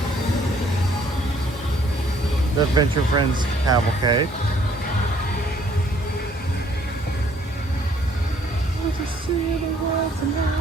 The Adventure Friends cavalcade. Let's just see the world tonight.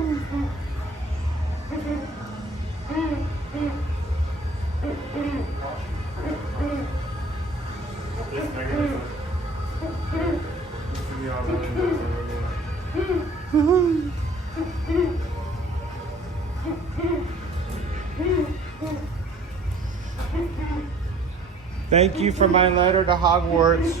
Thank you for my letter to Hogwarts.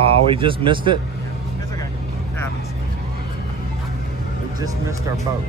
Oh, we just missed it? It's okay. It happens. We just missed our boat.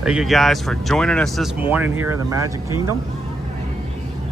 Thank you guys for joining us this morning here in the Magic Kingdom.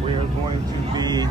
We are going to be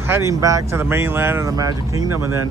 heading back to the mainland of the Magic Kingdom, and then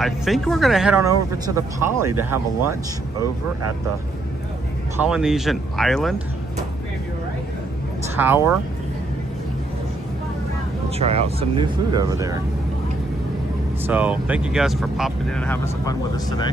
I think we're going to head on over to the Poly to have a lunch over at the Polynesian Island Tower. Try out some new food over there. So thank you guys for popping in and having some fun with us today.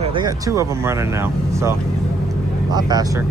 Yeah, they got two of them running now, so a lot faster.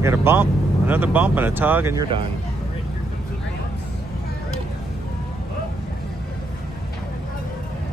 Get a bump, another bump, and a tug, and you're done.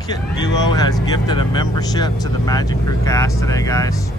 Kit Duo has gifted a membership to the Magic Crew cast today, guys.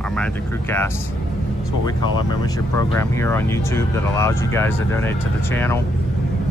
Our Magic Crew cast. It's what we call our membership program here on YouTube that allows you guys to donate to the channel,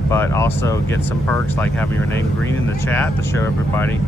but also get some perks like having your name green in the chat to show everybody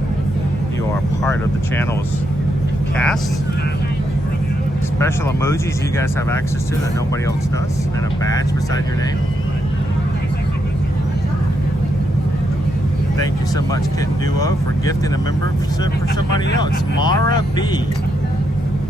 you are part of the channel's cast. Special emojis you guys have access to that nobody else does, and a badge beside your name. Thank you so much, Kit Duo, for gifting a membership for somebody else. Mara B.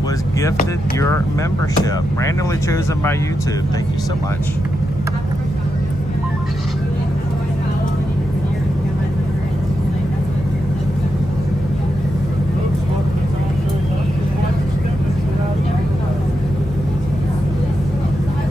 was gifted your membership, randomly chosen by YouTube. Thank you so much.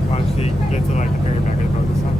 Once we get to like the very back of the boat this time.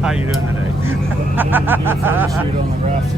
How you doing today? Shoot on the raft.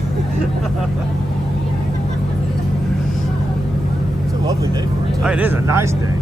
It's a lovely day for it. Oh, it is a nice day.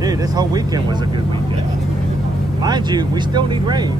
Dude, this whole weekend was a good weekend. Mind you, we still need rain.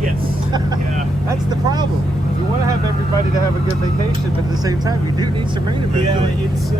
Yes. Yeah. That's the problem. We want to have everybody to have a good vacation, but at the same time, you do need some rain eventually. Yeah, it's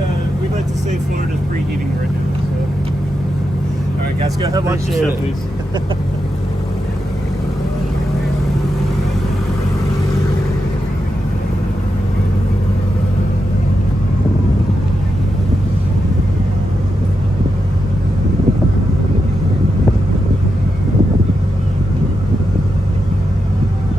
we'd like to say Florida's preheating right now. So. All right, guys, go ahead, watch your step, please.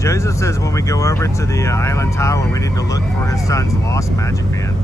Joseph says when we go over to the Island Tower, we need to look for his son's lost magic band.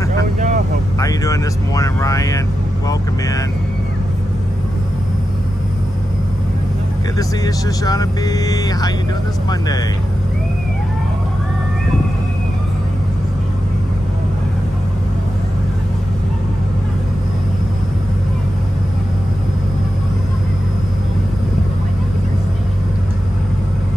Oh no! How you doing this morning, Ryan? Welcome in. Good to see you, Shoshana B. How you doing this Monday?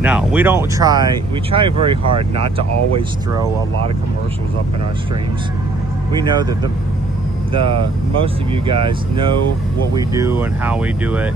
Now, we try very hard not to always throw a lot of commercials up in our streams. We know that the most of you guys know what we do and how we do it.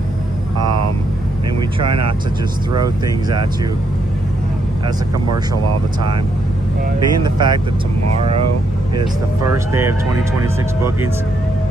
And we try not to just throw things at you as a commercial all the time. Being the fact that tomorrow is the first day of 2026 bookings,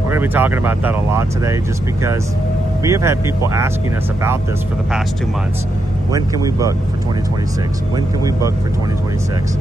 we're going to be talking about that a lot today, just because we have had people asking us about this for the past 2 months. When can we book for 2026? When can we book for 2026?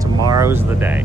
Tomorrow's the day.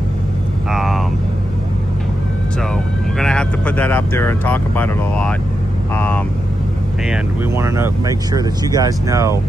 So we're gonna have to put that up there and talk about it a lot. And we want to make sure that you guys know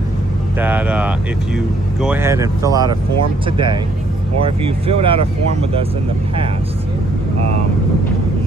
that if you go ahead and fill out a form today, or if you filled out a form with us in the past,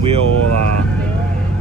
we'll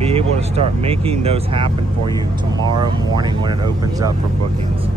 be able to start making those happen for you tomorrow morning when it opens up for bookings.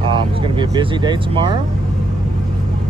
It's going to be a busy day tomorrow,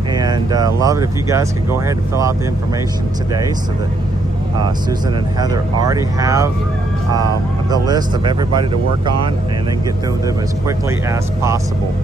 and love it if you guys could go ahead and fill out the information today, so that Susan and Heather already have the list of everybody to work on, and then get through them as quickly as possible.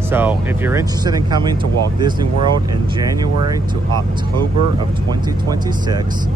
So if you're interested in coming to Walt Disney World in January to October of 2026,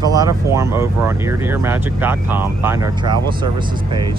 fill out a form over on eartoearmagic.com, find our travel services page,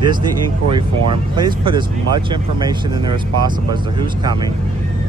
Disney inquiry form. Please put as much information in there as possible as to who's coming.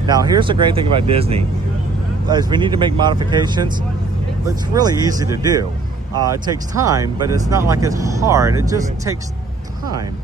Now, here's the great thing about Disney, is we need to make modifications, but it's really easy to do. It takes time, but it's not like it's hard. It just takes time.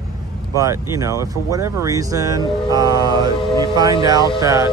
But, you know, if for whatever reason you find out that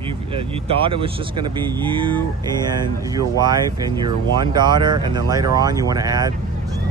you thought it was just going to be you and your wife and your one daughter, and then later on you want to add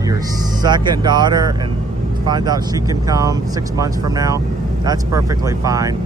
your second daughter and find out she can come 6 months from now, that's perfectly fine.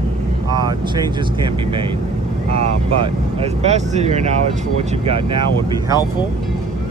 Changes can be made. But as best of your knowledge for what you've got now would be helpful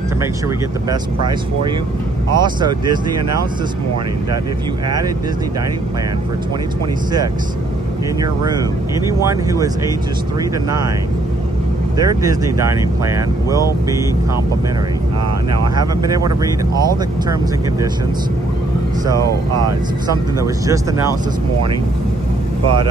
to make sure we get the best price for you. Also, Disney announced this morning that if you added Disney dining plan for 2026 in your room, anyone who is ages 3 to 9, their Disney dining plan will be complimentary. Now, I haven't been able to read all the terms and conditions, so it's something that was just announced this morning. But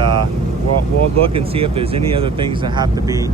we'll look and see if there's any other things that have to be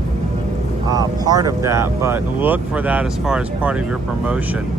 part of that. But look for that as far as part of your promotion.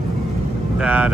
That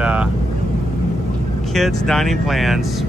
kids dining plans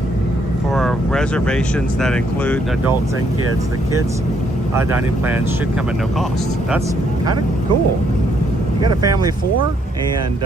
for reservations that include adults and kids. The kids dining plans should come at no cost. That's kind of cool. You got a family of 4, and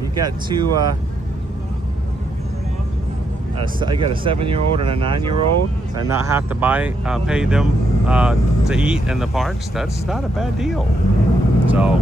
you got two. You got a 7-year-old and a 9-year-old, and not have to pay them to eat in the parks. That's not a bad deal. So,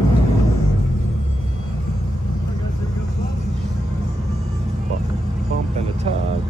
bump and a tug.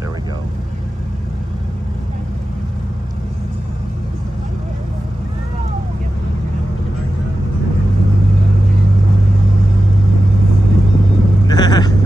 There we go.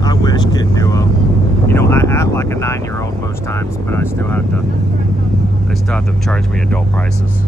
I wish Kid Duo. You know, I act like a 9-year-old most times, but I still have to. They still have to charge me adult prices.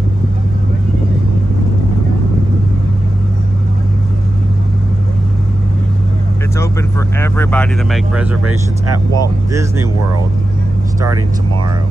It's open for everybody to make reservations at Walt Disney World starting tomorrow.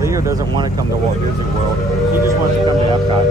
Leo doesn't want to come to Walt Disney World. She just wants to come to Epcot.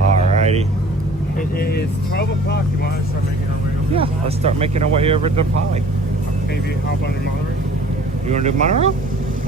Alrighty. It's 12 o'clock. You want to start making our way over? Yeah, let's start making our way over to the Poly. Maybe hop on the monorail? You want to do monorail?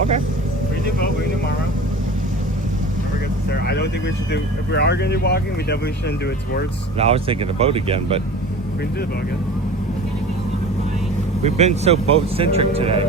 Okay. We can do both. We can do monorail. Never get to there. I don't think we should do. If we are going to do walking, we definitely shouldn't do it towards. No, I was thinking the boat again, but we can do the boat again. We've been so boat-centric today.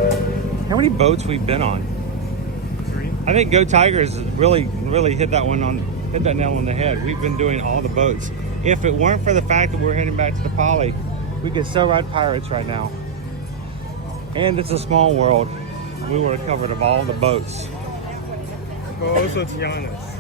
How many boats we've been on? 3. I think Go Tigers really hit that nail on the head. We've been doing all the boats. If it weren't for the fact that we're heading back to the Poly, we could so ride pirates right now. And it's a small world. We would have covered of all the boats. Well, also Tiana's.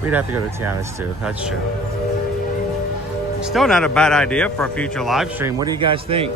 We'd have to go to Tiana's too. That's true. Still not a bad idea for a future live stream. What do you guys think?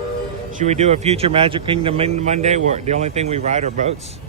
Should we do a future Magic Kingdom Monday where the only thing we ride are boats?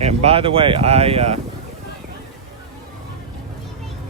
And by the way, I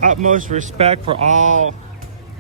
utmost respect for all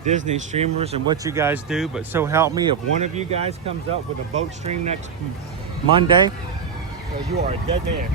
Disney streamers and what you guys do, but so help me, if one of you guys comes up with a boat stream next Monday, you are a dead man.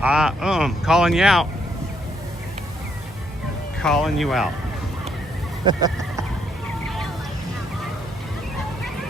Calling you out. Calling you out.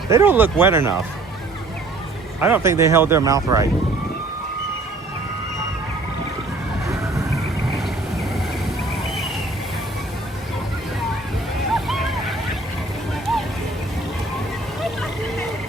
They don't look wet enough. I don't think they held their mouth right.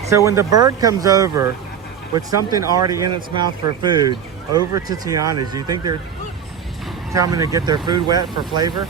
So when the bird comes over with something already in its mouth for food over to Tiana's, do you think they're coming to get their food wet for flavor?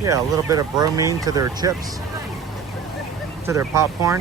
Yeah, a little bit of bromine to their chips, to their popcorn.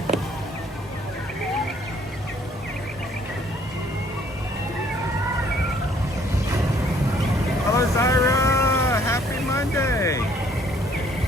Hello, Zyra. Happy Monday.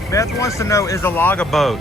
Beth wants to know, is a log a boat?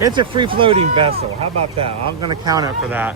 It's a free-floating vessel. How about that? I'm going to count it for that.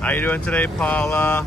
How you doing today, Paula?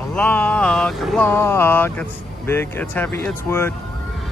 A log, it's big, it's heavy, it's wood.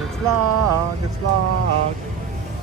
It's log.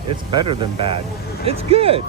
It's better than bad. It's good.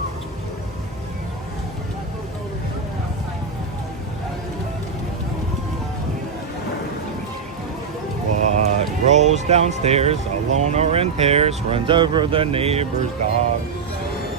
What rolls downstairs, alone or in pairs, runs over the neighbor's dog.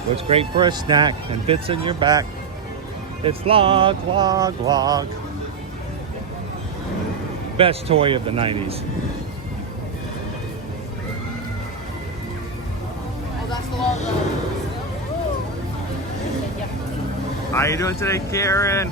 What's great for a snack and fits in your back? It's log, log, log. Best toy of the 90s. Oh, that's the logo. How you doing today, Karen?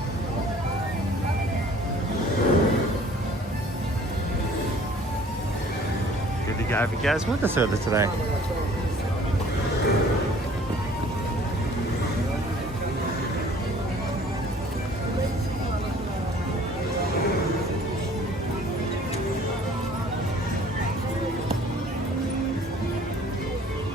Good to have you guys with us today.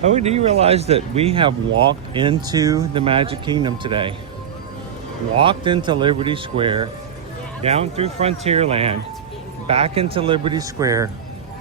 Oh, do you realize that we have walked into the Magic Kingdom today? Walked into Liberty Square, down through Frontierland, back into Liberty Square,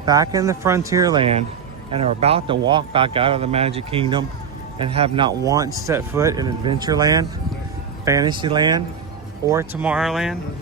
back into Frontierland, and are about to walk back out of the Magic Kingdom and have not once set foot in Adventureland, Fantasyland, or Tomorrowland.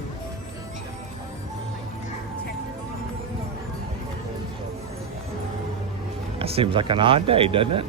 That seems like an odd day, doesn't it?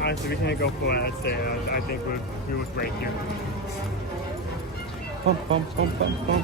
Honestly, we can't go full out today. I think we look great here. Bum, bum, bum, bum, bum.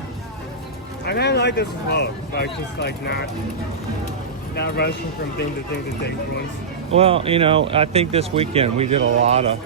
I kind of like this as well. Like, just like not rushing from thing to thing to thing, boys. Well, you know, I think this weekend we did a lot of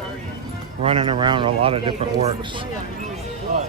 running around a lot of different works.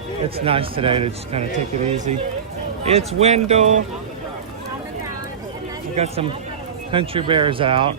It's nice today to just kind of take it easy. It's Wendell. We got some country bears out.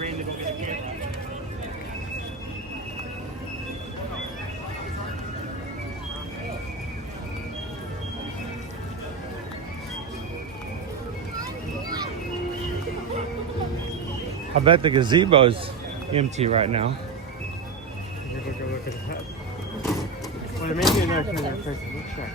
I bet the gazebo's empty right now.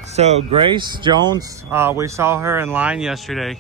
So Grace Jones, we saw her in line yesterday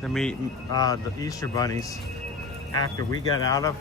to meet the Easter bunnies. After we got out of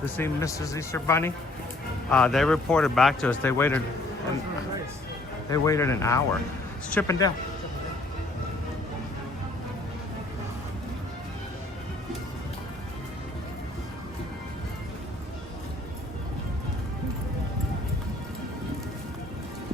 to see Mrs. Easter Bunny, they reported back to us. They waited an hour. It's Chip and Dale.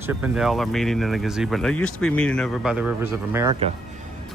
Chip and Dale are meeting in the gazebo. They used to be meeting over by the Rivers of America,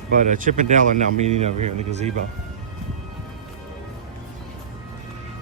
but Chip and Dale are now meeting over here in the gazebo.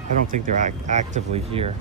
I don't think they're actively here.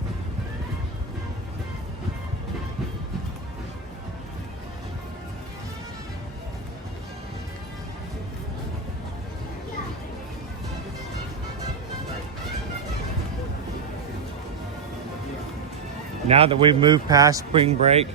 Now that we've moved past spring break,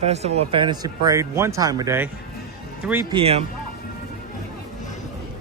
Festival of Fantasy Parade, one time a day, 3 p.m.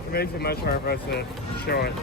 It makes it much harder for us to show it.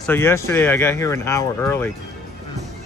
So yesterday I got here an hour early.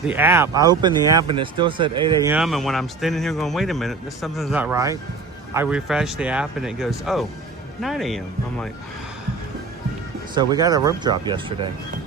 The app, I opened the app and it still said 8 a.m. and when I'm standing here going, wait a minute, something's not right. I refresh the app and it goes, oh, 9 a.m. I'm like, so we got a rope drop yesterday. Come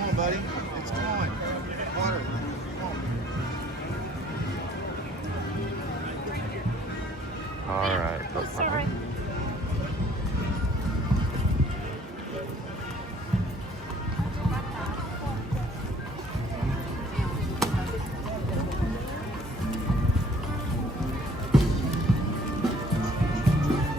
on, buddy. It's going. Water. All right. Oh, sorry.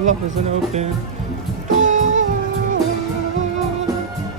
Love isn't open.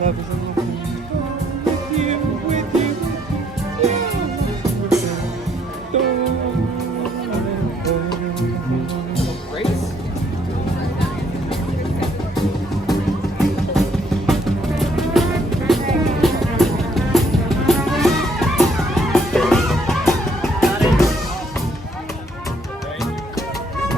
Love isn't open. With you, with you.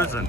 frozen.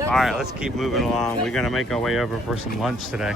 All right, let's keep moving along. We're gonna make our way over for some lunch today.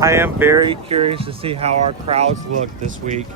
I am very curious to see how our crowds look this week.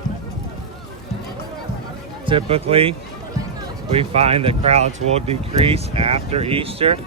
Typically, we find that crowds will decrease after Easter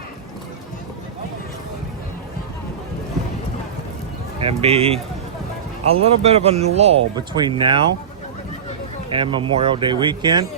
and be a little bit of a lull between now and Memorial Day weekend,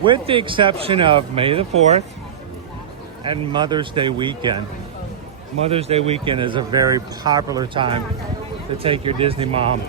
with the exception of May the 4th and Mother's Day weekend. Mother's Day weekend is a very popular time to take your Disney mom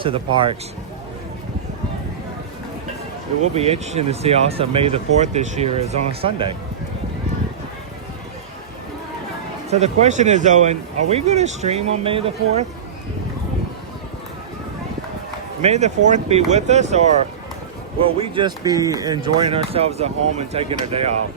to the parks. It will be interesting to see also May the 4th this year is on a Sunday. So the question is, Owen, are we going to stream on May the 4th? May the 4th be with us, or will we just be enjoying ourselves at home and taking a day off?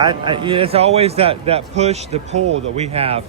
It's always that push, the pull that we have.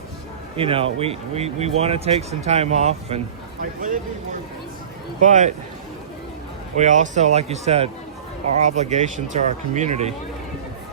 You know, we want to take some time off, and but we also, like you said, our obligation to our community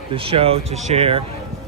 to show, to share,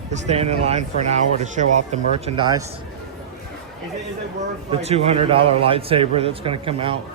to stand in line for an hour to show off the merchandise. Is it worth the $200 lightsaber that's going to come out.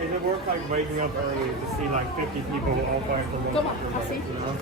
Is it worth like waking up early to see like 50 people all fight for one? Come on, I'll see. You know?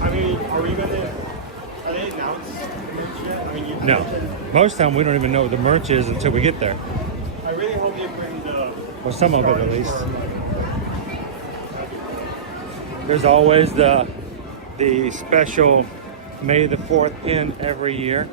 I mean, are they announced merch yet? I mean, No. Most of the time we don't even know what the merch is until we get there. I really hope they bring the... Well, some of it at least. There's always the special May the 4th pin every year.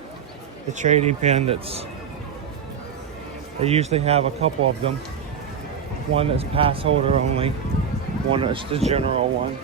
The trading pin they usually have a couple of them. One that's pass holder only. One that's the general one.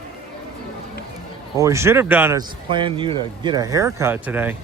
What we should have done is plan you to get a haircut today.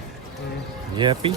Yippee.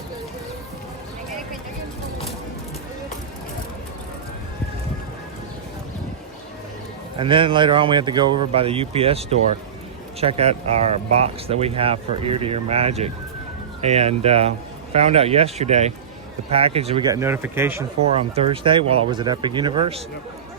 And then later on we have to go over by the UPS store, check out our box that we have for Ear to Ear Magic. And found out yesterday the package that we got notification for on Thursday while I was at Epic Universe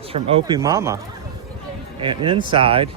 is from Opie Mama. And inside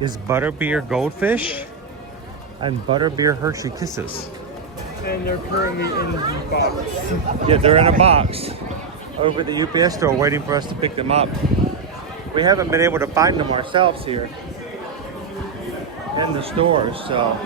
is Butterbeer Goldfish and Butterbeer Hershey Kisses. And they're currently in the box. Yeah, they're in a box over at the UPS store waiting for us to pick them up. We haven't been able to find them ourselves here in the stores, so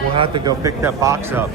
we'll have to go pick that box up.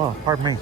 Oh, pardon me.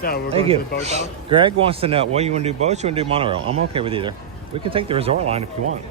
So we're Thank going you. to the boat down? Greg wants to know, what you want to do, boats or you want to do monorail? I'm okay with either. We can take the resort line if you want.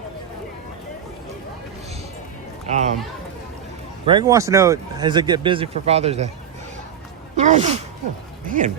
Greg wants to know, does it get busy for Father's Day? Oh, man.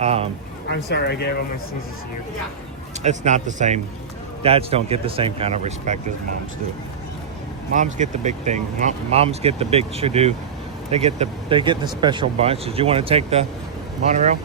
I'm sorry, I gave all my scissors here. It's not the same. Dads don't get the same kind of respect as moms do. Moms get the big thing. Moms get the big to-do. They get the special bunch. Did you want to take the monorail?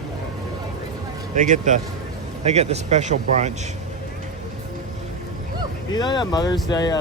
They get the special brunch. You know that Mother's Day,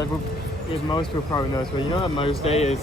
most people probably know this, but you know that Mother's Day is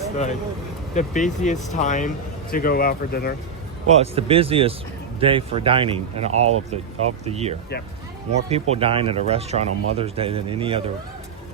the busiest time to go out for dinner? Well, it's the busiest day for dining in all of the year. Yep. More people dine at a restaurant on Mother's Day than any other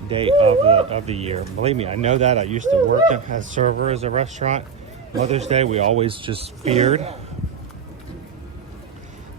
day of the year. Believe me, I know that. I used to work as a server as a restaurant. Mother's Day, we always just feared. A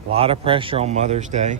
lot of pressure on Mother's Day.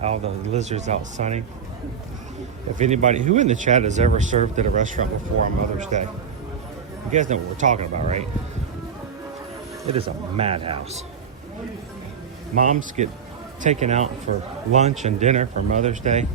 All the lizards out sunning. If anybody, who in the chat has ever served at a restaurant before on Mother's Day? You guys know what we're talking about, right? It is a madhouse. Moms get taken out for lunch and dinner for Mother's Day.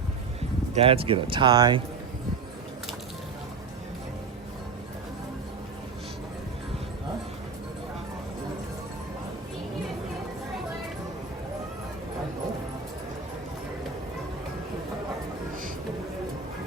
Dads get a tie.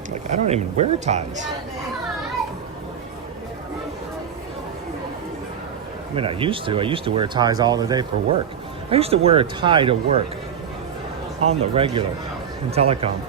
Like, I don't even wear ties. I mean, I used to wear ties all the day for work. I used to wear a tie to work on the regular in telecom.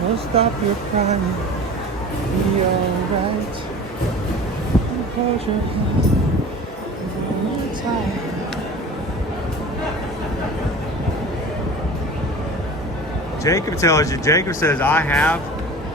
Don't stop your crying. Be alright. Close your eyes. One time. Jacob tells you, Jacob says, I have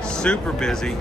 super busy.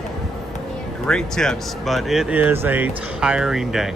Great tips, but it is a tiring day.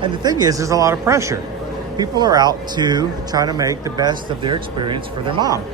And the thing is, there's a lot of pressure. People are out to try to make the best of their experience for their mom.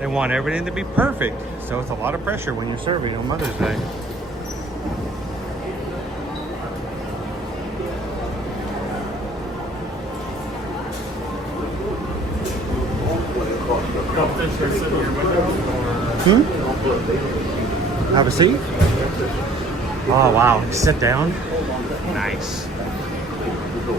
They want everything to be perfect. So it's a lot of pressure when you're serving on Mother's Day. Have a seat? Oh wow, sit down. Nice.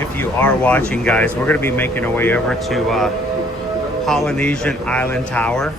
If you are watching, guys, we're going to be making our way over to Polynesian Island Tower.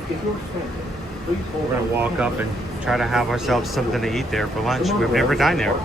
We're going to walk up and try to have ourselves something to eat there for lunch. We've never dined there.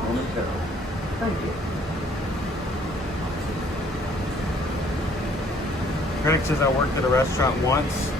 Craig says I worked at a restaurant once,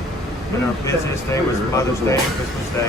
and our busiest day was Mother's Day and Christmas Day.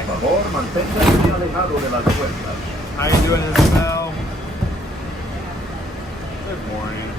How you doing, Isabel? Good morning.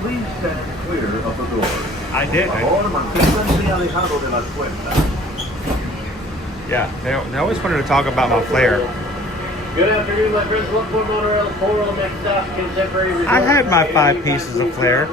Please stand clear of the door. I did. Yeah, they always wanted to talk about my flair. Good afternoon, my friends. Lookport Monorail 4 on next stop, Contemporary Resort. I had my 5 pieces of flair.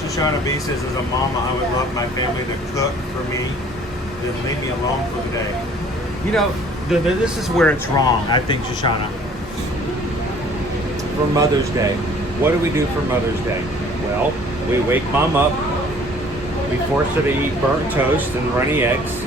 Shoshana B says, as a mama, I would love my family to cook for me, then leave me alone for the day. You know, this is where it's wrong, I think, Shoshana. For Mother's Day, what do we do for Mother's Day? Well, we wake Mom up, we force her to eat burnt toast and runny eggs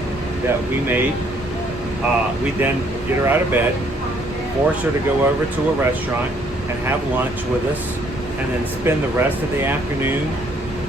that we made. We then get her out of bed, force her to go over to a restaurant and have lunch with us, and then spend the rest of the afternoon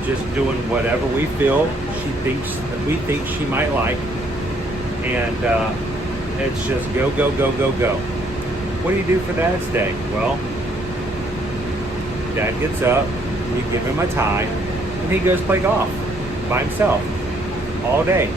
just doing whatever we feel we think she might like. And it's just go, go, go, go, go. What do you do for Dad's Day? Well, Dad gets up, we give him a tie, and he goes play golf by himself all day.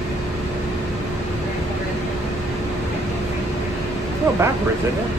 It's a little backwards, isn't it?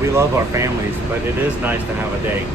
We love our families, but it is nice to have a day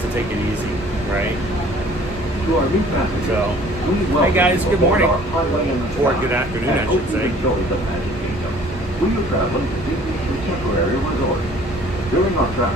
to take it easy, right? So, hey guys, good morning. Or good afternoon, I should say.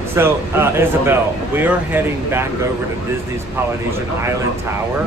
So, Isabel, we are heading back over to Disney's Polynesian Island Tower.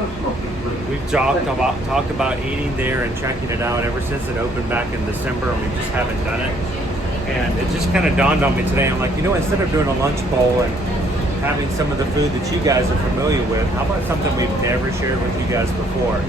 We've talked about eating there and checking it out ever since it opened back in December, and we just haven't done it. And it just kind of dawned on me today. I'm like, you know, instead of doing a lunch bowl and having some of the food that you guys are familiar with, how about something we've never shared with you guys before?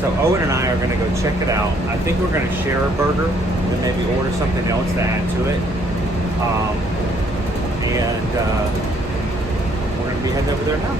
So Owen and I are going to go check it out. I think we're going to share a burger and maybe order something else to add to it. We're going to be heading over there now.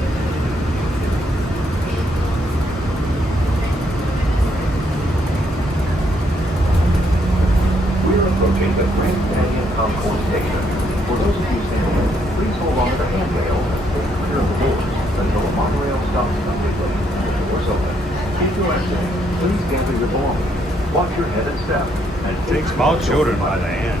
station. For those of you standing, please hold on to the handrail and stay clear of the doors until the monorail stops completely and the doors open. If you are saying, please gather your belongings, watch your head and step, and Take small children by the hand.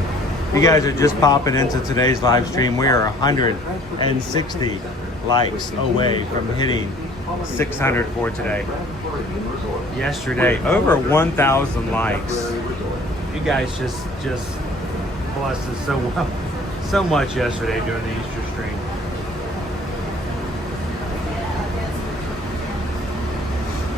You guys are just popping into today's live stream. We are 160 likes away from hitting 600 for today. Yesterday, over 1,000 likes. You guys just blessed us so much yesterday during the Easter stream.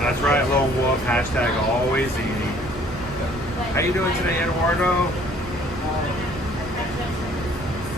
That's right, Lone Wolf. Hashtag always easy. How you doing today, Eduardo?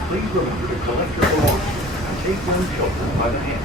please remember to collect your belongings and take young children by the hand.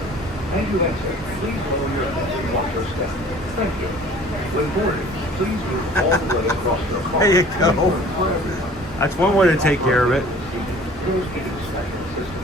As you exit, please lower your head and watch your step. Thank you. When boarding, please move all the way across your car. There you go. That's one way to take care of it.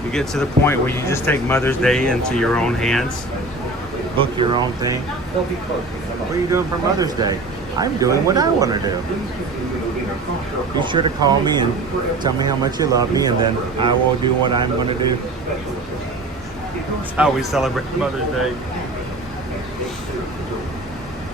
You get to the point where you just take Mother's Day into your own hands, book your own thing. What are you doing for Mother's Day? I'm doing what I want to do. Be sure to call me and tell me how much you love me, and then I will do what I'm going to do. That's how we celebrate Mother's Day.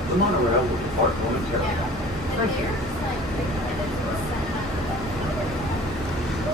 The monorail will depart momentarily. Thank you.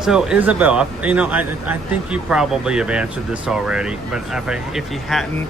So Isabel, you know, I think you probably have answered this already, but if you hadn't,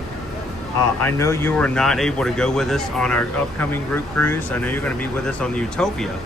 I know you were not able to go with us on our upcoming group cruise. I know you're going to be with us on the Utopia.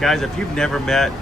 Guys, if you've never met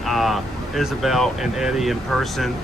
Isabel and Eddie in person,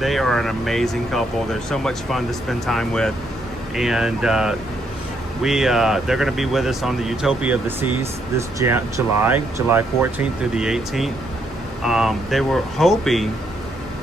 they are an amazing couple. They're so much fun to spend time with, and they're going to be with us on the Utopia of the Seas this July 14th through the 18th. They were hoping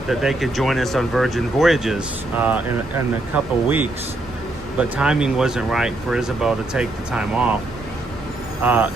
that they could join us on Virgin Voyages in a couple weeks, but timing wasn't right for Isabel to take the time off.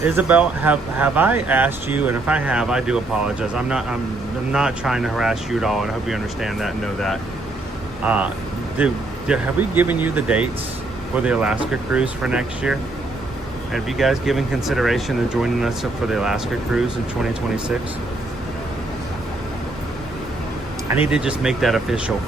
Isabel, have I asked you? And if I have, I do apologize. I'm not trying to harass you at all, and I hope you understand that and know that. Have we given you the dates for the Alaska cruise for next year? Have you guys given consideration to joining us for the Alaska cruise in 2026? I need to just make that official,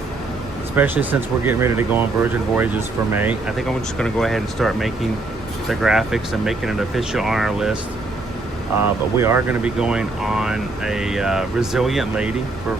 especially since we're getting ready to go on Virgin Voyages for May. I think I'm just going to go ahead and start making the graphics and making it official on our list. But we are going to be going on a Resilient Lady for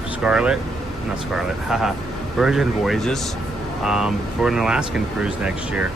Virgin Voyages for an Alaskan cruise next year.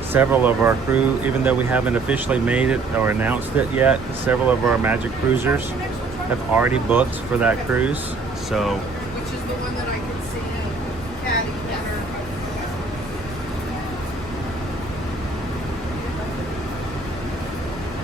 Several of our crew, even though we haven't officially made it or announced it yet, several of our Magic Cruisers have already booked for that cruise. So. Which is the one that I can see in Caddy better.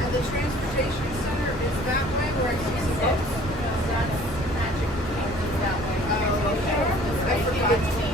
And the transportation center is that way where I see some boats? That's Magic Kingdom that way. Oh, okay.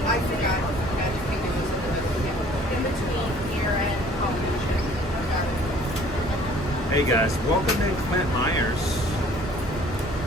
I forgot. Magic Kingdom is in between here and College. Hey guys, welcome in Clint Myers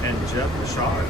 and Jeff Bouchard.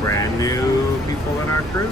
Brand new people in our crew.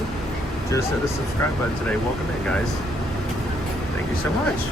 Just hit the subscribe button today. Welcome in, guys. Thank you so much.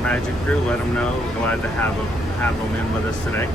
Magic crew, let them know. Glad to have them in with us today.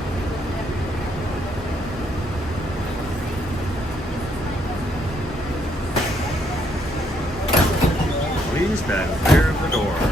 Please stand clear of the doors.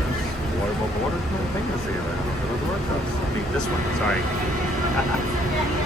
This one, sorry.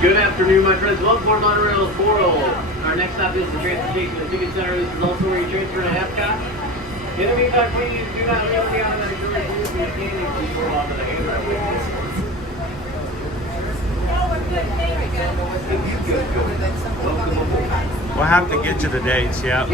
Good afternoon, my friends. Welcome to Monorail Portal. Our next stop is the Transportation and Ticket Center. This is also where you transfer to Epcot. In the meantime, please do not leave the automatic doors. Please be standing. Please hold on to the handrail. We'll have to get to the dates, yeah.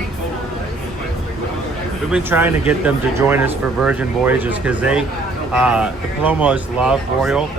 We've been trying to get them to join us for Virgin Voyages because the Palomos love Royal,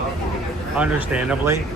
understandably,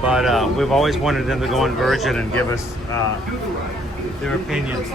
but we've always wanted them to go on Virgin and give us their opinions.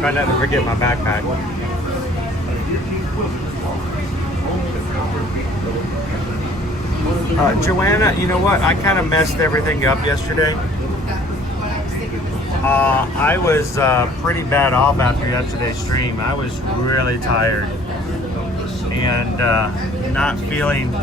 Try not to forget my backpack. Joanna, you know what? I kind of messed everything up yesterday. I was pretty bad off after yesterday's stream. I was really tired and not feeling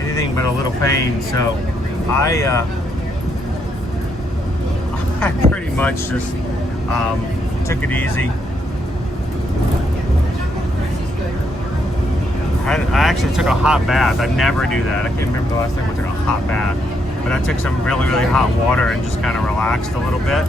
anything but a little pain. So I pretty much just took it easy. I actually took a hot bath. I never do that. I can't remember the last time I took a hot bath. But I took some really, really hot water and just kind of relaxed a little bit.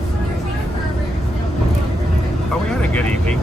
But we had a good evening.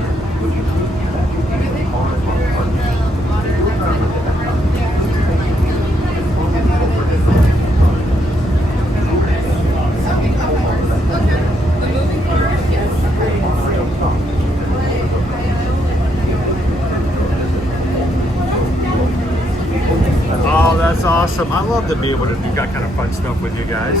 Oh, that's awesome. I love to be able to do that kind of fun stuff with you guys.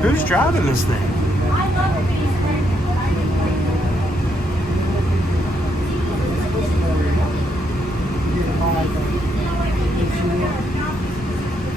Who's driving this thing?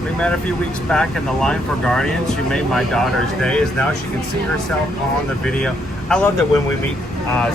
We met a few weeks back in the line for Guardians. She made my daughter's day, as now she can see herself on the video. I love that when we meet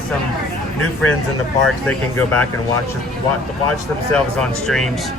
some new friends in the parks, they can go back and watch themselves on streams.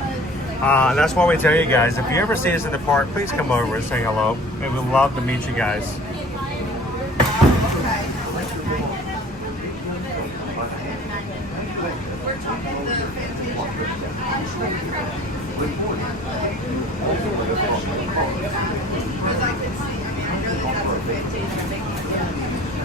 And that's why we tell you guys, if you ever see us in the park, please come over and say hello. We would love to meet you guys.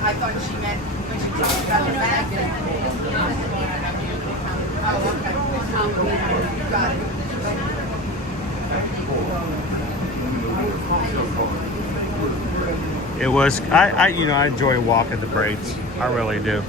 I thought she meant when she talked about the bag. Oh, okay. Got it. It was, I enjoy walking the parades. I really do.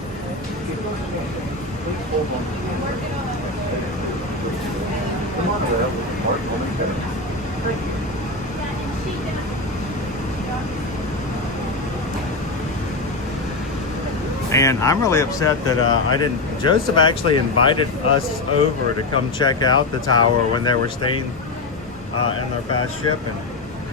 And I'm really upset that I didn't. Joseph actually invited us over to come check out the tower when they were staying in their past ship, and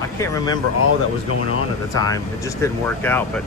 I can't remember all that was going on at the time. It just didn't work out, but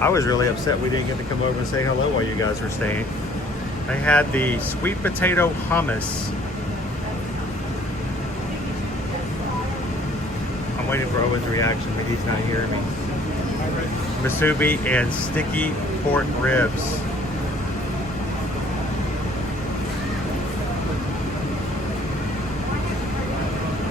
I was really upset we didn't get to come over and say hello while you guys were staying. They had the sweet potato hummus. I'm waiting for Owen's reaction, but he's not hearing me. Masubi and sticky pork ribs.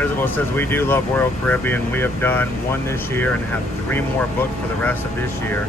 Isabel says we do love Royal Caribbean. We have done one this year and have 3 more booked for the rest of this year.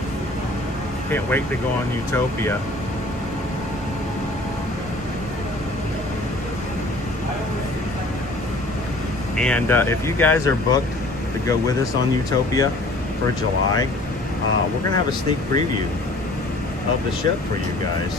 Can't wait to go on Utopia. And if you guys are booked to go with us on Utopia for July, we're gonna have a sneak preview of the ship for you guys.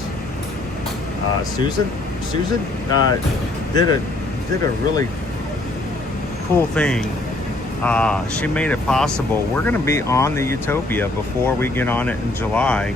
Susan did a really cool thing. She made it possible. We're gonna be on the Utopia before we get on it in July,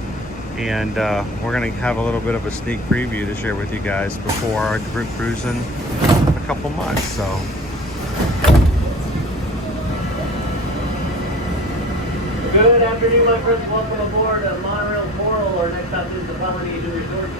and we're gonna have a little bit of a sneak preview to share with you guys before our group cruising in a couple months. So. Good afternoon, my friends. Welcome aboard Monorail Coral. Our next stop is the Polynesian Resort.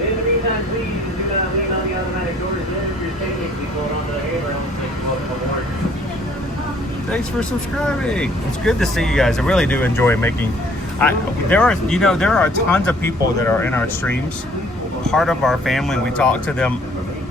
In the meantime, please do not lean on the automatic doors. If you're staying, please hold on to the handrail and take welcome aboard. Thanks for subscribing. It's good to see you guys. I really do enjoy making. There are tons of people that are in our streams, part of our family. We talk to them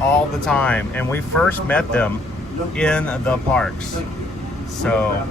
all the time, and we first met them in the parks. So.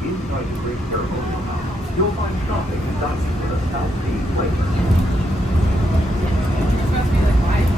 Inside the Great Carousel, you'll find shopping and dining with a South Sea flavor. It's supposed to be like white.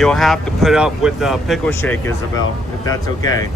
you'll have to put up with Pickle Shake, Isabel, if that's okay.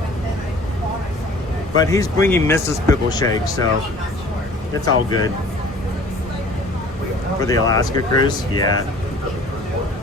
But he's bringing Mrs. Pickle Shake, so it's all good. For the Alaska cruise, yeah.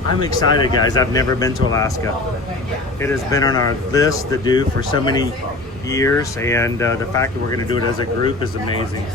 I'm excited, guys. I've never been to Alaska. It has been on our list to do for so many years, and the fact that we're going to do it as a group is amazing.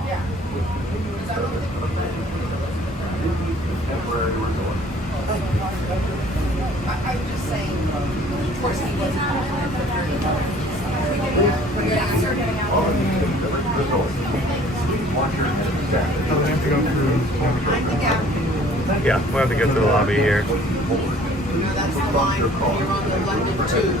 Yeah, we'll have to go through the lobby here. That's the line. You're on the London Tube.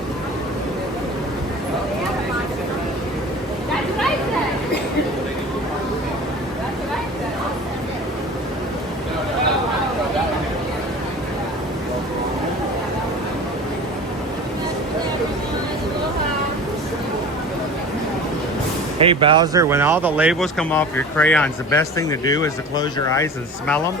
Hey Bowser, when all the labels come off your crayons, the best thing to do is to close your eyes and smell them.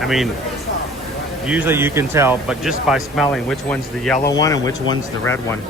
I mean, usually you can tell, but just by smelling which one's the yellow one and which one's the red one.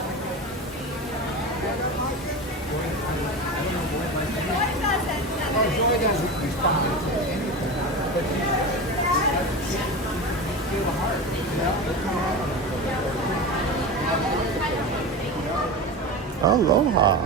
Aloha.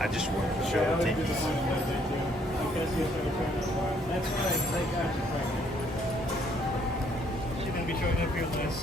I just wanted to show the tikis. That's right. She's gonna be showing up here less.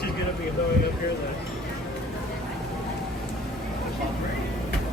She's gonna be showing up here less.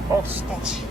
Oh, Stitch.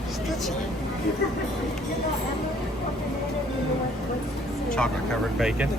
Chocolate covered bacon.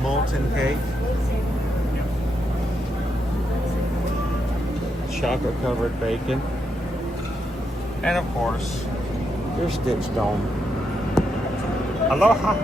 Molten cake. Chocolate covered bacon. And of course, your Stitch Dome. Aloha.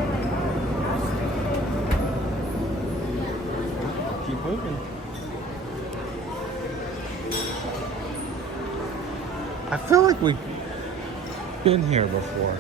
Keep moving. I feel like we've been here before.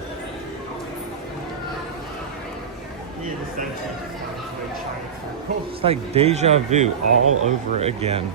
It's like deja vu all over again.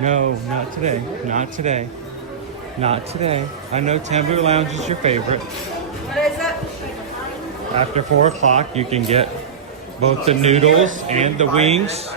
No, not today. Not today. Not today. I know Tambu Lounge is your favorite. What is it? After 4 o'clock, you can get both the noodles and the wings.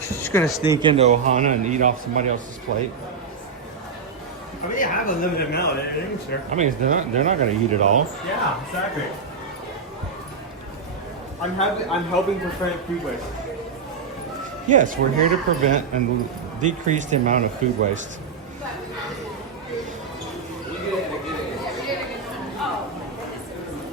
She's gonna sneak into Ohana and eat off somebody else's plate. I mean, I have a limited amount. Sure. I mean, they're not gonna eat it all. Yeah, exactly. I'm helping prevent food waste. Yes, we're here to prevent and decrease the amount of food waste.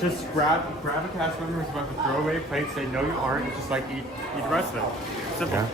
Just grab a cast member who's about to throw away plates. They know you aren't. It's just like eat the rest of it. Simple. Yeah.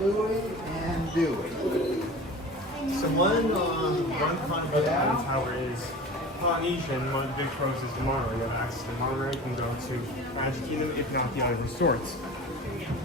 Louie and Dewey. So one fun about the tower is Polynesian. One of the big pros is the monorail. You have access to the monorail. You can go to Magic Kingdom, if not the other resorts.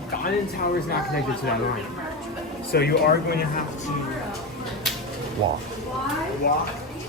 The Island Tower is not connected to that line, so you are going to have to walk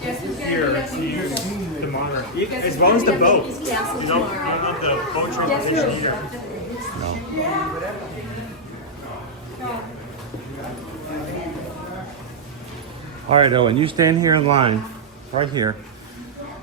here to use the monorail, as well as the boat. You don't have the boat transportation either. No. All right, Owen, you stand here in line, right here.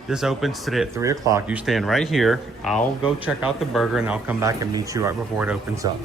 This opens today at 3 o'clock. You stand right here. I'll go check out the burger and I'll come back and meet you right before it opens up.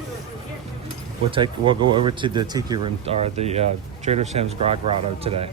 We'll go over to the Tiki Room or the Trader Sam's Grotto today.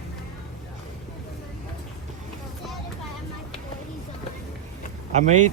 I made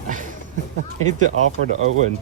the offer to Owen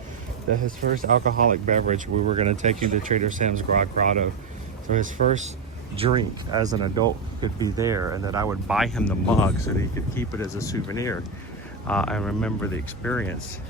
that his first alcoholic beverage, we were going to take him to Trader Sam's Grotto. So his first drink as an adult could be there, and that I would buy him the mug so that he could keep it as a souvenir. I remember the experience.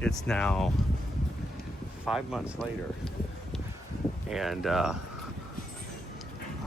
It's now 5 months later, and I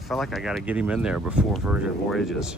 feel like I got to get him in there before Virgin Voyages.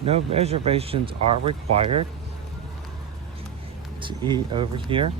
No reservations are required to eat over here.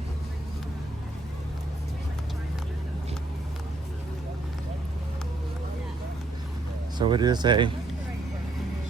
So it is a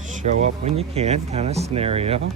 show up when you can kind of scenario.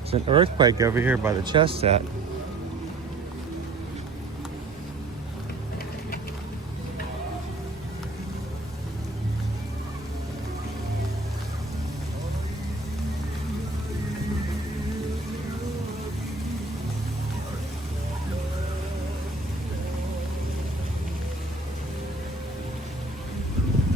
It's an earthquake over here by the chess set.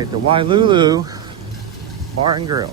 The Wailulu Bar and Grill.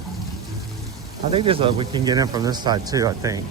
I think we can get in from this side too, I think.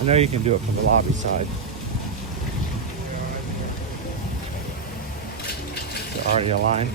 I know you can do it from the lobby side. Is there already a line?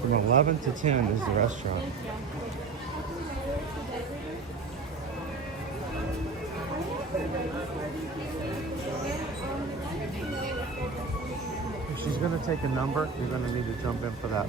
From 11 to 10 is the restaurant. If she's going to take a number, you're going to need to jump in for that.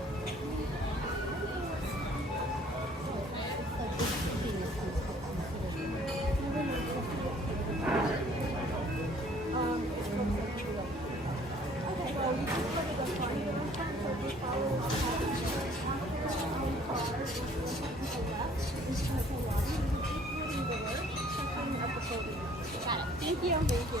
Thank you. Thank you.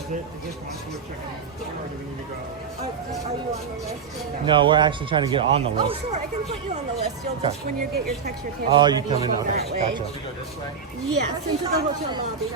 Is it possible to check in, or do we need to go? Are you on the list? No, we're actually trying to get on the Oh, list. sure. I can put you on the list. You'll just, when you get your text, your camera Oh, ready, you come in. go Okay, that way. gotcha. Go this way? Yes, into the hotel lobby.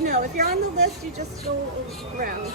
No, if you're on the list, you just go around.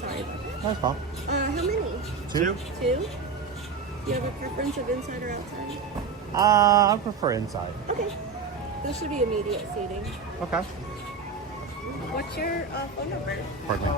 Sorry. That's fine. How many? 2. 2? Do you have a preference of inside or outside? I prefer inside. Okay. This should be immediate seating. Okay. What's your phone number? Pardon me.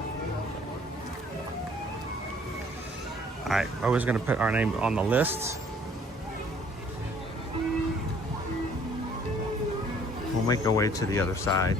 All right, I was going to put our name on the list. We'll make our way to the other side.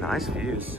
Nice views.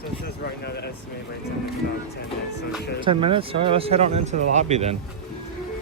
So it says right now the estimated wait time is about 10 minutes. So it should... 10 minutes? All right, let's head on into the lobby then.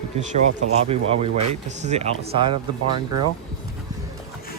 We can show off the lobby while we wait. This is the outside of the bar and grill.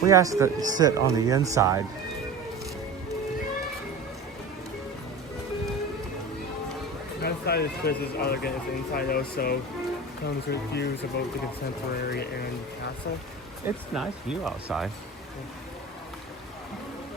We asked to sit on the inside outside is just as elegant as the inside also comes with views of both the contemporary and castle. It's a nice view outside.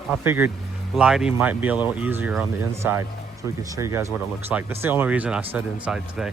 I figured lighting might be a little easier on the inside so we can show you guys what it looks like. That's the only reason I said inside today.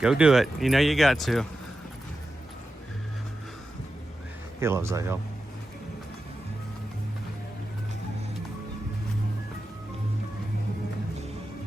Go do it. You know you got to. He loves that hill.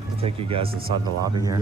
I'll take you guys inside the lobby here.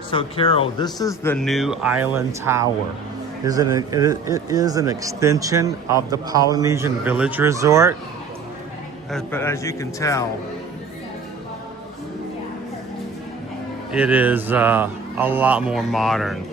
So Carol, this is the new Island Tower. It is an extension of the Polynesian Village Resort. But as you can tell, it is a lot more modern.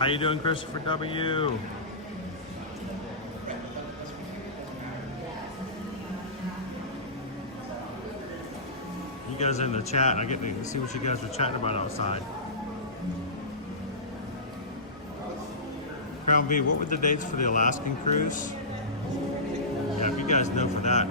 How you doing, Christopher W? You guys in the chat. I get to see what you guys are chatting about outside. Crown V, what were the dates for the Alaskan cruise? Yeah, if you guys know for that,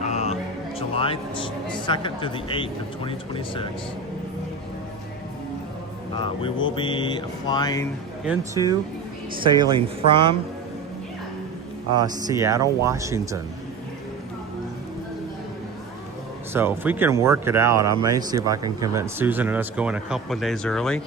July 2nd through the 8th of 2026. We will be flying into, sailing from Seattle, Washington. So if we can work it out, I may see if I can convince Susan and us going a couple of days early,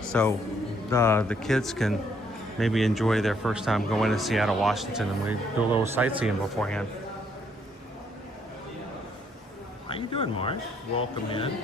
so the kids can maybe enjoy their first time going to Seattle, Washington, and we do a little sightseeing beforehand. How you doing, Mark? Welcome in.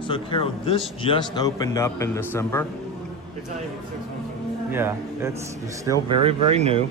So Carol, this just opened up in December. It's not even 6 months. Yeah, it's still very, very new.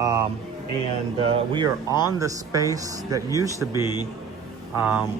And we are on the space that used to be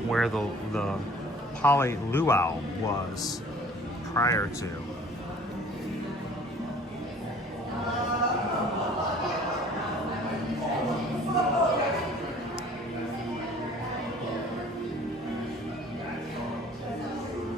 where the Poly Luau was prior to.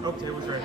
Oh, table's ready.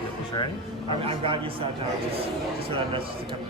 Table's ready? I've got you sat down just for that message to come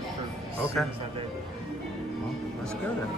for. Okay. It's not there. Well, let's go then.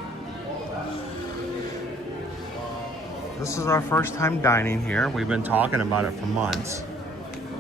This is our first time dining here. We've been talking about it for months.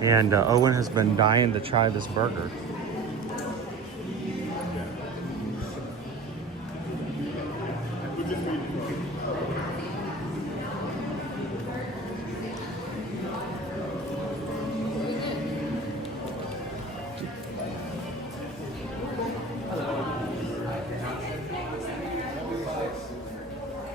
And Owen has been dying to try this burger.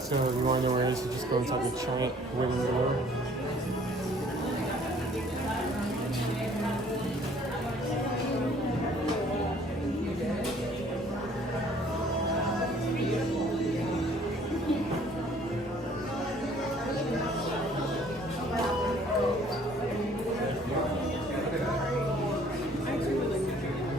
So if you want to know where it is, you just go inside the giant wooden door.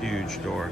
Huge door.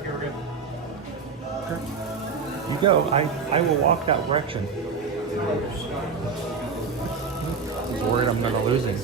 Okay, we're good. go. I will walk that direction. I'm worried I'm gonna lose him.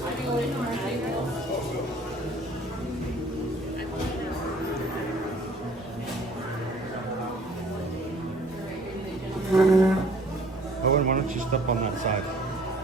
Owen, why don't you step on that side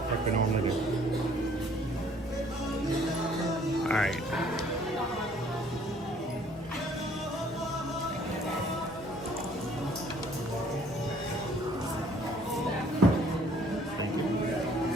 like we normally do? Alright.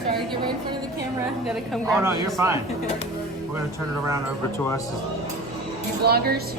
Sorry, get right in front of the camera. Gotta come Oh grab no, these. you're fine. We're gonna turn it around over to us. You vloggers?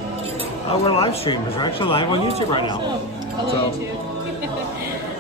Oh, we're live streamers. We're actually live on YouTube right now. Oh, hello YouTube.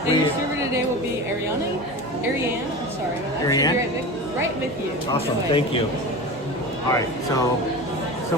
And your server today will be Ariane. I'm sorry. Ariane? Right with you. Awesome, Enjoy. thank you. Alright, so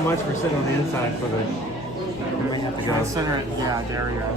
much for sitting on the inside for the... We may have to go. Center it. Yeah, there we go.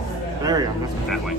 There we go. That's that way.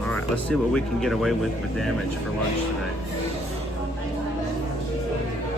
Alright, let's see what we can get away with for damage for lunch today.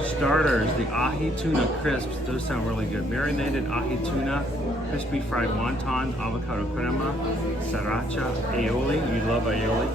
Starters, the ahi tuna crisps. Those sound really good. Marinated ahi tuna, crispy fried wonton, avocado crema, sriracha, aioli. You love aioli.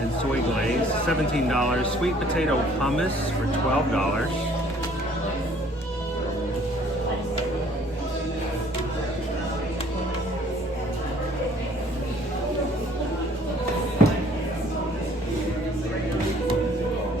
And soy glaze, $17. Sweet potato hummus for $12.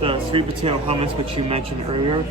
The sweet potato hummus, which you mentioned earlier,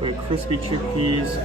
with crispy chickpeas,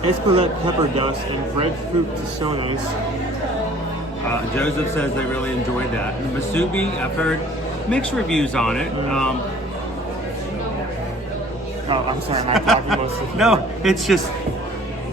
Espelette pepper dust, and breadfruit tostones. Joseph says they really enjoyed that. The musubi, I've heard mixed reviews on it. Oh, I'm sorry, I'm not talking mostly. No, it's just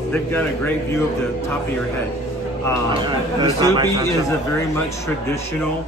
they've got a great view of the top of your head. Musubi is a very much traditional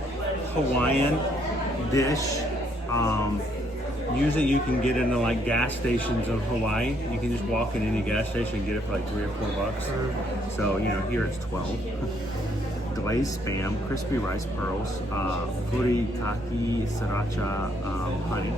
Hawaiian dish. Usually you can get into like gas stations in Hawaii. You can just walk in any gas station and get it for like $3 or $4. So, you know, here it's 12. Glazed spam, crispy rice pearls, furikake, sriracha, honey.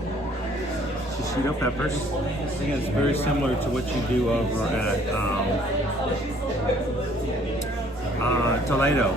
Shishito peppers. Again, it's very similar to what you do over at Toledo,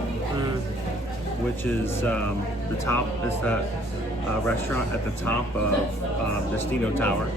which is the top, is that restaurant at the top of Destino Tower.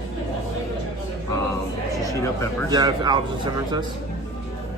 Shishito peppers. Do you have options similar to this?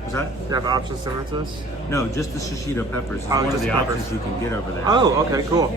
What's that? Do you have options similar to this? No, just the shishito peppers. It's one of the options you can get over there. Oh, okay, cool.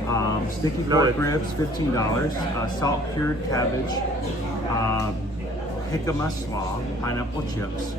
Sticky pork ribs, $15. Salt cured cabbage, jicama slaw, pineapple chips,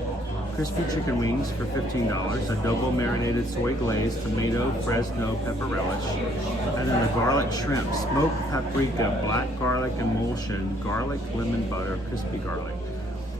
crispy chicken wings for $15. Adobo marinated soy glaze, tomato, Fresno pepper relish, and then the garlic shrimp, smoked paprika, black garlic emulsion, garlic lemon butter, crispy garlic.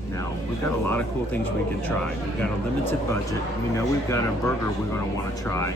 Now, we've got a lot of cool things we can try. We've got a limited budget. We know we've got a burger we're going to want to try,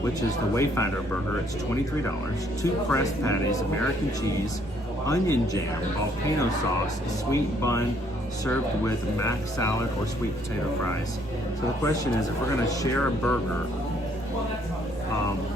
which is the Wayfinder burger. It's $23. 2 pressed patties, American cheese, onion jam, volcano sauce, a sweet bun, served with mac salad or sweet potato fries. So the question is, if we're going to share a burger,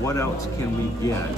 what else can we get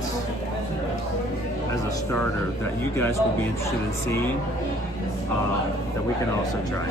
as a starter that you guys would be interested in seeing? That we can also try.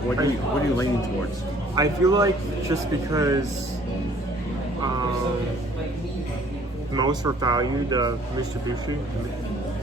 What are you leaning towards? I feel like just because most for value, the Mitsubishi.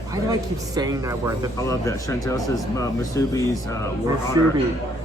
Why do I keep saying that word? I love that. Chantel says Musubis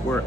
were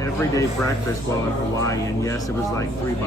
everyday breakfast while in Hawaii, and yes, it was like $3.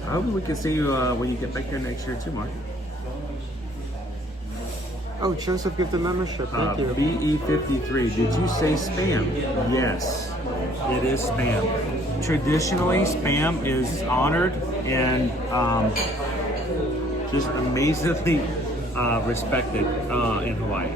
I hope we can see you when you get back here next year too, Mark. Oh, Joseph, give the membership. Thank you. BE53. Did you say spam? Yes, it is spam. Traditionally, spam is honored and just amazingly respected in Hawaii.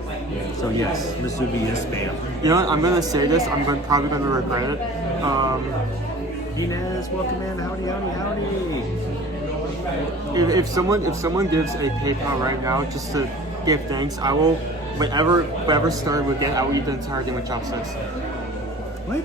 So yes, musubi is spam. You know what? I'm gonna say this. I'm probably gonna regret it. Inez, welcome in. Howdy, howdy, howdy. If someone gives a PayPal right now just to give thanks, I will whatever starter we get, I will eat the entire thing with chopsticks. What?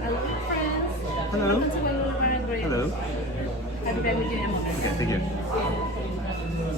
Hello. Hello. I'll be back with you in a moment. Okay, thank you.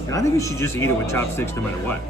And I think you should just eat it with chopsticks no matter what.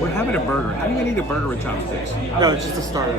We're having a burger. How do you eat a burger with chopsticks? No, it's just a starter.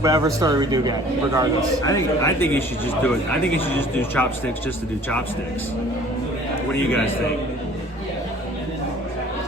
Whatever starter we do get, regardless. I think you should just do it. I think you should just do chopsticks just to do chopsticks. What do you guys think?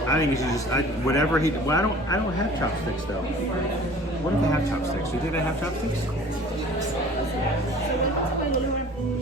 I think you should just whatever he. Well, I don't have chopsticks though. What if they have chopsticks? Do you think they have chopsticks?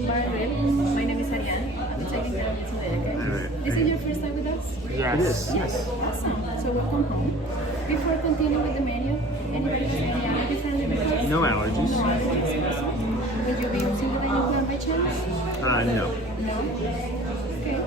My name is Ariane. I'll be taking care of you today. Is it your first time with us? Yes. It is. Yes. Awesome. So welcome home. Before continuing with the menu, anybody has any allergy-friendly beverages? No allergies. Will you be using the dining plan by chance? No. No? Okay.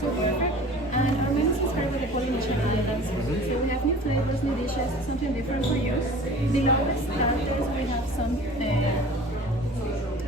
So perfect. And our menus is very with the Polynesian Islands. So we have new flavors, new dishes, something different for you. Below the starters, we have some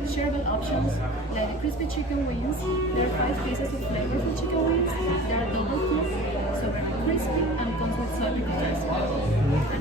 shareable options like the crispy chicken wings. There are 5 pieces of flavor for chicken wings. They are double cooked, so very crispy and comes with soybean dressing.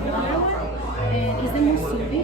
Another one is the musubi.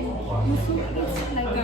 Musubi is like a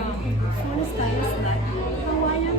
foreign-style snack Hawaiian.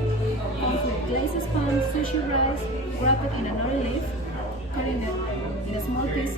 Comes with glazed spam, sushi rice, wrapped in a nori leaf, cut in small pieces.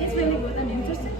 It's really good and interesting.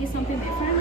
It's something different.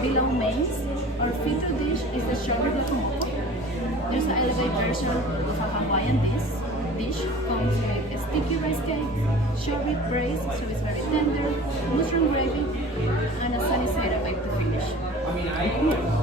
Below mains, our featured dish is the strawberry guacamole. There's an elevated version of a Hawaiian dish. Comes with a sticky rice cake, strawberry braised, so it's very tender, mushroom gravy, and a sunny side up to finish.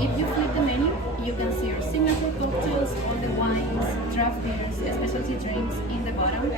If you flip the menu, you can see your signature cocktails, all the wines, draft beers, specialty drinks in the bottom.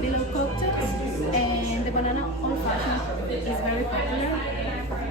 Below cocktails, and the banana old fashioned is very popular.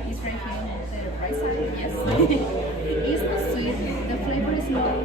It's right here on the right side, yes. It's not sweet, the flavor is more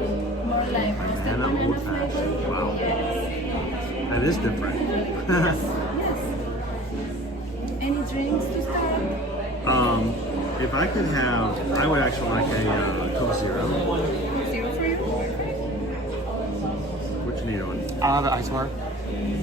like roasted banana flavor. Wow. Yes. That is different. Yes. Any drinks to start? If I could have, I would actually like a Coke Zero. Zero for you? What you need on? The ice water.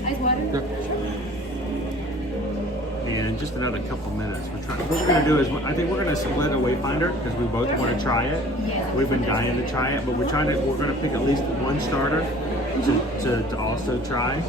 Ice water? Yep. And just another couple minutes. What we're going to do is, I think we're going to split a Wayfinder because we both want to try it. Yeah. We've been dying to try it, but we're going to pick at least one starter to also try.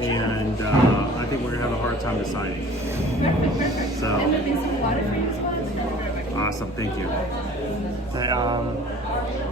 And I think we're going to have a hard time deciding. Perfect. So. And there'll be some water for you as well. Awesome, thank you. Okay,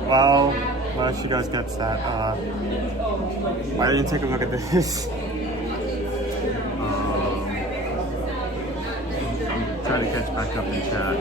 while she goes gets that, why don't you take a look at this? I'm trying to catch back up in chat.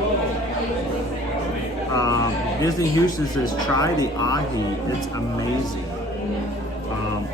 Disney Houston says, try the ahi, it's amazing.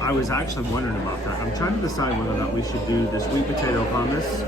I was actually wondering about that. I'm trying to decide whether or not we should do the sweet potato hummus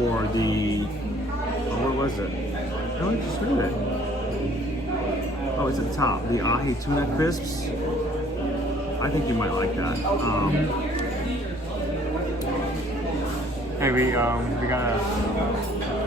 or the, where was it? Oh, I just read it. Oh, it's at the top. The ahi tuna crisps. I think you might like that. Hey, we got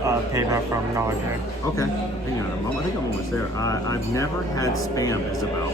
a paper from Knowledge. Okay, hang on a moment. I think I'm almost there. I've never had Spam, Isabel,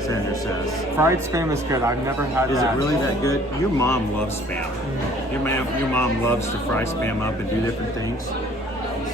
Sanders says. Fried Spam is good. I've never had that. Is it really that good? Your mom loves Spam. Your mom loves to fry Spam up and do different things.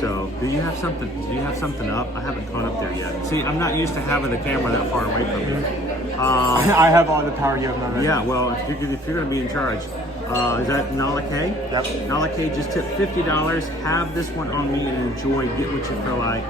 So, do you have something up? I haven't gone up there yet. See, I'm not used to having the camera that far away from me. I have all the power you have none. Yeah, well, if you're going to be in charge, is that Nala K? Yep. Nala K just tipped $50. Have this one on me and enjoy. Get what you feel like.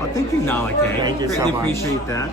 Oh, thank you, Nala K. Thank you so much. Appreciate that.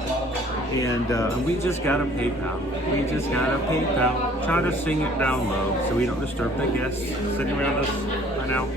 And we just got a PayPal. Try to sing it down low so we don't disturb the guests sitting around us right now.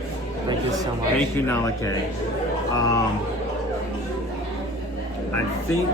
Thank you so much. Thank you, Nala K. I think.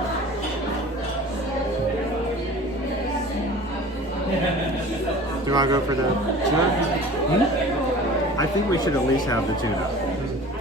Do you want to go for the tuna? I think we should at least have the tuna.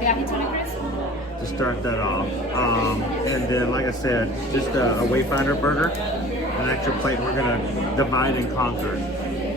Yeah, tuna crisp? To start that off. And then, like I said, just a Wayfinder burger, an extra plate. We're going to divide and conquer.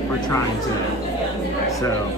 We're trying to. So.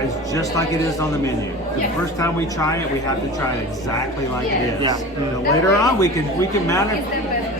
It's just like it is on the menu. The first time we try it, we have to try it exactly like it is. Yeah. Later on, we can manage.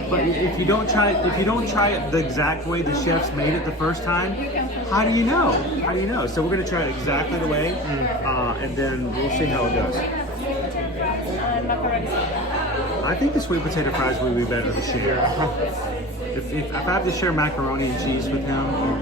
But if you don't try it the exact way the chefs made it the first time, how do you know? How do you know? So we're gonna try it exactly the way, and then we'll see how it goes. I think the sweet potato fries would be better to share. If I have to share macaroni and cheese with him, or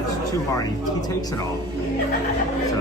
it's too hard. He takes it all. So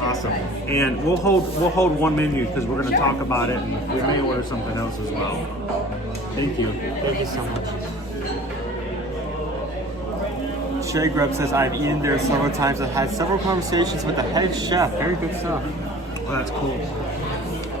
awesome. And we'll hold one menu because we're going to talk about it, and we may order something else as well. Thank you. Thank you so much. Shay Grubb says, I've eaten there several times. I've had several conversations with the head chef. Very good stuff. Well, that's cool.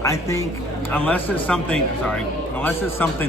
I think unless it's something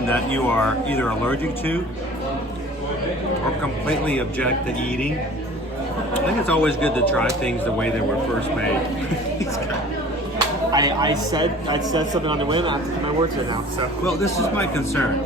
that you are either allergic to or completely object to eating, I think it's always good to try things the way they were first made. I said something on the way, and I have to keep my words right now. So well, this is my concern.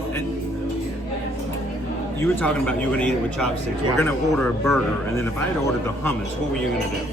You were talking about you were going to eat it with chopsticks. Yeah. We're going to order a burger, and then if I had ordered the hummus, what were you going to do?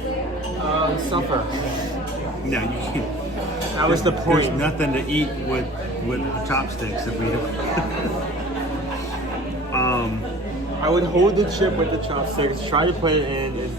Suffer. No, you can't. That was the point. There's nothing to eat with chopsticks if we I would hold the chip with the chopsticks, try to put it in, and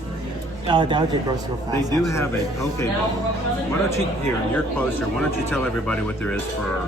that would get gross real fast. They do have a poke bowl. Why don't you, you're closer, why don't you tell everybody what there is for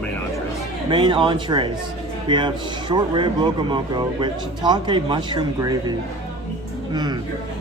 main entrees? Main entrees. We have short rib locomoco with shiitake mushroom gravy.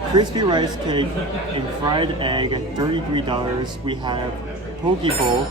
Crispy rice cake and fried egg at $33. We have poke bowl,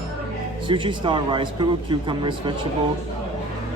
sushi style rice, pickled cucumbers, vegetable,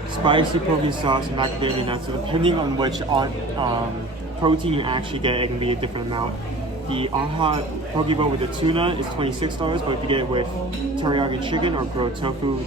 spicy poke sauce, and macadamia nuts. So depending on which protein you actually get, it can be a different amount. The aha poke bowl with the tuna is $26, but if you get it with teriyaki chicken or grilled tofu,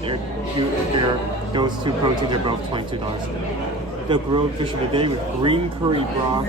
those two proteins are both $22. The grilled fish of the day with green curry broth,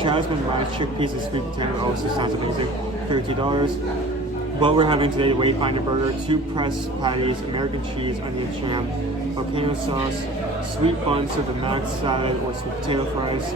jasmine rice, chickpeas, and sweet potato also sounds amazing. $32. What we're having today, the Wayfinder burger, 2 pressed patties, American cheese, onion jam, volcano sauce, sweet bun, so the mac salad or sweet potato fries,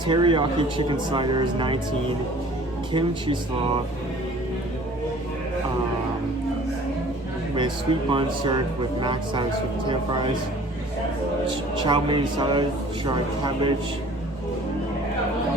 teriyaki chicken sliders, 19, kimchi slaw, with sweet bun served with mac salad, sweet potato fries, chow mein salad, charred cabbage,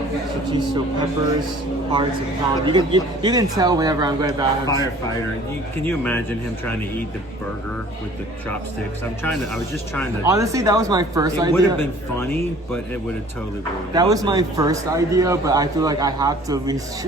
Sajisto peppers, hearts and palm. You can tell whenever I'm going back. Firefighter. Can you imagine him trying to eat the burger with the chopsticks? I was just trying to. Honestly, that was my first idea. It would have been funny, but it would have totally ruined it. That was my first idea, but I feel like I have to at least.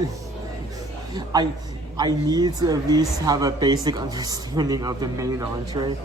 I need to at least have a basic understanding of the main entree.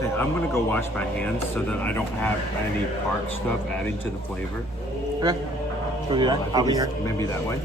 Hey, I'm gonna go wash my hands so that I don't have any park stuff adding to the flavor. Okay. So do that. I'll be here. Maybe that way.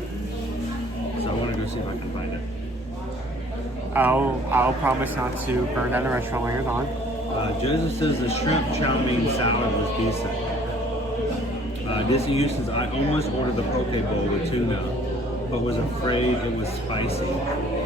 So I want to go see if I can find it. I'll promise not to burn down the restaurant later on. Joseph says the shrimp chow mein salad was decent. Disney Houston's I almost ordered the poke bowl with tuna, but was afraid it was spicy.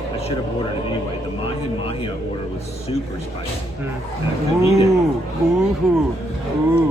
I should have ordered it anyway. The mahi I ordered was super spicy. And I couldn't eat it.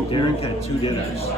Derek had 2 dinners.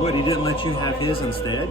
What, he didn't let you have his instead?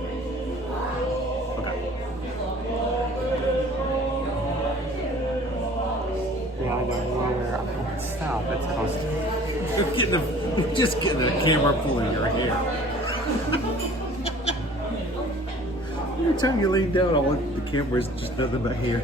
Okay. Yeah, I don't know where I'm going. Stop, it's close. You're just getting a camera pulling your hair. Every time you lean down, all the camera's just nothing but hair.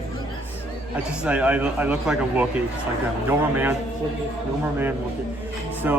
I look like a Wookiee. It's like a Doberman Wookiee. So,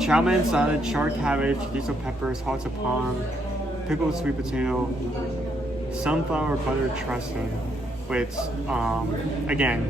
chow mein salad, charred cabbage, diesel peppers, hearts of palm, pickled sweet potato, sunflower butter dressing with, again,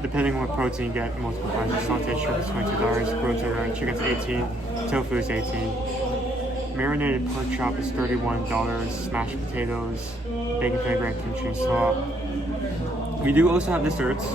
depending on what protein you get, multiple kinds of sauteed shrimp is $22, grilled chicken's $18, tofu is $18, marinated pork chop is $31, smashed potatoes, bacon vinaigrette, kimchi sauce. We do also have desserts.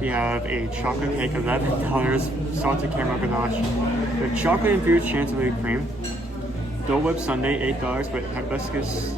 We have a chocolate cake, $11, salted caramel ganache with chocolate infused chantilly cream, Dole Whip sundae, $8 with hibiscus,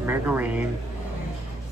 margarine,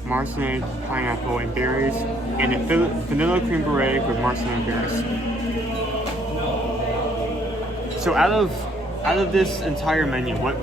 marcinet, pineapple, and berries, and a vanilla cream beret with marcinet and berries. So out of this entire menu, what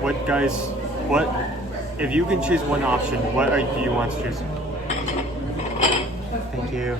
if you can choose one option, what do you want to choose? Thank you.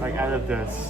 Like out of this.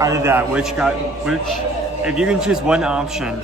Out of that, which if you can choose one option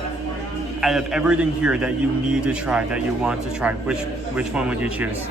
out of everything here that you need to try, that you want to try, which one would you choose?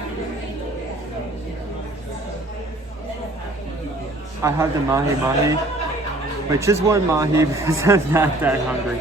I have the mahi mahi, but just one mahi because I'm not that hungry.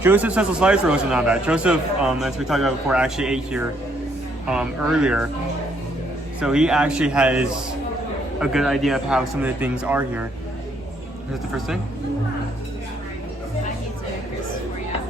Joseph says the slice rolls are not bad. Joseph, as we talked about before, actually ate here earlier, so he actually has a good idea of how some of the things are here. Is that the first thing?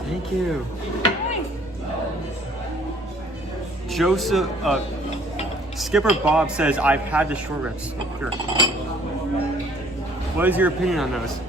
Thank you. Joseph, Skipper Bob says, I've had the short ribs. Here. What is your opinion on those?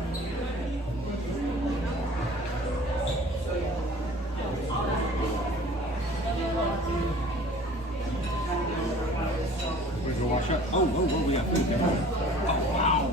Oh, we got food there. Oh, wow.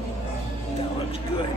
That looks good.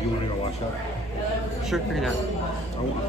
You want to go wash up? Sure, figure it out. I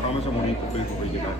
promise I'm going to eat the food before you get back.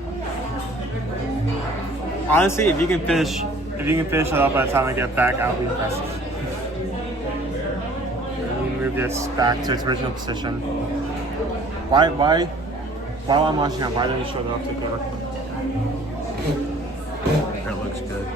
Honestly, if you can finish it up by the time I get back, I'll be impressed. Let me move this back to its original position. While I'm watching it, why don't you show that off to the camera? That looks good.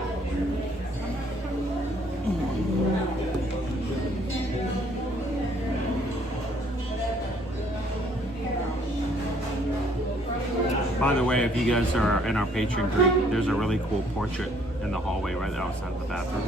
By the way, if you guys are in our Patreon group, there's a really cool portrait in the hallway right outside of the bathroom.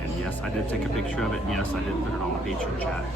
And yes, I did take a picture of it, and yes, I did put it on the Patreon chat.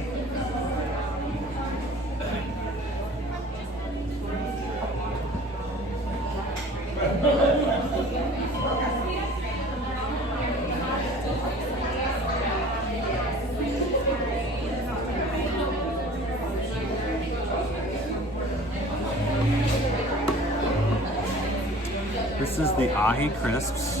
This is the ahi crisps.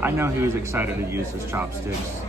I know he was excited to use his chopsticks.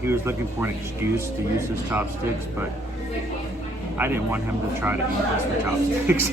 He was looking for an excuse to use his chopsticks, but I didn't want him to try to eat this with chopsticks.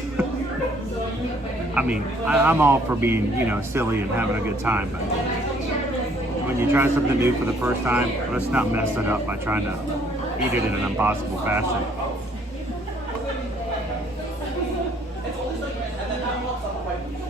I mean, I'm all for being, silly and having a good time, but when you try something new for the first time, let's not mess it up by trying to eat it in an impossible fashion.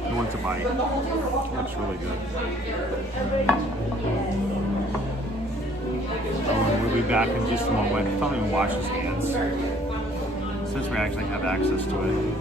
Who wants a bite? Looks really good. Owen will be back in just a moment. He'll even wash his hands, since we actually have access to it.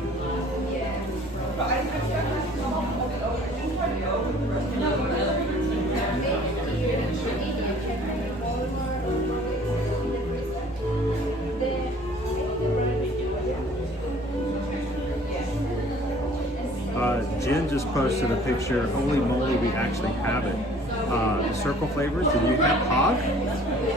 Jen just posted a picture. Holy moly, we actually have it. The circle flavors. Did you have Pog?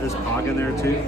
There's Pog in there too.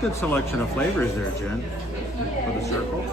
Good selection of flavors there, Jen, for the circle.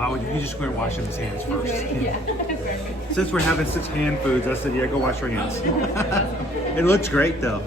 Oh, you just go and wash his hands first. Yeah. Since we're having such hand foods, I said, yeah, go wash your hands. It looks great though.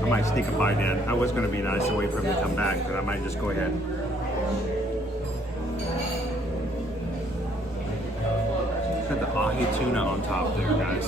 I might sneak a bite in. I was going to be nice and wait for him to come back, but I might just go ahead. ahi tuna on top there, guys.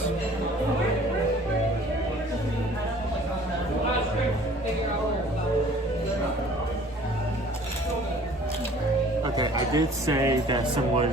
Okay, I did say that someone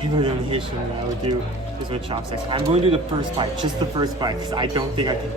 gave a donation that I would do this with chopsticks. I'm going to do the first bite, just the first bite, because I don't think I can.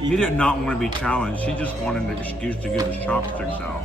He did not want to be challenged. He just wanted an excuse to get his chopsticks out.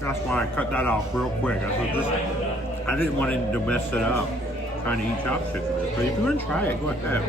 That's why I cut that off real quick. I didn't want him to mess it up trying to eat chopsticks with this. But if you want to try it, go ahead.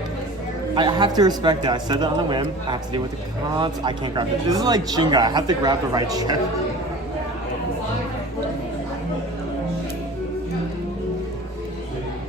I have to respect that. I said that on a whim. I have to deal with the cons. I can't grab it. This is like Jenga. I have to grab the right chip.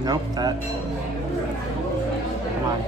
Nope, that. Come on.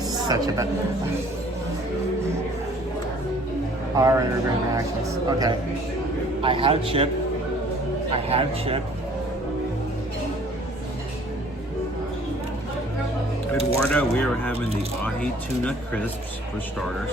Such a bad. Alright, we're going reactions. Okay. I have chip. Eduardo, we are having the ahi tuna crisps for starters.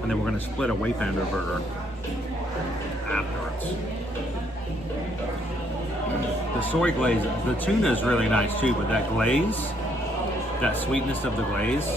And then we're going to split a wayfinder burger afterwards. The soy glaze, the tuna is really nice too, but that glaze, that sweetness of the glaze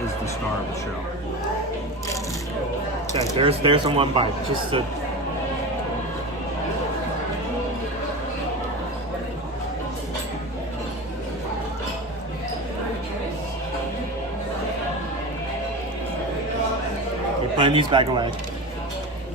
is the star of the show. Okay, there's a one bite, just to... You're putting these back away.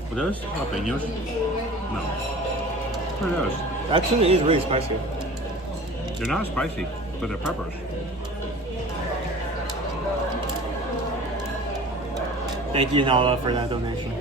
Are those jalapenos? No. What are those? That tuna is really spicy. They're not spicy, but they're peppers. Thank you, Nala, for that donation.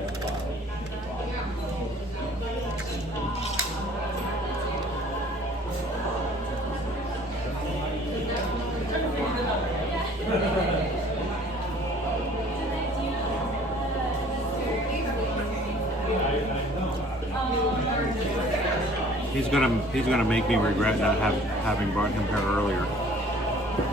He's gonna make me regret not having brought him here earlier.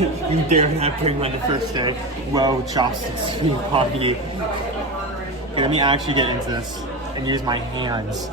You dare not bring one the first day. Whoa, chopsticks, you hobby. Okay, let me actually get into this and use my hands.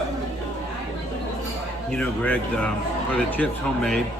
You know, Greg, are the chips homemade?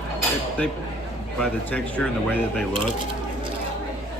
They, by the texture and the way that they look,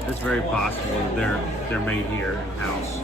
it's very possible that they're made here in-house.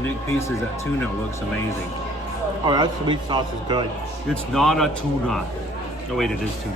Nick Pieces, that tuna looks amazing. Oh, that sweet sauce is good. It's not a tuna. Oh wait, it is tuna.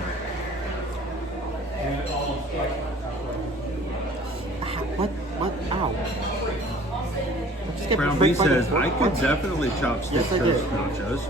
What? Ow. Brown B says, I could definitely chop sticks those nachos.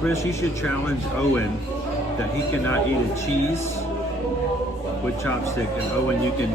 Chris, you should challenge Owen that he cannot eat a cheese with chopstick, and Owen, you can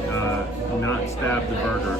not stab the burger.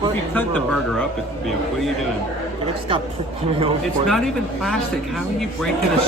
If you cut the burger up, it could be. What are you doing? It's not even plastic. How are you breaking a?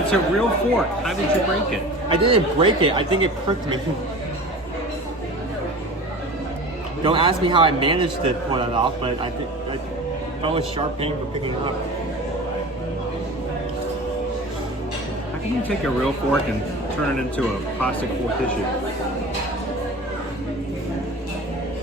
It's a real fork. How did you break it? I didn't break it. I think it pricked me. Don't ask me how I managed to pull that off, but I think I felt a sharp pain for picking it up. How can you take a real fork and turn it into a plastic fork tissue?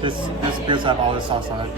This appears to have all the sauce on it.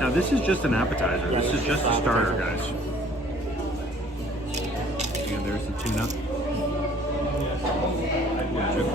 Now this is just an appetizer. This is just a starter, guys. And there's the tuna. Chip.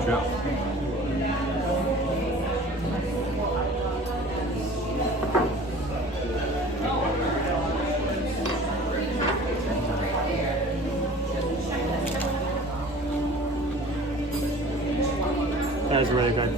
That is really good.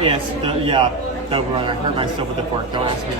Yes, the run. I hurt myself with the fork. Don't ask me.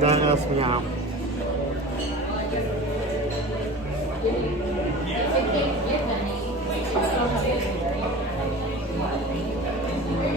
Don't ask me how.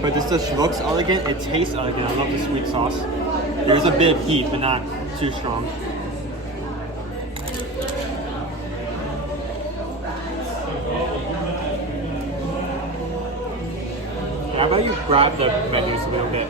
But this dish looks elegant. It tastes elegant. I love the sweet sauce. There's a bit of heat, but not too strong. How about you grab the menu so we don't get...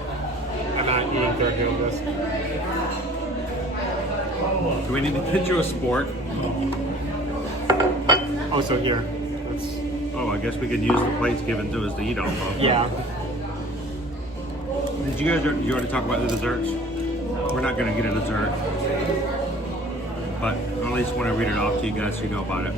I'm not eating directly with this. Do we need to get you a sport? Oh, so here. Oh, I guess we could use the plates given to us to eat off of. Yeah. Did you already talk about the desserts? We're not going to get a dessert. But I at least want to read it off to you guys so you know about it.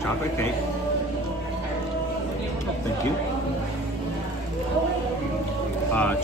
Chocolate cake. Thank you.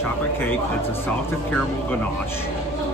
Chocolate cake. It's a salted caramel ganache,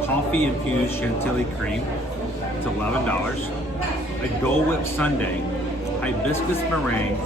coffee infused chantilly cream. It's $11. A Dole Whip sundae, hibiscus meringue,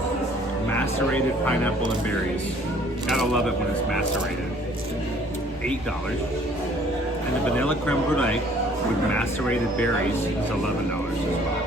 macerated pineapple and berries. Gotta love it when it's macerated. $8. And the vanilla creme brulee with macerated berries is $11 as well.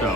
So,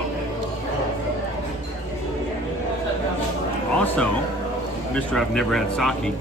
also, Mr. I've never had sake.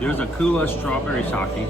There's a Kula strawberry sake,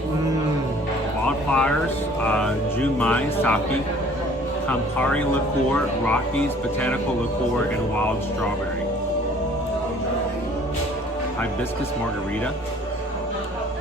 Wildflowers, Junmai sake, Campari liqueur, Rockies botanical liqueur, and wild strawberry. Hibiscus margarita,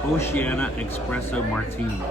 Oceana espresso martini.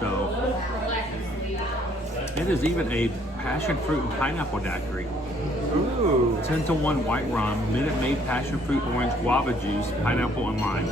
So, it is even a passion fruit and pineapple daiquiri. Ooh. 10-to-1 white rum, Minute Maid passion fruit, orange, guava juice, pineapple, and lime.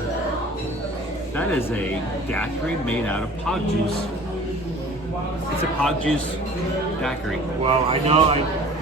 That is a daiquiri made out of pod juice. It's a pod juice daiquiri. Well, I know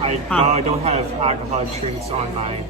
I don't have alcoholic drinks on my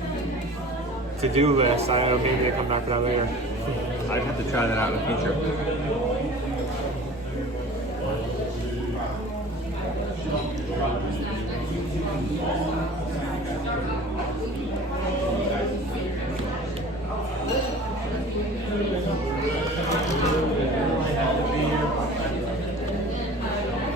to-do list. I don't know, maybe I'll come back for that later. I'd have to try that out in the future.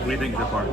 What do you think so far?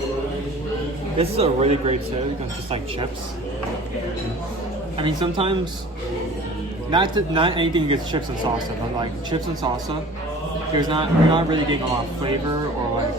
This is a really great soda because it's just like chips. I mean, sometimes not anything against chips and salsa, but like chips and salsa, you're not really getting a lot of flavor, or like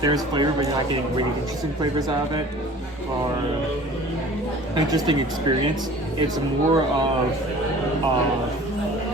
there's flavor, but you're not getting really interesting flavors out of it, or interesting experience. It's more of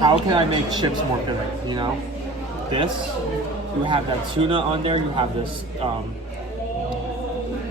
how can I make chips more filling? You know, this you have that tuna on there. You have this.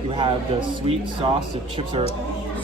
You have the sweet sauce. The chips are.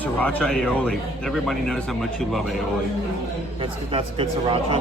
Sriracha aioli. Everybody knows how much you love aioli. That's good sriracha.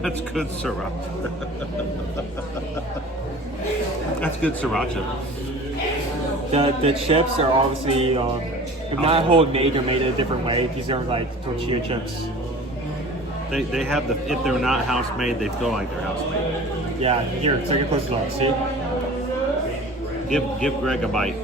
That's good sriracha. That's good sriracha. The chips are obviously, if not homemade, they're made a different way. These are like tortilla chips. They have the, if they're not house made, they feel like they're house made. Yeah, here, take a closer look. See? Give Greg a bite.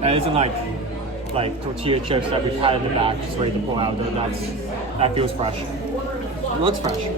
That isn't like tortilla chips that we've had in the back, just ready to pull out. That feels fresh. It looks fresh.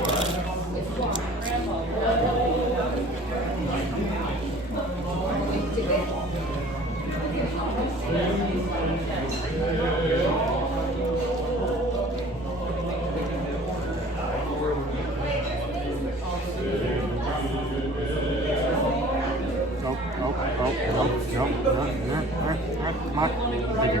Come on. Thank you.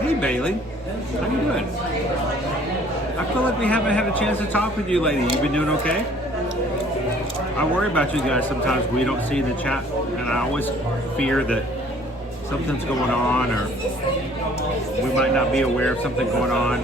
Hey Bailey, how you doing? I feel like we haven't had a chance to talk with you lately. You been doing okay? I worry about you guys sometimes we don't see in the chat, and I always fear that something's going on, or we might not be aware of something going on.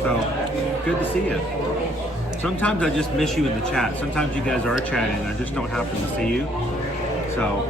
So, good to see you. Sometimes I just miss you in the chat. Sometimes you guys are chatting and I just don't happen to see you. So,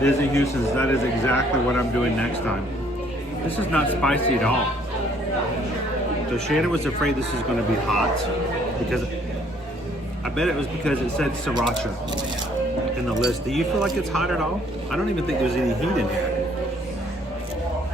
Disney Houston's, that is exactly what I'm doing next time. This is not spicy at all. So Shannon was afraid this is going to be hot because I bet it was because it said sriracha in the list. Do you feel like it's hot at all? I don't even think there's any heat in here.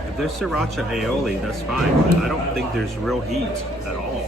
If there's sriracha aioli, that's fine, but I don't think there's real heat at all.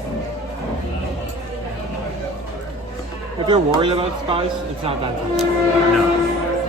If you're worried about spice, it's not that bad. No.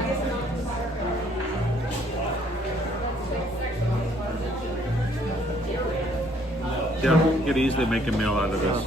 Yeah, you could easily make a meal out of this.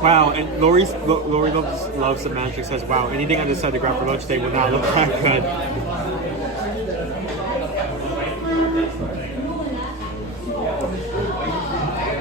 Wow, and Lori loves the magic. Says, "Wow, anything I decide to grab for lunch today will not look that good."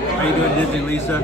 How you doing, Disney Lisa?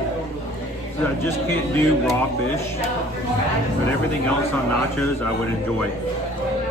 So I just can't do raw fish, but everything else on nachos I would enjoy.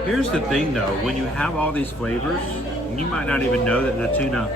Here's the thing though, when you have all these flavors, you might not even know that the tuna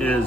is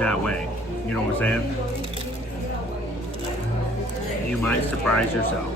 that way. You know what I'm saying? You might surprise yourself.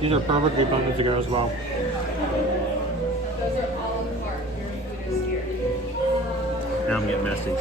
These are perfectly blended together as well. Now I'm getting messy.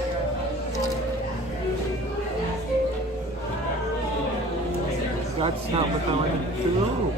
That's not what I wanted to do.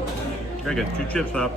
I got 2 chips up.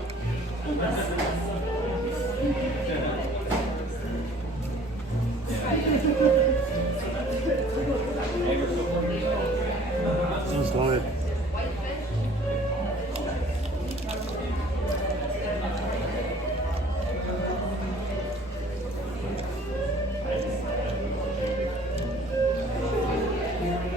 It's loaded.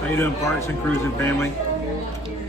How you doing, Parks and Cruising family?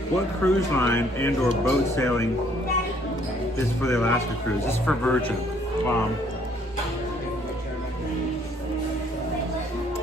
What cruise line and or boat sailing is for the Alaska cruise? This is for Virgin.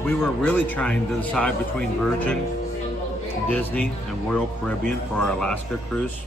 We were really trying to decide between Virgin, Disney, and Royal Caribbean for our Alaska cruise.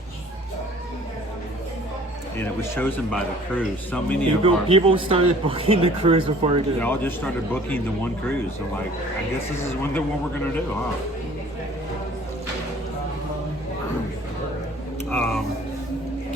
And it was chosen by the cruise. So many people started booking the cruise before we did. They all just started booking the one cruise. So like, I guess this is what we're gonna do, huh?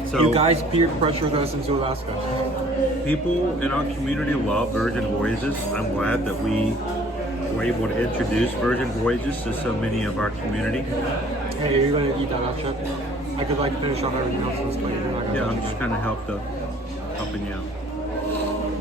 So you guys peer pressured us into Alaska. People in our community love Virgin Voyages. I'm glad that we were able to introduce Virgin Voyages to so many of our community. Hey, are you gonna eat that last chip? I could like finish off everything else in this plate. Yeah, I'm just kind of helping you out.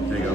There you go.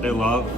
They love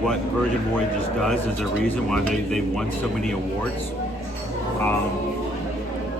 what Virgin Voyages does. Is a reason why they won so many awards.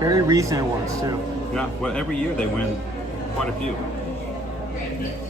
Very recent awards too. Yeah, well, every year they win quite a few.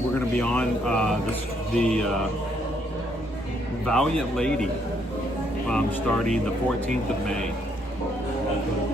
We're going to be on the Valiant Lady starting the 14th of May.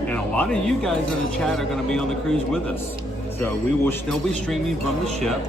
And a lot of you guys in the chat are going to be on the cruise with us. So we will still be streaming from the ship.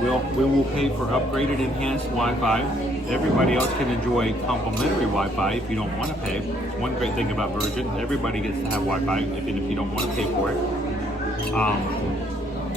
We will pay for upgraded enhanced Wi-Fi. Everybody else can enjoy complimentary Wi-Fi if you don't want to pay. One great thing about Virgin, everybody gets to have Wi-Fi even if you don't want to pay for it.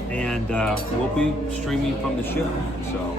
And we'll be streaming from the ship. So.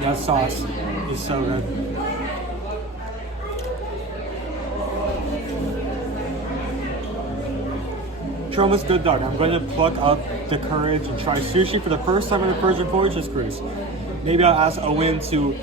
That sauce is so good. Almost good, dog. I'm going to pluck up the courage and try sushi for the first time on a Virgin Voyages cruise. Maybe I'll ask Owen to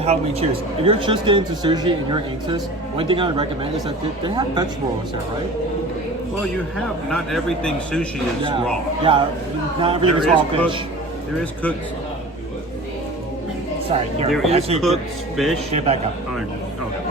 help me choose. If you're just getting to sushi and you're anxious, one thing I would recommend is that they have vegetable rolls there, right? Well, you have not everything sushi is raw. Yeah, not everything is raw fish. There is cooked. Sorry, here. There is cooked fish. Get back up. Okay.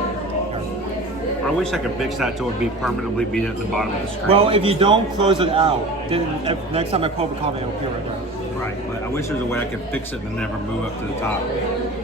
I wish I could fix that till it be permanently be at the bottom of the screen. Well, if you don't close it out, then next time I pull up a comment, it'll appear right there. Right, but I wish there was a way I could fix it and never move up to the top.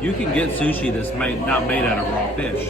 You can get sushi that's not made out of raw fish.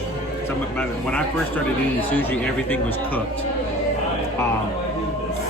When I first started eating sushi, everything was cooked.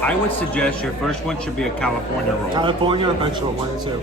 I would suggest your first one should be a California roll. California or vegetable, 1 and 2.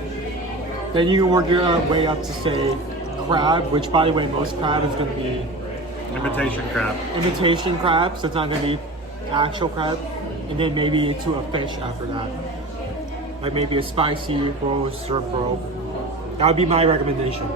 Then you can work your way up to say crab, which by the way, most crab is going to be imitation crab. Imitation crab, so it's not going to be actual crab. And then maybe to a fish after that. Like maybe a spicy roll, shrimp roll. That would be my recommendation.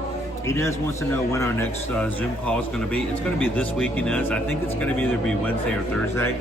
Inez wants to know when our next Zoom call is going to be. It's going to be this week, Inez. I think it's going to either be Wednesday or Thursday.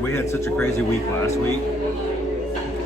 We had such a crazy week last week,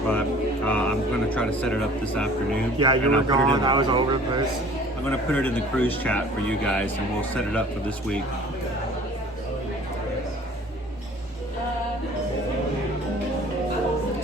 but I'm going to try to set it up this afternoon. Yeah, you were gone. I was over this. I'm going to put it in the cruise chat for you guys, and we'll set it up for this week.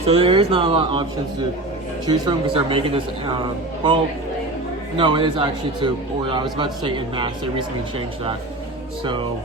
So there is not a lot of options to choose from because they're making this. Well, no, it is actually to order. I was about to say in mass. They recently changed that. So.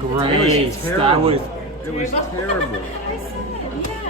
Great. That was. It was terrible.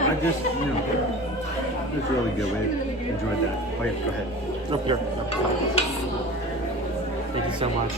I just, you know, it was really good. We enjoyed that. Oh yeah, go ahead. Up here. Thank you so much.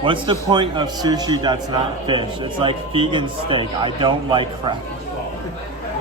What's the point of sushi that's not fish? It's like vegan steak. I don't like crab.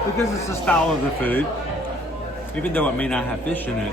Because it's the style of the food. Even though it may not have fish in it,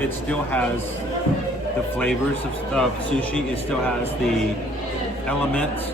it still has the flavors of sushi. It still has the elements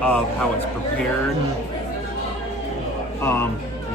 of how it's prepared.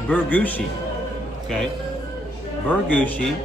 Burgushi, okay? Burgushi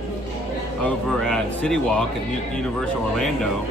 over at City Walk at Universal Orlando.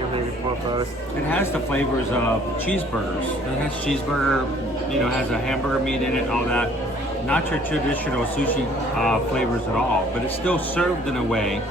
It has the flavors of cheeseburgers. It has cheeseburger, you know, has a hamburger meat in it, all that. Not your traditional sushi flavors at all, but it's still served in a way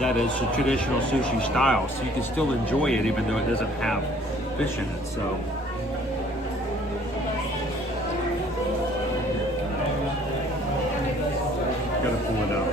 that is the traditional sushi style, so you can still enjoy it even though it doesn't have fish in it. So gotta pull it out.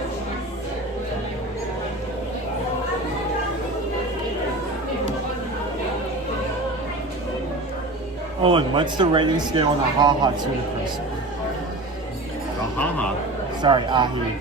Owen, what's the rating scale on the Ha-Ha tuna crisp? Sorry, ahi.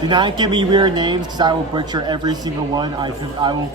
Do not give me weird names because I will butcher every single one. I will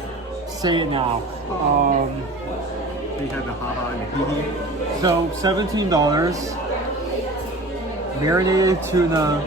say it now. We had the ha-ha and the hee-hee. So $17. Marinated tuna,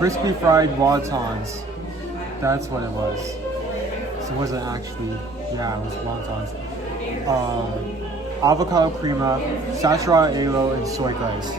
crispy fried wontons. That's what it was. So it wasn't actually, yeah, it was wontons. Avocado crema, sashira alo, and soy glaze.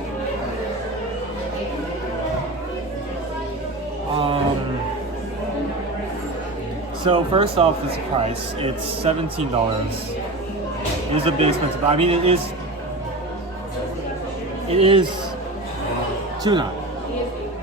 So first off, this price, it's $17. It is a bit expensive. I mean, it is tuna.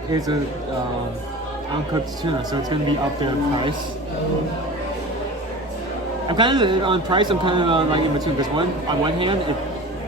It's a uncooked tuna, so it's going to be up there in price. I'm kind of on price. I'm kind of like in between. Because on one hand,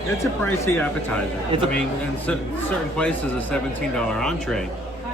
it's a pricey appetizer. I mean, in certain places, a $17 entree.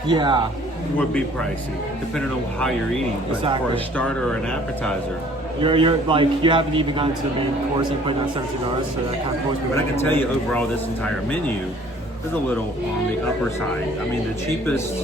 Yeah. Would be pricey, depending on how you're eating. But Exactly. for a starter or an appetizer, you're like you haven't even gotten to the main course and putting out $17, so that kind of forced me. but I can tell you overall, this entire menu is a little on the upper side. I mean, the cheapest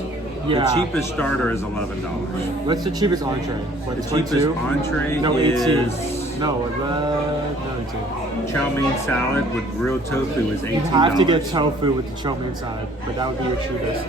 starter is $11. What's the cheapest entree? What, the 22? cheapest entree No, 18. is no, 18. chow mein salad with grilled tofu is $18. You have to get tofu with the chow mein salad, but that would be your cheapest.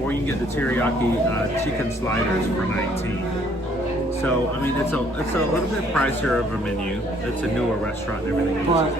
Or you can get the teriyaki chicken sliders for $19. So I mean, it's a little bit pricier of a menu. It's a newer restaurant and everything. But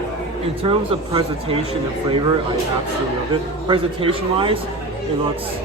in terms of presentation and flavor, I absolutely love it. Presentation-wise, it looks.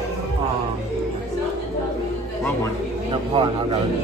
Wrong one. Yep, hold on, I got it.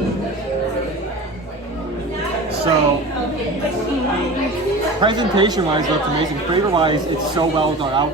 So, presentation-wise, it looks amazing. Flavor-wise, it's so well thought out.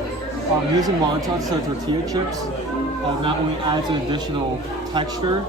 Using wontons, so tortilla chips, not only adds an additional texture,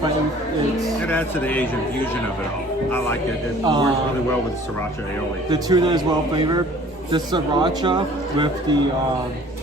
but it adds to the Asian fusion of it all. I like it. It works really well with sriracha aioli. The tuna is well flavored. The sriracha with the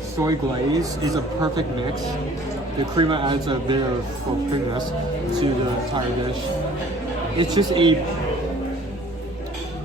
soy glaze is a perfect mix. The crema adds a bit of creaminess to the entire dish. It's just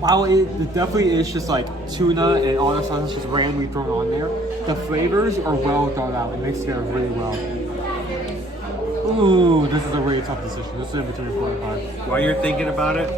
while it definitely is just like tuna and all that sauce is just randomly thrown on there, the flavors are well thought out. It mixes together really well. Ooh, this is a really tough decision. This is in between 4 and 5. While you're thinking about it,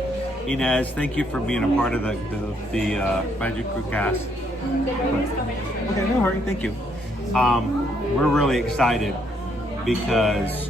Inez, thank you for being a part of the Magic Crew cast. Okay, no hurry, thank you. We're really excited because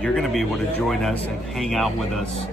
you're going to be able to join us and hang out with us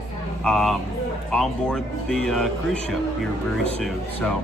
on board the cruise ship here very soon. So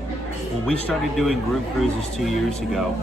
when we started doing group cruises 2 years ago,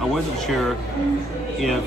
I wasn't sure if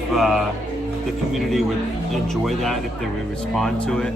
the community would enjoy that, if they would respond to it.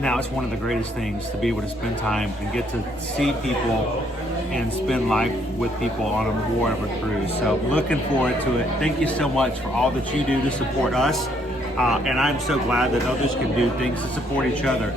now it's one of the greatest things to be able to spend time and get to see people and spend life with people on a more of a cruise. So looking forward to it. Thank you so much for all that you do to support us. And I'm so glad that others can do things to support each other.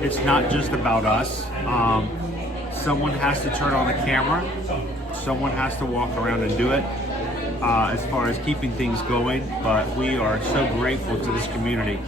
It's not just about us. Someone has to turn on the camera. Someone has to walk around and do it as far as keeping things going. But we are so grateful to this community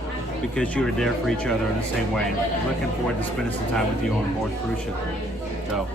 because you are there for each other in the same way. And looking forward to spending some time with you on board cruise ship. So,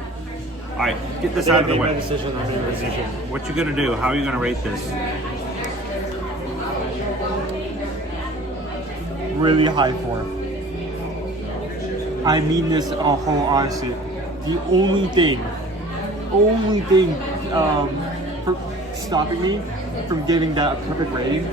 all right, get this out of the way. What you gonna do? How are you gonna rate this? Really high for. I mean this a whole honesty. The only thing for stopping me from giving that a perfect rating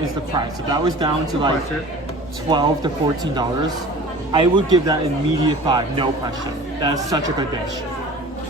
is the price. If that was down to like $12 to $14, I would give that immediate 5, no question. That is such a good dish.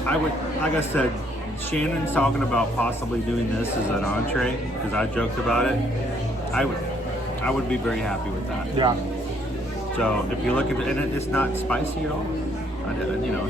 I would, like I said, Shannon's talking about possibly doing this as an entree because I joked about it. I would be very happy with that. Yeah. So if you look at it, and it's not spicy at all, you know.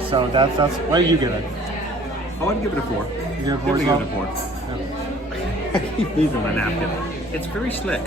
So that's what do you give it? I would give it a 4. You give it a 4? Definitely give it a 4. I keep losing my napkin. It's very slick.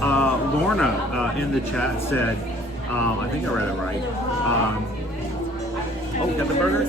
Lorna in the chat said, I think I read it right. Oh, got the burger?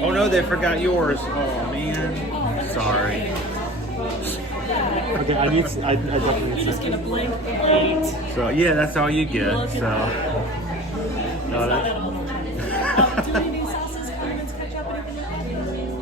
Oh no, they forgot yours. Oh man, sorry. Okay, I definitely need Just get a blank plate. So yeah, that's all you get. So. No, Do you need sauces, condiments, ketchup, anything?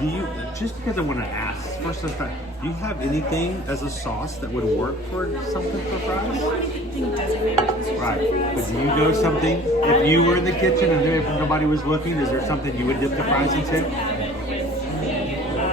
Do you, just because I want to ask, first of all, do you have anything as a sauce that would work for something for fries? We don't have anything designated to Right, but do you know something? If you were in the kitchen and if nobody was looking, is there something you would dip the fries into?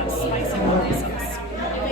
Spicy barbecue sauce.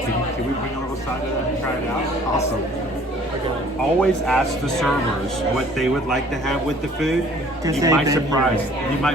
Can we bring a little side of that and try it out? Awesome. Okay. Always ask the servers what they would like to have with the food. You might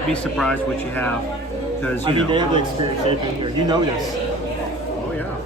be surprised what you have. Because I mean, they have the experience. They've been here. You know this. Oh yeah.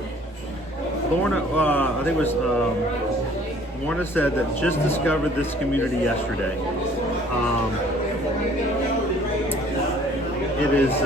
Lorna, I think it was Lorna said that just discovered this community yesterday. It's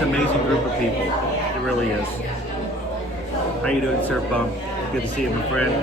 an amazing group of people. It really is. How you doing, Sir Bum? Good to see you, my friend.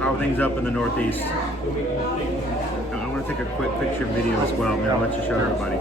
How are things up in the Northeast? I want to take a quick picture video as well. I'll let you show everybody.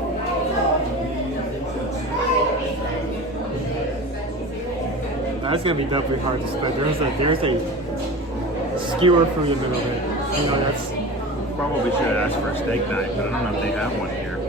That's gonna be definitely hard to spread. There's a skewer through the middle of it. You know, that's probably should have asked for a steak knife, but I don't know if they have one here.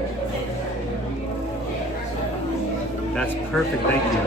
That's perfect, thank you.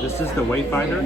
This is the Wayfinder.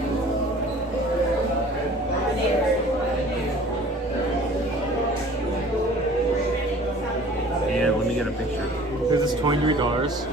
And let me get a picture. This is $23.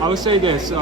I would say this.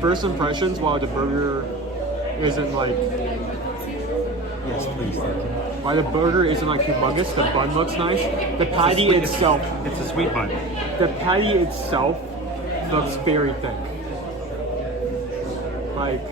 First impressions, while the burger isn't like, yes, please. While the burger isn't like humongous, the bun looks nice. The patty itself, it's a sweet bun. The patty itself looks very thick. Like,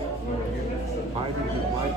why did you like?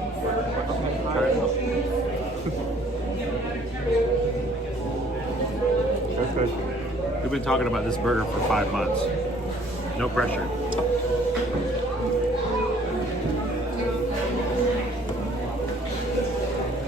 Okay, try it. That's good. We've been talking about this burger for 5 months. No pressure.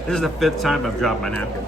This is the 5th time I've dropped my napkin.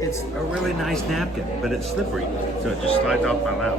It's a really nice napkin, but it's slippery, so it just slides off my lap.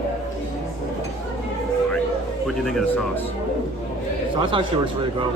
All right, what do you think of the sauce? Sauce actually works really well,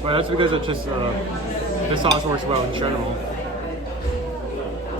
but that's because it's just the sauce works well in general.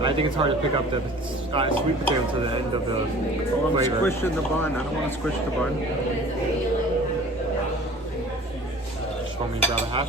I think it's hard to pick up the sweet potato to the end of the I'm flavor. squishing the bun. I don't want to squish the bun. Just want me to grab a half?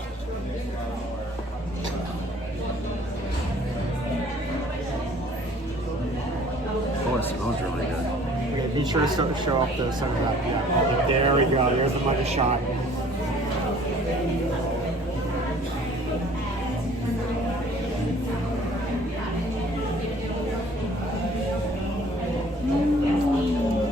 Oh, it smells really good. Okay, be sure to show off the center of that. Yeah. There we go. There's the money shot.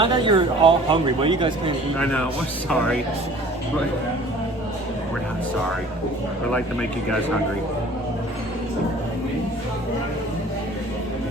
now that you're all hungry, what are you guys going to eat? I know, we're sorry. We're not sorry. We like to make you guys hungry.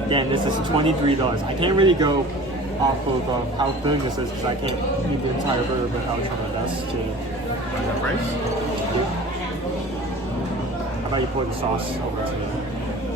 Again, this is $23. I can't really go off of how thin this is because I can't eat the entire burger, but I'll try my best to. Is that rice? How about you pour the sauce over to me?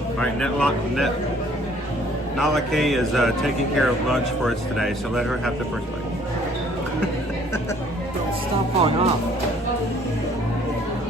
All right, Nalake is taking care of lunch for us today, so let her have the first bite. Stop falling off.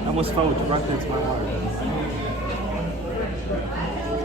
I almost fell directly into my water.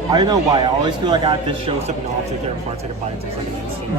I don't know why. I always feel like I have to show something off to there before I take a bite. It takes like an instant.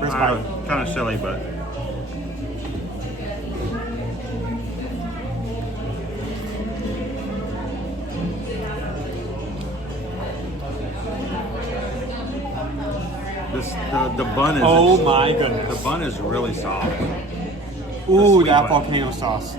First bite. Kind of silly, but. The bun is. Oh my goodness. The bun is really soft. Ooh, that volcano sauce.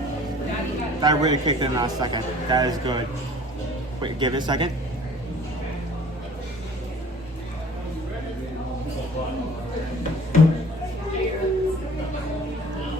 That really kicked in last second. That is good. Wait, give it a second.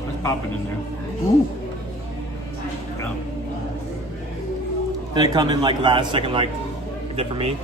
Let's pop it in there. Ooh. Yeah. Did it come in like last second like it did for me?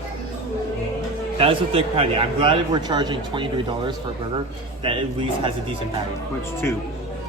That is a thick patty. I'm glad that we're charging $23 for a burger that at least has a decent patty. Which two?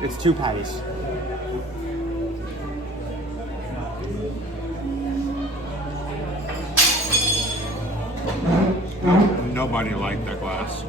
It's 2 patties. Nobody liked that glass.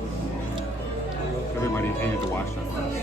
Everybody hated to wash that glass.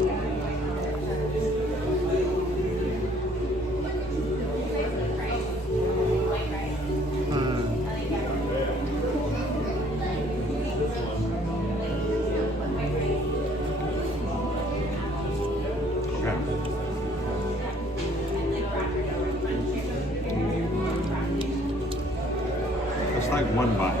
It's like one bite.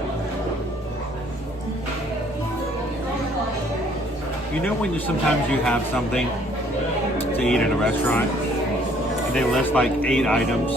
You know when sometimes you have something to eat at a restaurant and they list like 8 items,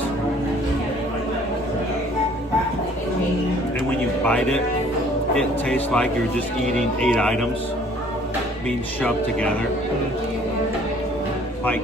and when you bite it, it tastes like you're just eating 8 items being shoved together. Like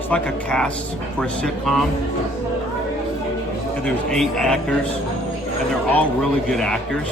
it's like a cast for a sitcom, and there's 8 actors, and they're all really good actors,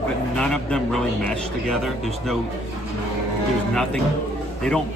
but none of them really mesh together. There's nothing. They don't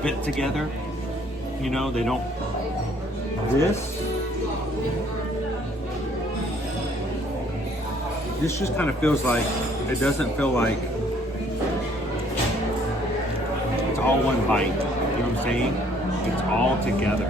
fit together. You know, they don't. This just kind of feels like, it doesn't feel like it's all one bite. You know what I'm saying? It's all together.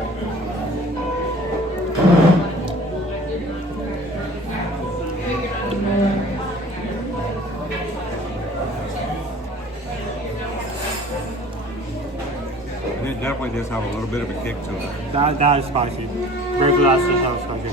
It definitely does have a little bit of a kick to it. That is spicy. Very that's just how spicy.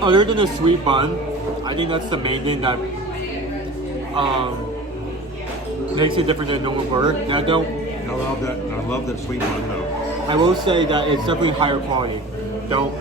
Other than the sweet bun, I think that's the main thing that makes it different than a normal burger. Now, I love that sweet bun though. I will say that it's definitely higher quality. Don't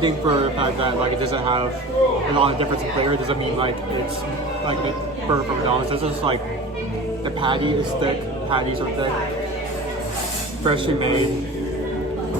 think for the fact that like it doesn't have a lot of difference in flavor. It doesn't mean like it's like a burger from McDonald's. It's just like the patty is thick. Patties are thick, freshly made.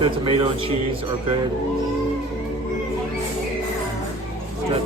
The tomato and cheese are good. It's good.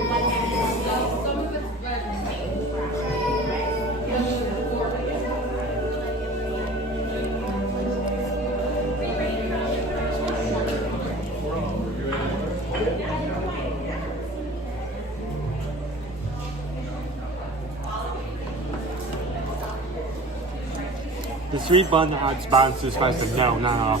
The sweet bun adds balance to the spice, but no, not at all.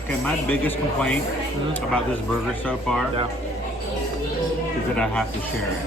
Okay, my biggest complaint about this burger so far is that I have to share it.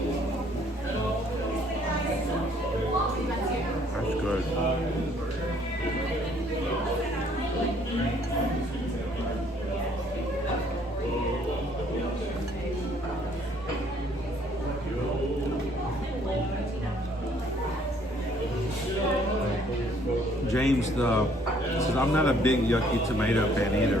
James says, I'm not a big yucky tomato fan either.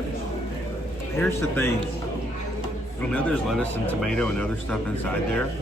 Here's the thing. I know there's lettuce and tomato and other stuff inside there.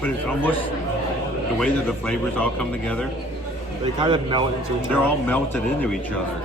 But it's almost the way that the flavors all come together. They kind of melt into each other. They're all melted into each other.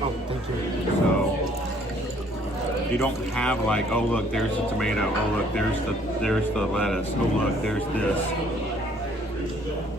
Oh, thank you. So you don't have like, oh look, there's the tomato. Oh look, there's the lettuce. Oh look, there's this.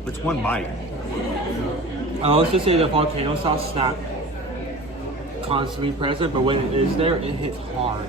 It's one bite. I also say the volcano sauce is not constantly present, but when it is there, it hits hard.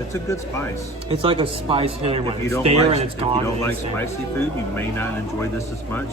It's a good spice. It's like a spice hitter when If you it's don't there like, and it's if gone. you don't like instant. spicy food, you may not enjoy this as much,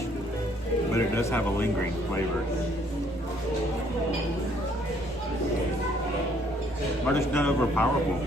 but it does have a lingering flavor. But it's not overpowerful.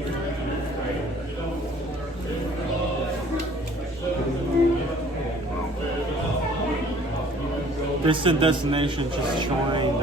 Distant Destination just joined.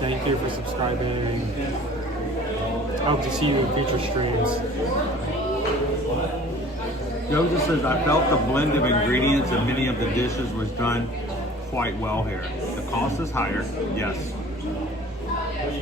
Thank you for subscribing. Hope to see you in future streams. Joe just says, I felt the blend of ingredients in many of the dishes was done quite well here. The cost is higher, yes.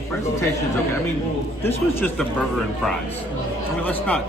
Presentation's okay. I mean, this was just a burger and fries. I mean, let's not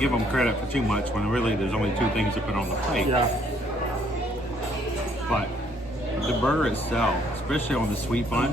give them credit for too much when really there's only two things to put on the plate. Yeah. But the burger itself, especially on the sweet bun,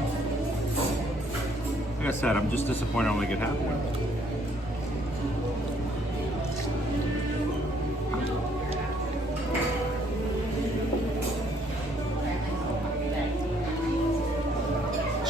like I said, I'm just disappointed I only get half one.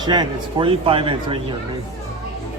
Jen, it's 45 minutes right here.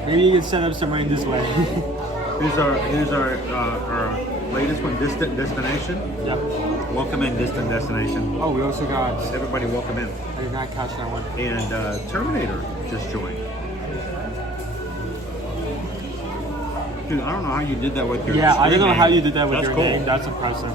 Maybe you can set up somewhere in this way. Here's our latest one, Distant Destination. Yeah. Welcome in, Distant Destination. Oh, we also got... Everybody welcome in. I did not catch that one. And Terminator just joined. Dude, I don't know how you did that with your Yeah, I don't know name. how you did that with That's your cool. name. That's impressive.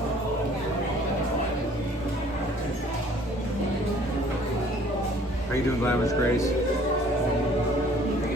How you doing, Glamorous Grace?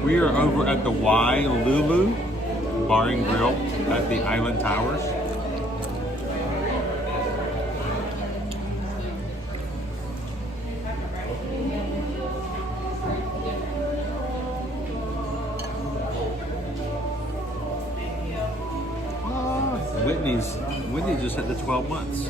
We are over at the Y Lulu Bar and Grill at the Island Towers. Whitney just hit the 12 months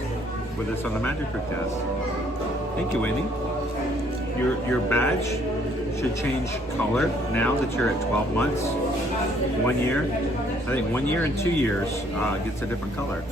with us on the Magic Trick test. Thank you, Whitney. Your badge should change color now that you're at 12 months. 1 year. I think 1 year and 2 years gets a different color.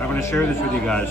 I'm going to share this with you guys.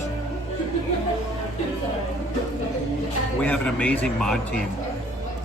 We have an amazing mod team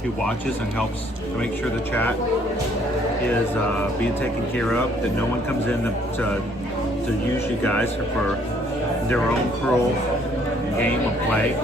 who watches and helps to make sure the chat is being taken care of, that no one comes in to use you guys for their own cruel game of play.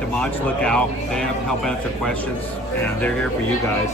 The mods look out, they have to help answer questions, and they're here for you guys.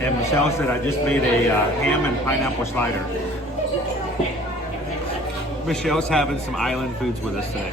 And Michelle said, I just made a ham and pineapple slider. Michelle's having some island foods with us today.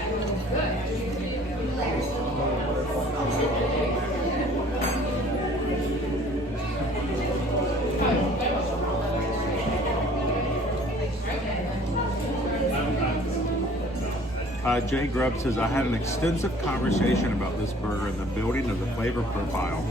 Jay Grubb says, I had an extensive conversation about this burger and the building of the flavor profile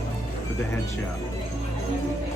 with the head chef.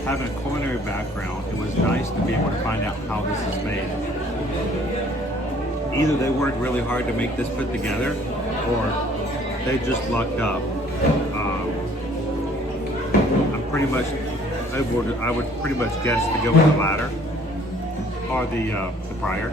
Having a culinary background, it was nice to be able to find out how this is made. Either they worked really hard to make this put together, or they just lucked up. I would pretty much guess to go with the latter, or the prior.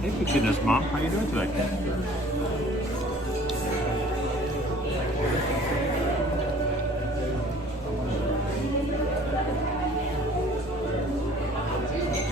Hey, Pichiness Mom, how you doing today?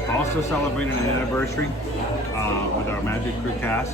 Also celebrating an anniversary with our Magic Crew cast.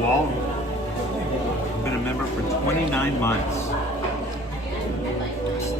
Walt, been a member for 29 months.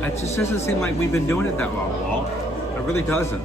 It just doesn't seem like we've been doing it that long, Walt. It really doesn't.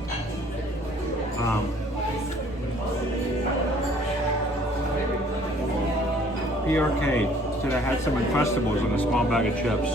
PRK said I had some Uncrustables and a small bag of chips.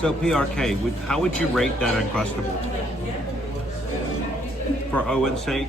So PRK, how would you rate that Uncrustable? For Owen's sake,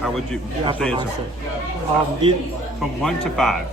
how would you say it's from 1 to 5?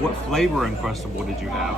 What flavor Uncrustable did you have?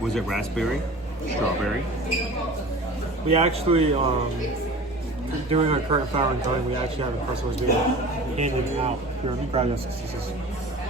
Was it raspberry, strawberry? We actually, during our current flower and going, we actually have Uncrustables being handed out. Here, let me grab this.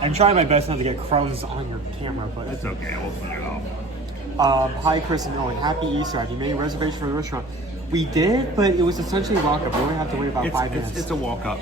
I'm trying my best not to get crumbs on your camera, but it's okay. We'll figure it out. Hi, Chris and Owen. Happy Easter. Have you made a reservation for the restaurant? We did, but it was essentially a walk-up. We only have to wait about 5 minutes. It's a walk-up.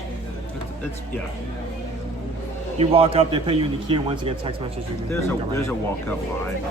Yeah. You walk up, they put you in the queue, and once you get text message, you can There's a walk-up line.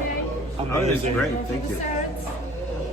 Oh, that's great. Thank you.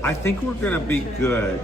I think we're gonna be good,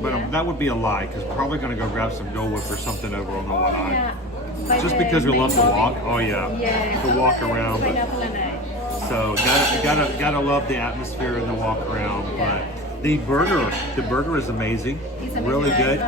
but that would be a lie because we're probably gonna go grab some Dole Whip or something over on the one eye. Just because we love to walk. Oh yeah, to walk around. But, so gotta love the atmosphere and the walk around. But the burger is amazing, really good.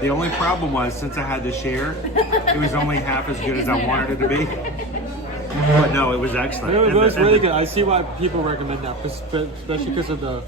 The only problem was since I had to share, it was only half as good as I wanted it to be. But no, it was excellent. It was really good. I see why people recommend that, especially because of the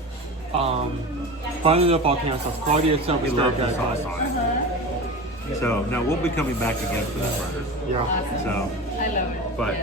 bun and the volcano sauce. Quality itself is very good. So no, we'll be coming back again for that burger. Yeah. So I love it. But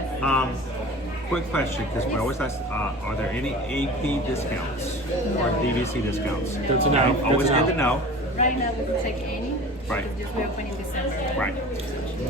quick question, because we always ask, are there any AP discounts or DVC discounts? Good to know. Always good to know. Right now we can take any. Right. Just reopen in December. Right.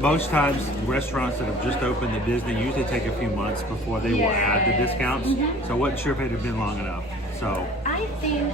Most times, restaurants that have just opened at Disney usually take a few months before they will add the discounts. So I wasn't sure if it had been long enough. So I think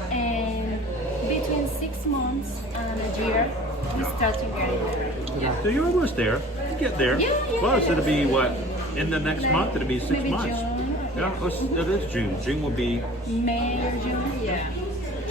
between 6 months and a year, we start to get it. yeah. So you're almost there. You get there. Yeah. Close. It'll be what? In the next month, it'll be 6 Maybe months. June. Yeah, it is June. June will be. May or June, yeah.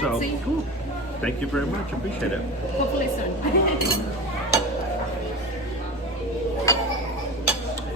So See? cool. Thank you very much. Appreciate it. Hopefully soon.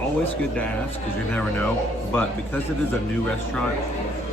Always good to ask because you never know. But because it is a new restaurant,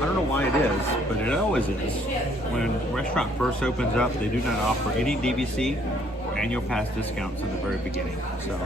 I don't know why it is, but it always is. When a restaurant first opens up, they do not offer any DVC or annual pass discounts in the very beginning. So.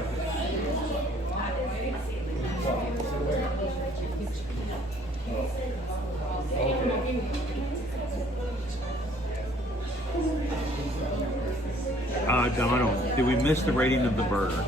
Donald, did we miss the rating of the burger?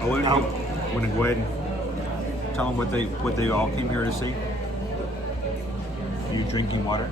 I want to go ahead and tell them what they all came here to see. Are you drinking water?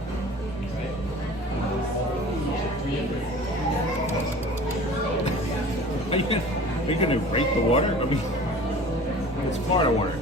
Are you going to rate the water? I mean, it's Florida water.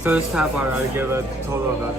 So this tap water, I would give a total of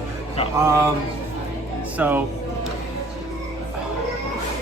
so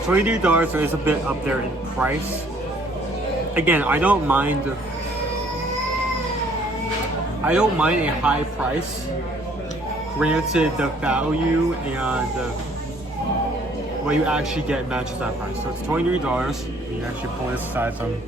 $22 is a bit up there in price. Again, I don't mind a high price. Granted, the value and what you actually get matches that price. So it's $23. You can actually pull this aside some.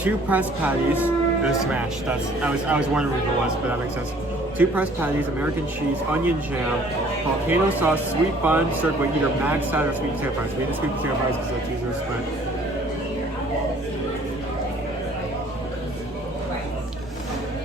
2 pressed patties. They're smashed. I was wondering what it was, but that makes sense. 2 pressed patties, American cheese, onion jam, volcano sauce, sweet bun, served with either maxed out or sweet potato fries. We need the sweet potato fries because that's easier to spread.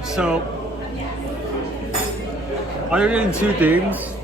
So, other than two things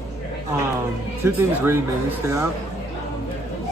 really made me stand out.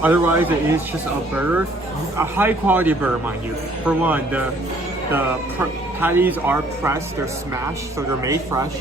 Otherwise, it is just a burger, a high quality burger, mind you. For one, the patties are pressed, they're smashed, so they're made fresh.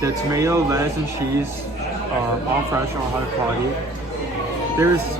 The tomato, lettuce, and cheese, all fresh, all high quality. There's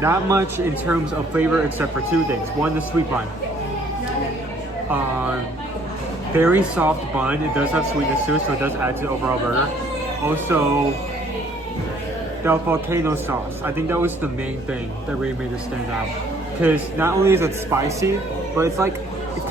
not much in terms of flavor except for 2 things. One, the sweet bun. Very soft bun. It does have sweetness to it, so it does add to the overall burger. Also, the volcano sauce. I think that was the main thing that really made it stand out. Because not only is it spicy, but it's kind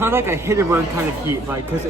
of like a hit and run kind of heat. Because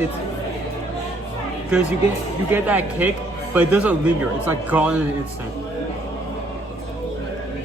you get that kick, but it doesn't linger. It's like gone in an instant.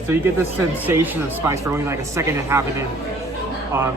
So you get this sensation of spice for only like a second and a half, and then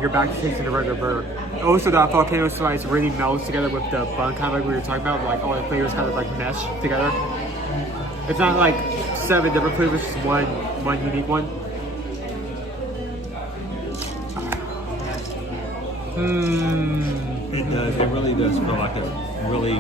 you're back to tasting the regular burger. Also, that volcano slice really melts together with the bun, kind of like we were talking about. Like all the flavors kind of like mesh together. It's not like 7 different flavors, just one unique one. It does. It really does feel like a really.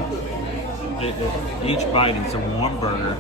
Each bite, it's a warm burger,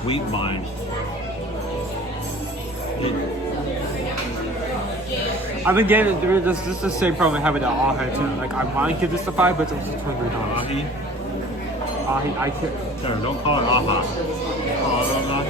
sweet bun. I've been getting this is the same problem having the ahi too. Like I might give this a 5, but it's just $23. Ahi, I can't. Sorry, don't call it aha. Call it ahi.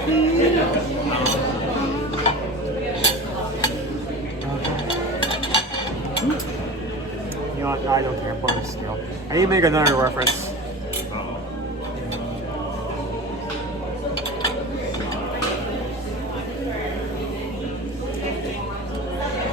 You know what? I don't care. Bonus scale. I need to make another reference.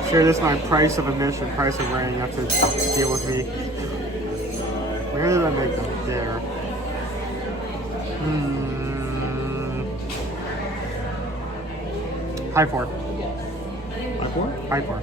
Sure, this is my price of admission, price of rent. You have to deal with me. Where did I make them? There. High 4. High 4? High 4.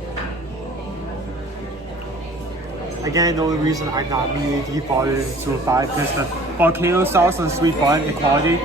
Again, the only reason I'm not immediately defaulted into a 5 because the volcano sauce and sweet bun and quality,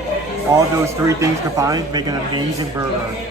all those 3 things combined make an amazing burger.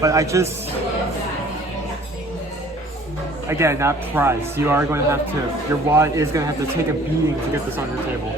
But I just, again, that price, you are going to have to, your wallet is going to have to take a beating to get this on your table.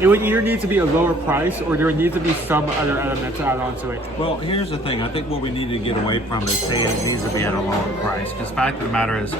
It would either need to be a lower price or there would need to be some other element to add on to it. Well, here's the thing. I think what we need to get away from is saying it needs to be at a lower price. Because the fact of the matter is,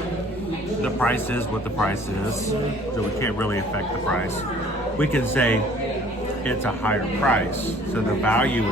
the price is what the price is. So we can't really affect the price. We can say it's a higher price, so the value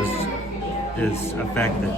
is affected.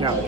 Yeah.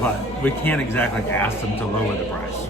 But we can't exactly ask them to lower the price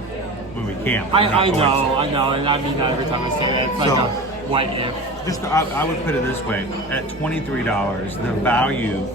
when we can't. I know, and I mean that every time I say that. It's like a what if. Just I would put it this way: at $23, the value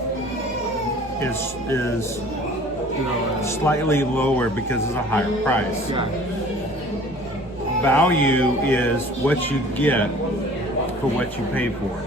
is slightly lower because it's a higher price. Yeah. Value is what you get for what you pay for.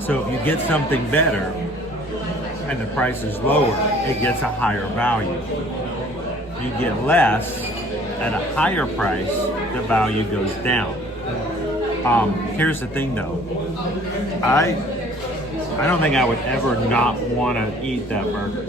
So if you get something better and the price is lower, it gets a higher value. You get less at a higher price, the value goes down. Here's the thing though, I don't think I would ever not want to eat that burger.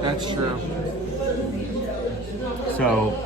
That's true. So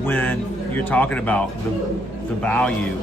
when you're talking about the value,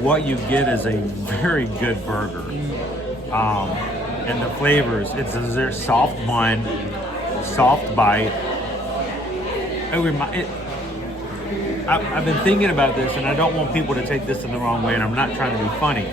what you get is a very good burger. And the flavors, it's a soft bun, soft bite. I've been thinking about this, and I don't want people to take this in the wrong way, and I'm not trying to be funny.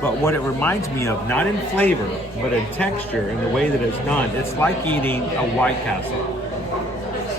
But what it reminds me of, not in flavor, but in texture and the way that it's done, it's like eating a White Castle.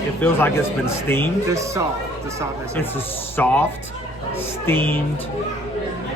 It feels like it's been steamed. The softness. It's a soft, steamed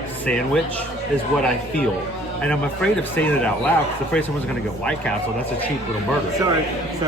sandwich is what I feel. And I'm afraid of saying it out loud because I'm afraid someone's going to go, White Castle, that's a cheap little burger. Sorry, it's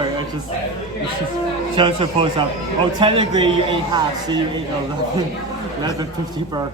just to post up. Oh, technically you ate half, so you ate 11.50 burger.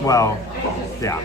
Well, yeah.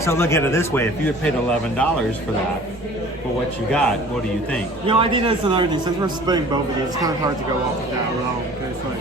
So look at it this way: if you had paid $11 for that, for what you got, what do you think? You know, I think that's another thing. Since we're splitting both of these, it's kind of hard to go off of that alone. Because like,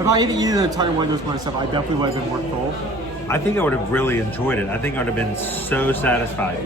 if I even eaten an entire one of those myself, I definitely would have been more full. I think I would have really enjoyed it. I think I would have been so satisfied.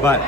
But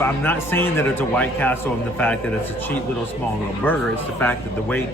I'm not saying that it's a White Castle and the fact that it's a cheap little small little burger. It's the fact that the way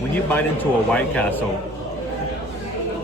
when you bite into a White Castle,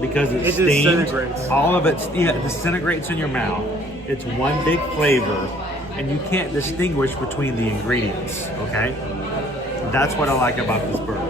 because it's steamed, all of it disintegrates in your mouth. It's one big flavor, and you can't distinguish between the ingredients. Okay, that's what I like about this burger.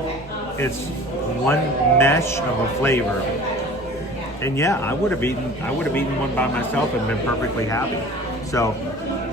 It's one mesh of a flavor, and yeah, I would have eaten one by myself and been perfectly happy. So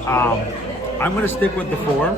I'm going to stick with the 4.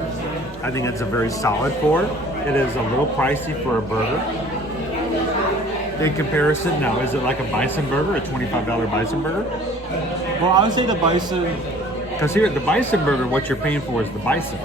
I think it's a very solid 4. It is a little pricey for a burger. In comparison, now, is it like a bison burger, a $25 bison burger? Well, I would say the bison. Because here, the bison burger, what you're paying for is the bison.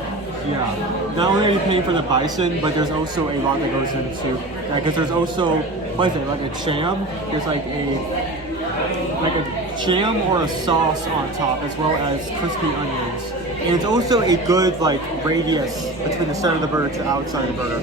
Yeah. Not only are you paying for the bison, but there's also a lot that goes into. Because there's also, what is it, like a jam? There's like a jam or a sauce on top, as well as crispy onions. And it's also a good like radius between the center of the burger to the outside of the burger.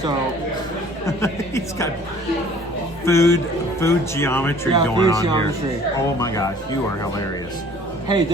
So he's got food geometry going on here. Oh my gosh, you are hilarious. Hey,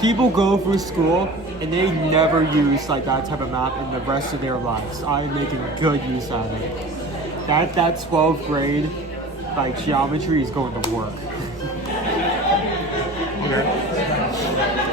people go through school and they never use like that type of map in the rest of their lives. I'm making good use out of it. That 12th grade like geometry is going to work.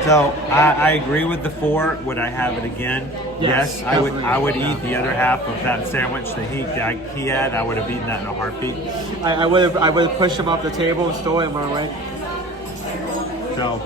So I agree with the 4. Would I have it again? Yes, I would eat the other half of that sandwich that he had. I would have eaten that in a heartbeat. I would have pushed him off the table and stole it and run away. So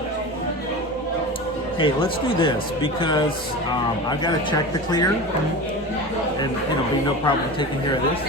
hey, let's do this because I've got to check the clear, and it'll be no problem taking care of this.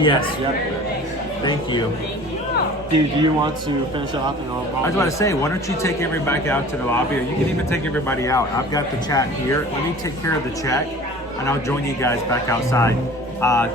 Yes. Yep. Thank you. Do you want to finish it off? I was about to say, why don't you take everybody out to the lobby, or you can even take everybody out. I've got the chat here. Let me take care of the chat, and I'll join you guys back outside.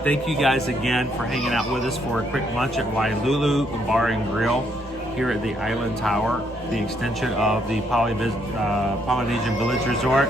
Thank you guys again for hanging out with us for a quick lunch at Wailulu Bar and Grill here at the Island Tower, the extension of the Polynesian Village Resort.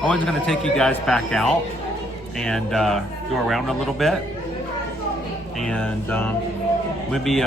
Owen's going to take you guys back out and go around a little bit. And maybe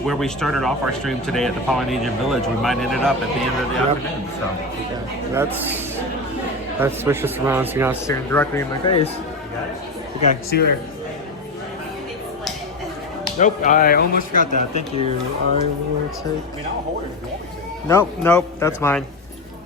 where we started off our stream today at the Polynesian Village, we might end it up at the end of the afternoon. So let's switch this around so you're not staring directly in my face. Okay, see you there. Nope, I almost forgot that. Thank you. I will take. I'll hold it if you want me to. Nope, that's mine.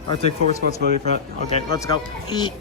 I take full responsibility for that. Okay, let's go eat.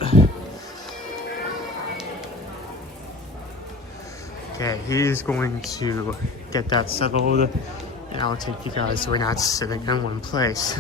Okay, he's going to get that settled, and I'll take you guys so we're not sitting in one place.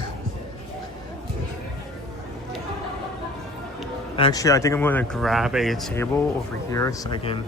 Actually, I think I'm going to grab a table over here so I can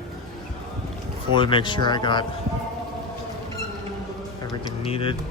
fully make sure I got everything needed.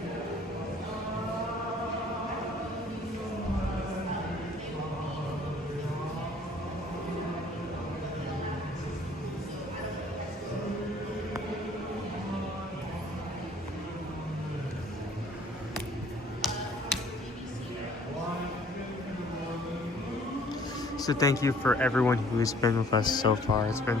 So thank you for everyone who's been with us so far. It's been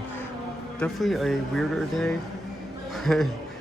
definitely a weirder day.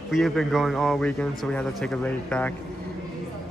We have been going all weekend, so we had to take a laid back.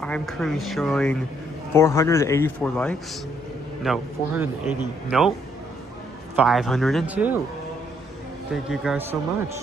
I'm currently showing 484 likes. No, 480. No, 502. Thank you guys so much.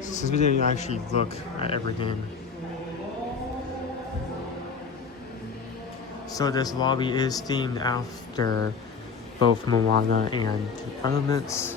Since we didn't actually look at everything. So this lobby is themed after both Moana and Elements.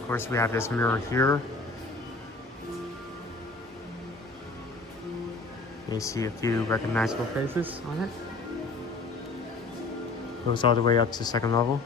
Of course, we have this mirror here. You see a few recognizable faces on it. Goes all the way up to second level.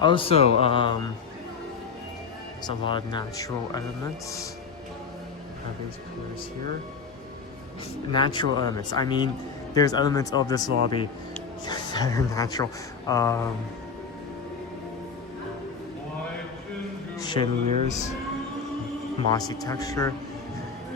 Also, there's a lot of natural elements. Have these pillars here. Natural elements. I mean, there's elements of this lobby that are natural. Chandeliers, mossy texture.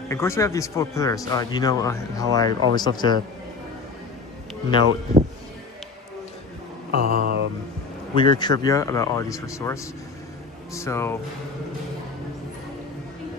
And of course, we have these 4 pillars. You know how I always love to note weird trivia about all these resorts. So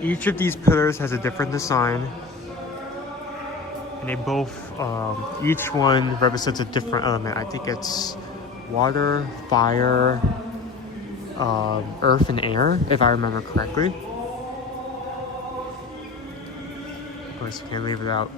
each of these pillars has a different design, and they both each one represents a different element. I think it's water, fire, earth, and air, if I remember correctly. Of course, you can't leave without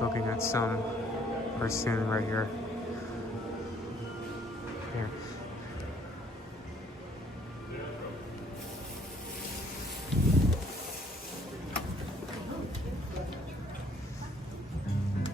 looking at some person right here. Here.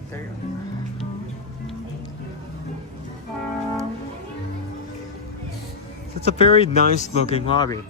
There you go. a very nice looking lobby.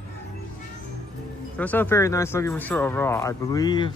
So it's a very nice looking resort overall. I believe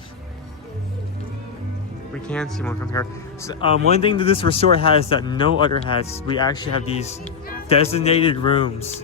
we can see one from here. So, one thing that this resort has that no other has, we actually have these designated rooms,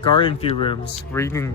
garden view rooms, where you can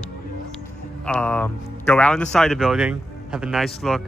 go out on the side of the building, have a nice look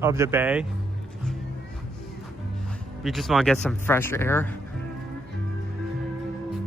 of the bay. You just want to get some fresh air.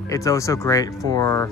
It's also great for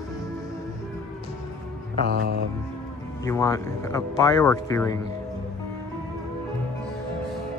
you want a fireworks viewing.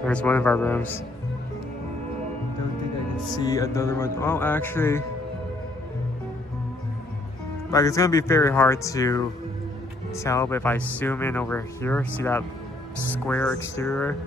There's one of our rooms. Don't think I can see another one. Oh, actually, like it's gonna be very hard to tell, but if I zoom in over here, see that square exterior?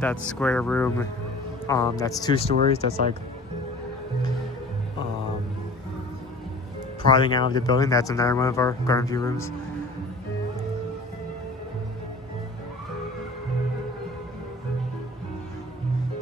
That square room, that's 2 stories. That's like prodding out of the building. That's another one of our garden view rooms.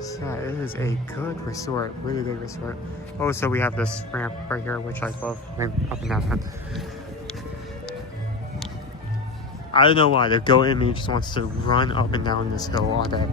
So yeah, it is a good resort, really good resort. Oh, so we have this ramp right here, which I love, up and down. I don't know why, the goat in me just wants to run up and down this hill all day.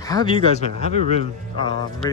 How have you guys been? I haven't really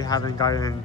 haven't gotten an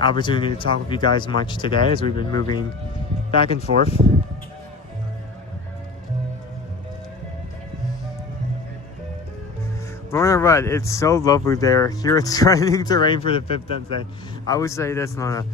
opportunity to talk with you guys much today, as we've been moving back and forth. Lorna Rudd, it's so lovely there. Here it's starting to rain for the 5th time today. I would say this, Lorna.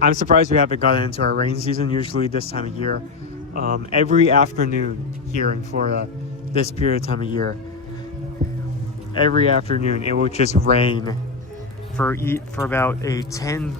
I'm surprised we haven't gotten into our rain season. Usually this time of year, every afternoon here in Florida, this period of time of year, every afternoon it will just rain for about a 10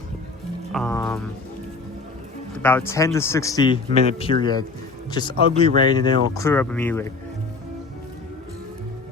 to 60 minute period. Just ugly rain, and then it will clear up immediately.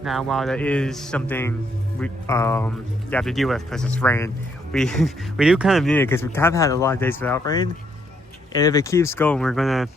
Now, while that is something we you have to deal with because it's rain, we do kind of need it because we have had a lot of days without rain, and if it keeps going, we're gonna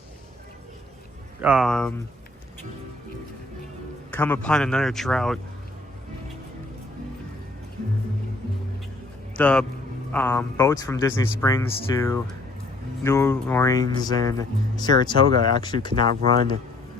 come upon another drought. The boats from Disney Springs to New Orleans and Saratoga actually could not run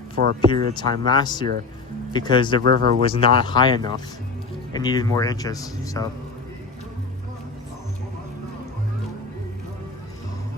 for a period of time last year because the river was not high enough and needed more inches. So,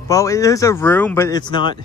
well, it is a room, but it's not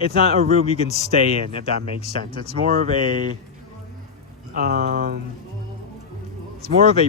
a room you can stay in, if that makes sense. It's more of a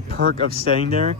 perk of staying there.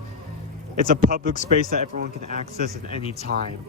It's a public space that everyone can access at any time.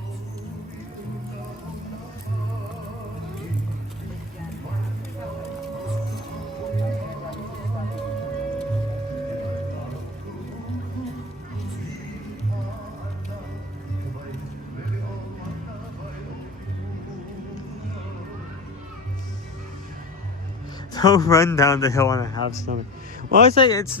Don't run down the hill on a half stomach. Well, I say it's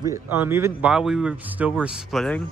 even while we were splitting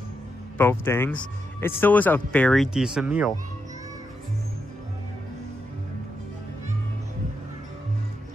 both things, it still was a very decent meal.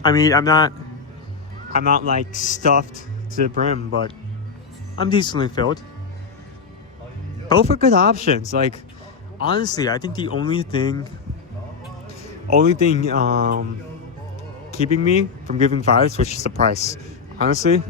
I mean, I'm not like stuffed to the brim, but I'm decently filled. Both are good options. Like, honestly, I think the only thing keeping me from giving 5s, which is the price. Honestly,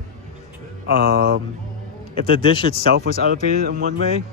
if the dish itself was elevated in one way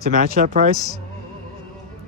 to match that price,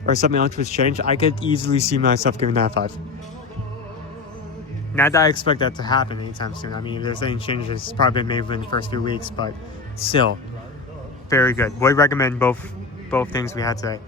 or something else was changed, I could easily see myself giving that a 5. Not that I expect that to happen anytime soon. I mean, if there's any changes, it's probably been made within the first few weeks, but still, very good. Would recommend both things we had today.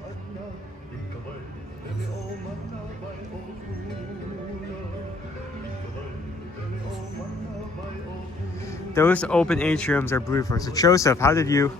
Those open atriums are beautiful. So Joseph, how did you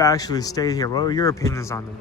actually stay here? What were your opinions on them?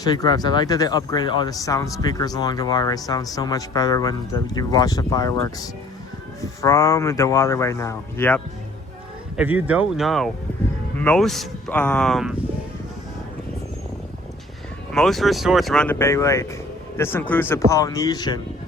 Trade grabs. I like that they upgraded all the sound speakers along the waterway. Sounds so much better when you watch the fireworks from the waterway now. Yep. If you don't know, most resorts around the Bay Lake, this includes the Polynesian,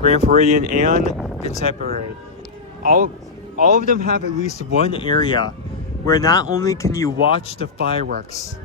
Grand Floridian, and Contemporary. All of them have at least one area where not only can you watch the fireworks,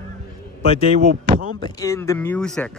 but they will pump in the music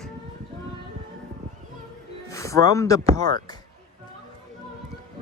from the park.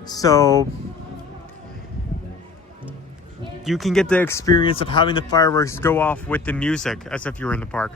So you can get the experience of having the fireworks go off with the music as if you were in the park.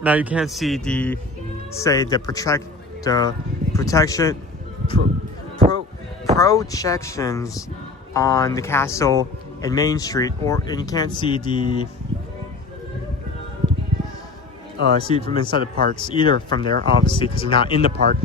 Now you can't see the projections on the castle and Main Street, and you can't see the see it from inside the parks either from there, obviously, because you're not in the park.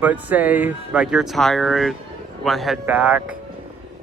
But say like you're tired, you want to head back,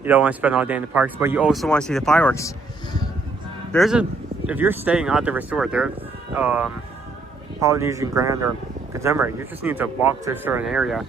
you don't want to spend all day in the parks, but you also want to see the fireworks. If you're staying at the resort, there's Polynesian, Grand, or Contemporary, you just need to walk to a certain area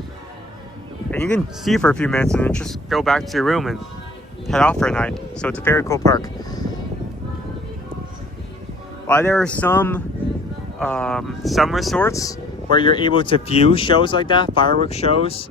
and you can see for a few minutes and then just go back to your room and head off for a night. So it's a very cool park. While there are some resorts where you're able to view shows like that, fireworks shows,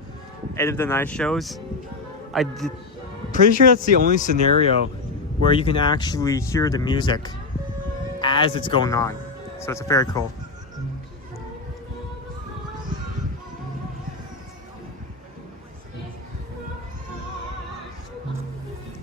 end of the night shows, I'm pretty sure that's the only scenario where you can actually hear the music as it's going on. So it's very cool.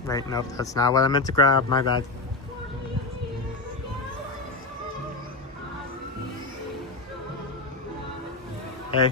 Right, nope, that's not what I meant to grab, my bad. Hey.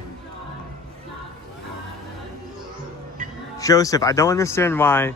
Joseph, I don't understand why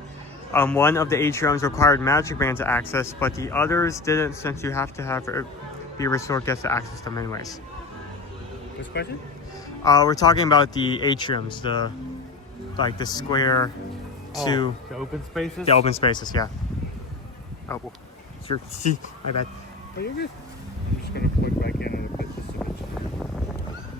one of the atriums required Magic Band to access, but the others didn't, since you have to be a resort guest to access them anyways. Which question? We're talking about the atriums, the square to the open spaces? The open spaces, yeah. Oh, well, see, my bad. Oh, you're good. I'm just gonna click back in and put this image.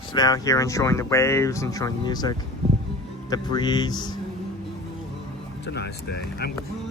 So now here enjoying the waves, enjoying the music, the breeze. It's a nice day.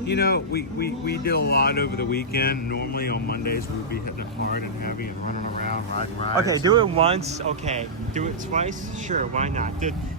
You know, we did a lot over the weekend. Normally on Mondays we would be hitting it hard and heavy and running around, riding rides. Okay, do it once. Okay, do it twice. Sure, why not?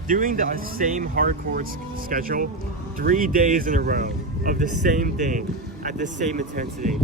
Doing the same hardcore schedule 3 days in a row of the same thing at the same intensity.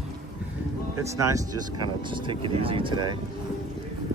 It's nice to just take it easy today.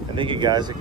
I think you guys are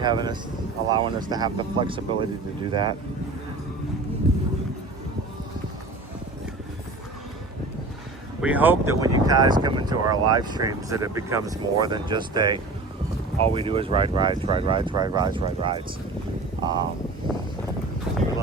allowing us to have the flexibility to do that. We hope that when you guys come into our live streams that it becomes more than just all we do is ride rides. We love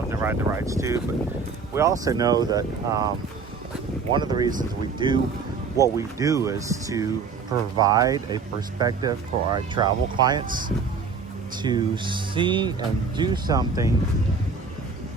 to ride the rides too, but we also know that one of the reasons we do what we do is to provide a perspective for our travel clients to see and do something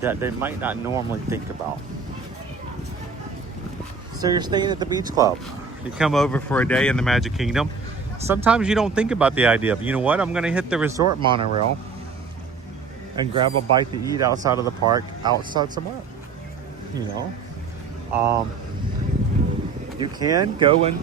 that they might not normally think about. So you're staying at the beach club. You come over for a day in the Magic Kingdom. Sometimes you don't think about the idea of, you know what, I'm gonna hit the resort monorail and grab a bite to eat outside of the park, outside somewhere. You know, you can go and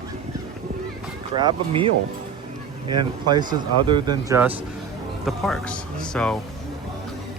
grab a meal in places other than just the parks. So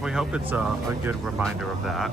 we hope it's a good reminder of that.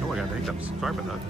Oh, I got hiccups. Sorry about that.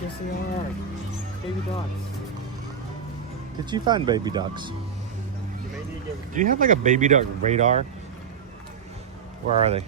Yes, they are. Baby ducks. Did you find baby ducks? Do you have like a baby duck radar? Where are they?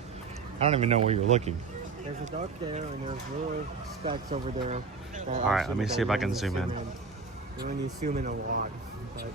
I don't even know where you're looking. There's a duck there and there's little specks over there. All right, let me see if I can zoom in. You only zoom in a lot, but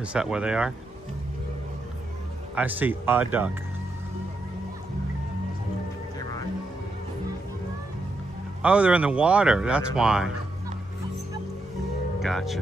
Is that where they are? I see a duck. Oh, they're in the water. That's why. Gotcha.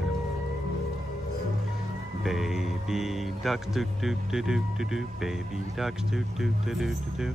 Baby ducks, do do do do do do. Baby ducks, do do do do do do.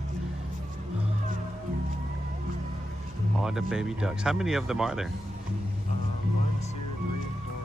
All the baby ducks. How many of them are there? 1, 2, 3,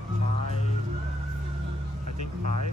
4, 5. I think 5.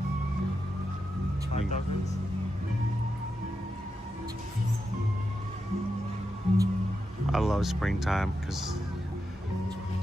5 dolphins. I love springtime because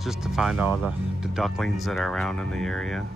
just to find all the ducklings that are around in the area.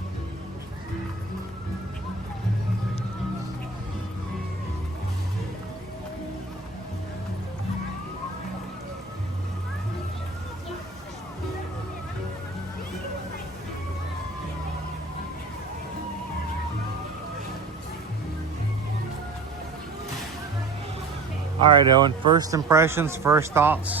All right, Owen, first impressions, first thoughts.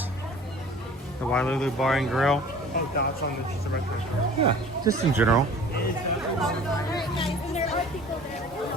The Wailulu Bar and Grill. Oh, thoughts on the pizza restaurant? Yeah, just in general. It's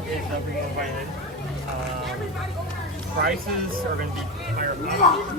definitely invited. Prices are going to be higher,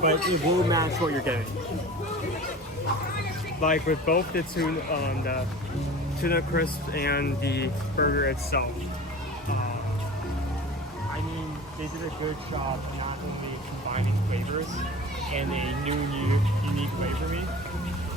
but it will match what you're getting. Like with both the tuna crisp and the burger itself. I mean, they did a good job not only combining flavors and a unique way for me.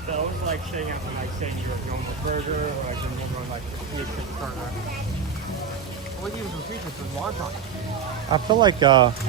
So it was like saying after like saying your normal burger or like your normal like pizza burger. What even some features with wonton? I feel like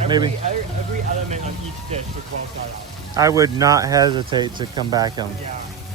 maybe every element on each dish was well thought out. I would not hesitate to come back and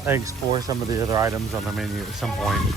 explore some of the other items on the menu at some point.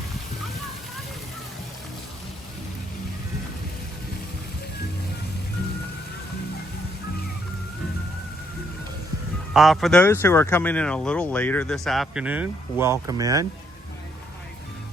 For those who are coming in a little later this afternoon, welcome in.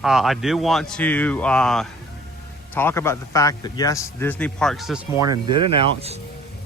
I do want to talk about the fact that yes, Disney Parks this morning did announce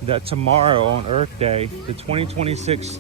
that tomorrow on Earth Day, the 2026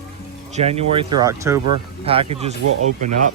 January through October packages will open up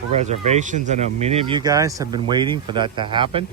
for reservations. I know many of you guys have been waiting for that to happen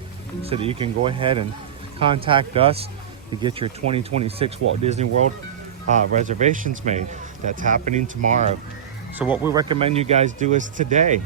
so that you can go ahead and contact us to get your 2026 Walt Disney World reservations made. That's happening tomorrow. So what we recommend you guys do is today,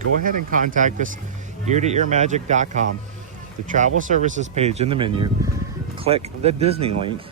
go ahead and contact us, ear-to-earmagic.com, the travel services page in the menu, click the Disney link,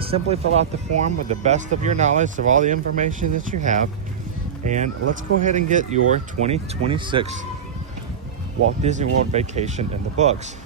simply fill out the form with the best of your knowledge of all the information that you have, and let's go ahead and get your 2026 Walt Disney World vacation in the books.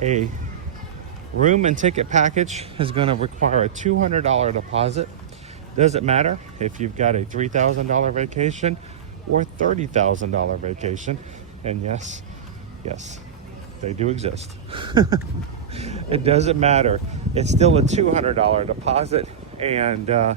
A room and ticket package is going to require a $200 deposit. Doesn't matter if you've got a $3,000 vacation or $30,000 vacation. And yes, they do exist. It doesn't matter. It's still a $200 deposit, and that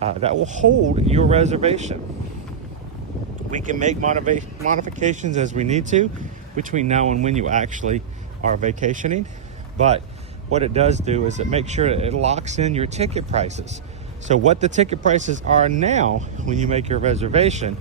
will hold your reservation. We can make modifications as we need to between now and when you actually are vacationing. But what it does do is it makes sure that it locks in your ticket prices. So what the ticket prices are now when you make your reservation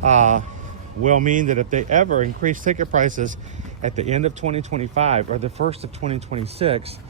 will mean that if they ever increase ticket prices at the end of 2025 or the first of 2026,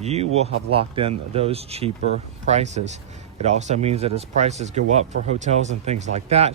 you will have locked in those cheaper prices. It also means that as prices go up for hotels and things like that,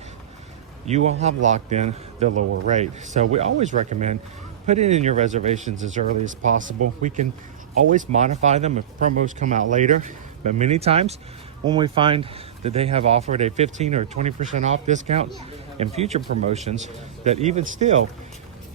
you will have locked in the lower rate. So we always recommend putting in your reservations as early as possible. We can always modify them if promos come out later, but many times when we find that they have offered a 15 or 20% off discount in future promotions, that even still,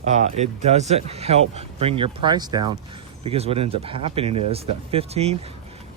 it doesn't help bring your price down, because what ends up happening is that 15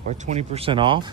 or 20% off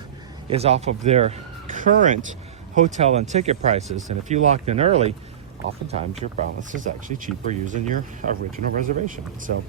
is off of their current hotel and ticket prices. And if you locked in early, oftentimes your balance is actually cheaper using your original reservation. So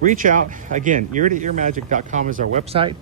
reach out. Again, ear-to-earmagic.com is our website.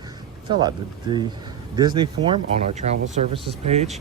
Fill out the Disney form on our travel services page,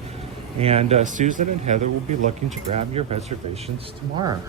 and Susan and Heather will be looking to grab your reservations tomorrow.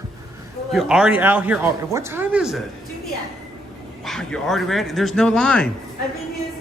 You're already out here. What time is it? Wow, you're already ready? There's no line.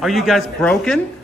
Are you guys broken?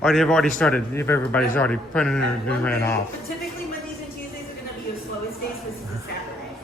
Or they've already started, if everybody's already printed and ran off? But typically Mondays and Tuesdays are going to be your slowest days because it's a Saturday.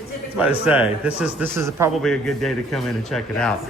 I was about to say, this is probably a good day to come in and check it out.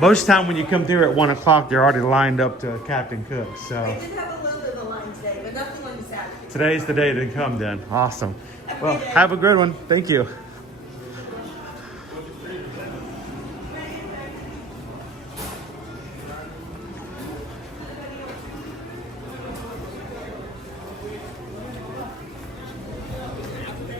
Most time when you come through at 1 o'clock, they're already lined up to Captain Cook. So I did have a little bit of a line today, but nothing on the Saturday. today's the day to come then. Awesome. Well, have a good one. Thank you.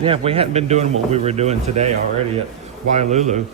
Yeah, if we hadn't been doing what we were doing today already at Wailulu,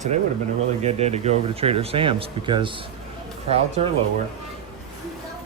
today would have been a really good day to go over to Trader Sam's because crowds are lower.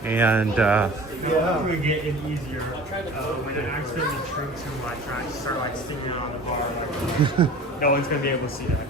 And It would get it easier when I accidentally drink too much and I start like singing on the bar. Like, no one's gonna be able to see that.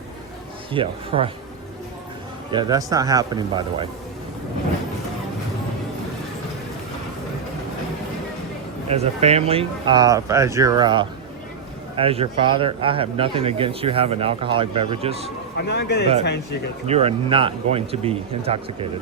yeah, right. Yeah, that's not happening, by the way. As a family, as your father, I have nothing against you having alcoholic beverages. I'm not gonna but intentionally get you are not going to be intoxicated.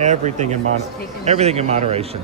Everything in moderation.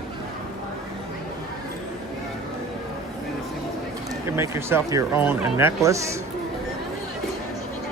You can make yourself your own necklace.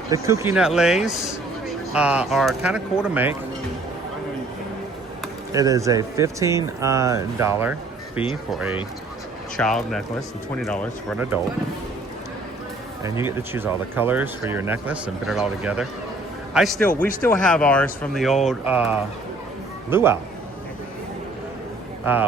The cookie nut lays are kind of cool to make. It is a $15 fee for a child necklace and $20 for an adult. And you get to choose all the colors for your necklace and put it all together. We still have ours from the old luau.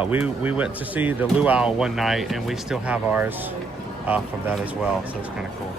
We went to see the luau one night and we still have ours from that as well. So it's kind of cool.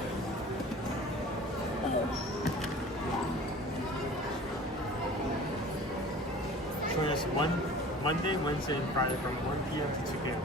So there's Monday, Wednesday, and Friday from 1 p.m. to 2 p.m.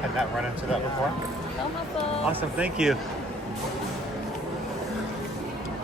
Had that run into that before? No, my phone. Awesome, thank you.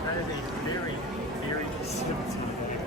That is a very, very simple game.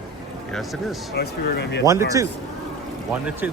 Yes, it is. Most people are going to be at 1 the to 2. parks. 1 to 2.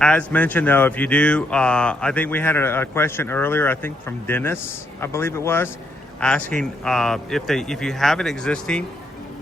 As mentioned, though, if you do, I think we had a question earlier, I think from Dennis, I believe it was, asking if you have an existing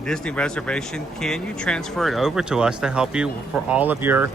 Disney reservation, can you transfer it over to us to help you for all of your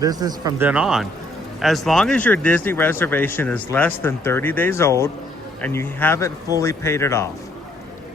business from then on? As long as your Disney reservation is less than 30 days old and you haven't fully paid it off.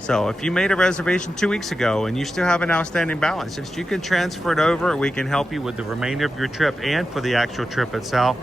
So if you made a reservation 2 weeks ago and you still have an outstanding balance, just you can transfer it over. We can help you with the remainder of your trip and for the actual trip itself.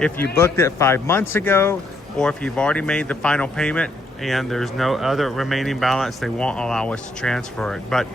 If you booked it 5 months ago, or if you've already made the final payment and there's no other remaining balance, they won't allow us to transfer it. But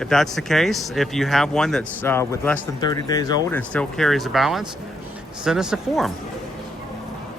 if that's the case, if you have one that's with less than 30 days old and still carries a balance, send us a form.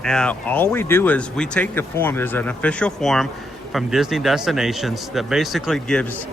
All we do is we take the form. There's an official form from Disney Destinations that basically gives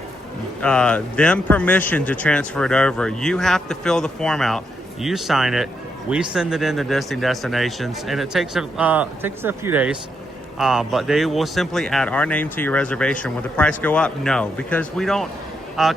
them permission to transfer it over. You have to fill the form out. You sign it. We send it in to Disney Destinations, and it takes a few days. But they will simply add our name to your reservation. Will the price go up? No, because we don't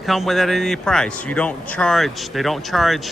come with it at any price. They don't charge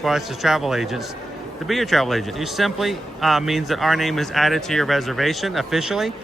for us as travel agents to be your travel agent. You simply means that our name is added to your reservation officially,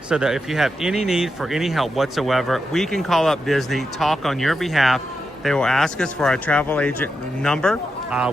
so that if you have any need for any help whatsoever, we can call up Disney, talk on your behalf. They will ask us for our travel agent number.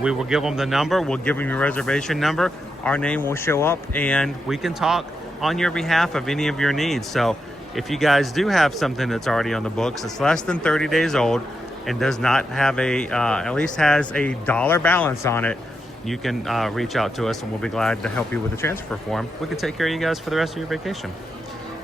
We will give them the number. We'll give them your reservation number. Our name will show up, and we can talk on your behalf of any of your needs. So if you guys do have something that's already on the books, it's less than 30 days old and does not have at least has a dollar balance on it, you can reach out to us and we'll be glad to help you with the transfer form. We can take care of you guys for the rest of your vacation.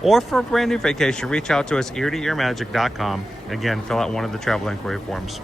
Or for a brand new vacation, reach out to us, eartoearmagic.com. Again, fill out one of the travel inquiry forms.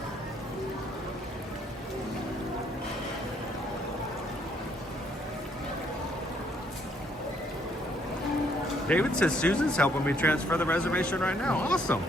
David says Susan's helping me transfer the reservation right now. Awesome.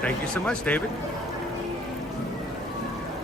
Thank you so much, David.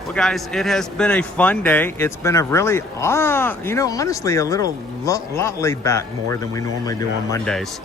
Well, guys, it has been a fun day. It's been a really, honestly, a lot laid back more than we normally do on Mondays.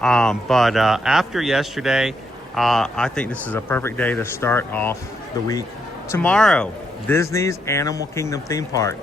But after yesterday, I think this is a perfect day to start off the week. Tomorrow, Disney's Animal Kingdom theme park,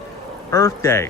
Earth Day.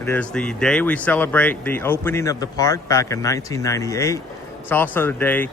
It is the day we celebrate the opening of the park back in 1998. It's also the day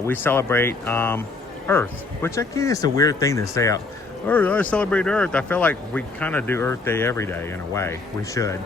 we celebrate Earth, which I guess is a weird thing to say. I celebrate Earth. I feel like we kind of do Earth Day every day in a way. We should.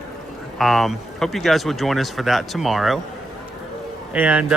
Hope you guys will join us for that tomorrow. And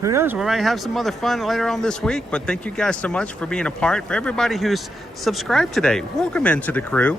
who knows, we might have some other fun later on this week. But thank you guys so much for being a part. For everybody who's subscribed today, welcome into the crew.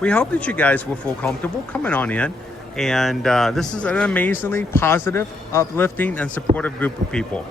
We hope that you guys will feel comfortable coming on in. And this is an amazingly positive, uplifting, and supportive group of people.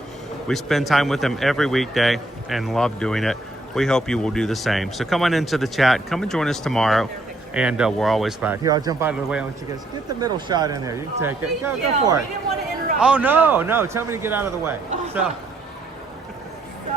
We spend time with them every weekday and love doing it. We hope you will do the same. So come on into the chat. Come and join us tomorrow. And we're always glad. Here, I'll jump out of the way. I want you guys get the middle shot in there. You can take it. Go for it. We didn't want to interrupt. Oh, no. Tell me to get out of the way. So,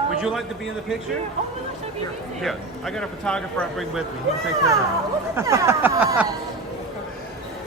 would you like to be in the picture? Oh my gosh, that'd be amazing. Here, I got a photographer I bring with me. He can take care of Look at that.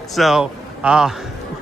it. So,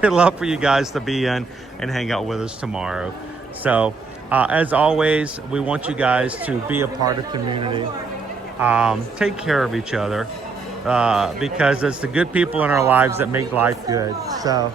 we'd love for you guys to be in and hang out with us tomorrow. So, as always, we want you guys to be a part of community. Take care of each other. Because it's the good people in our lives that make life good. So,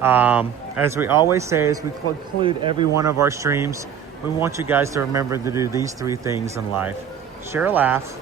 as we always say, as we conclude every one of our streams, we want you guys to remember to do these three things in life. Share a laugh,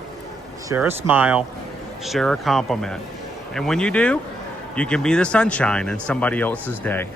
share a smile, share a compliment. And when you do, you can be the sunshine in somebody else's day.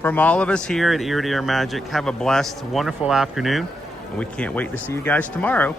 From all of us here at Ear to Ear Magic, have a blessed, wonderful afternoon. And we can't wait to see you guys tomorrow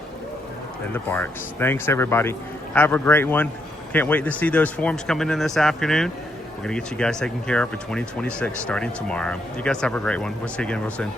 in the parks. Thanks, everybody. Have a great one. Can't wait to see those forms coming in this afternoon. We're going to get you guys taken care of for 2026 starting tomorrow. You guys have a great one. We'll see you again real soon.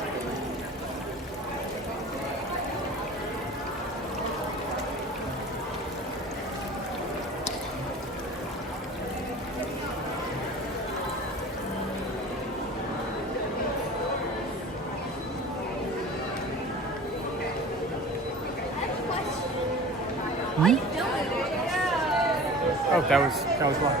Oh, that was live.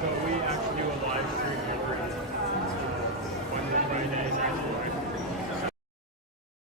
So we actually do a live stream every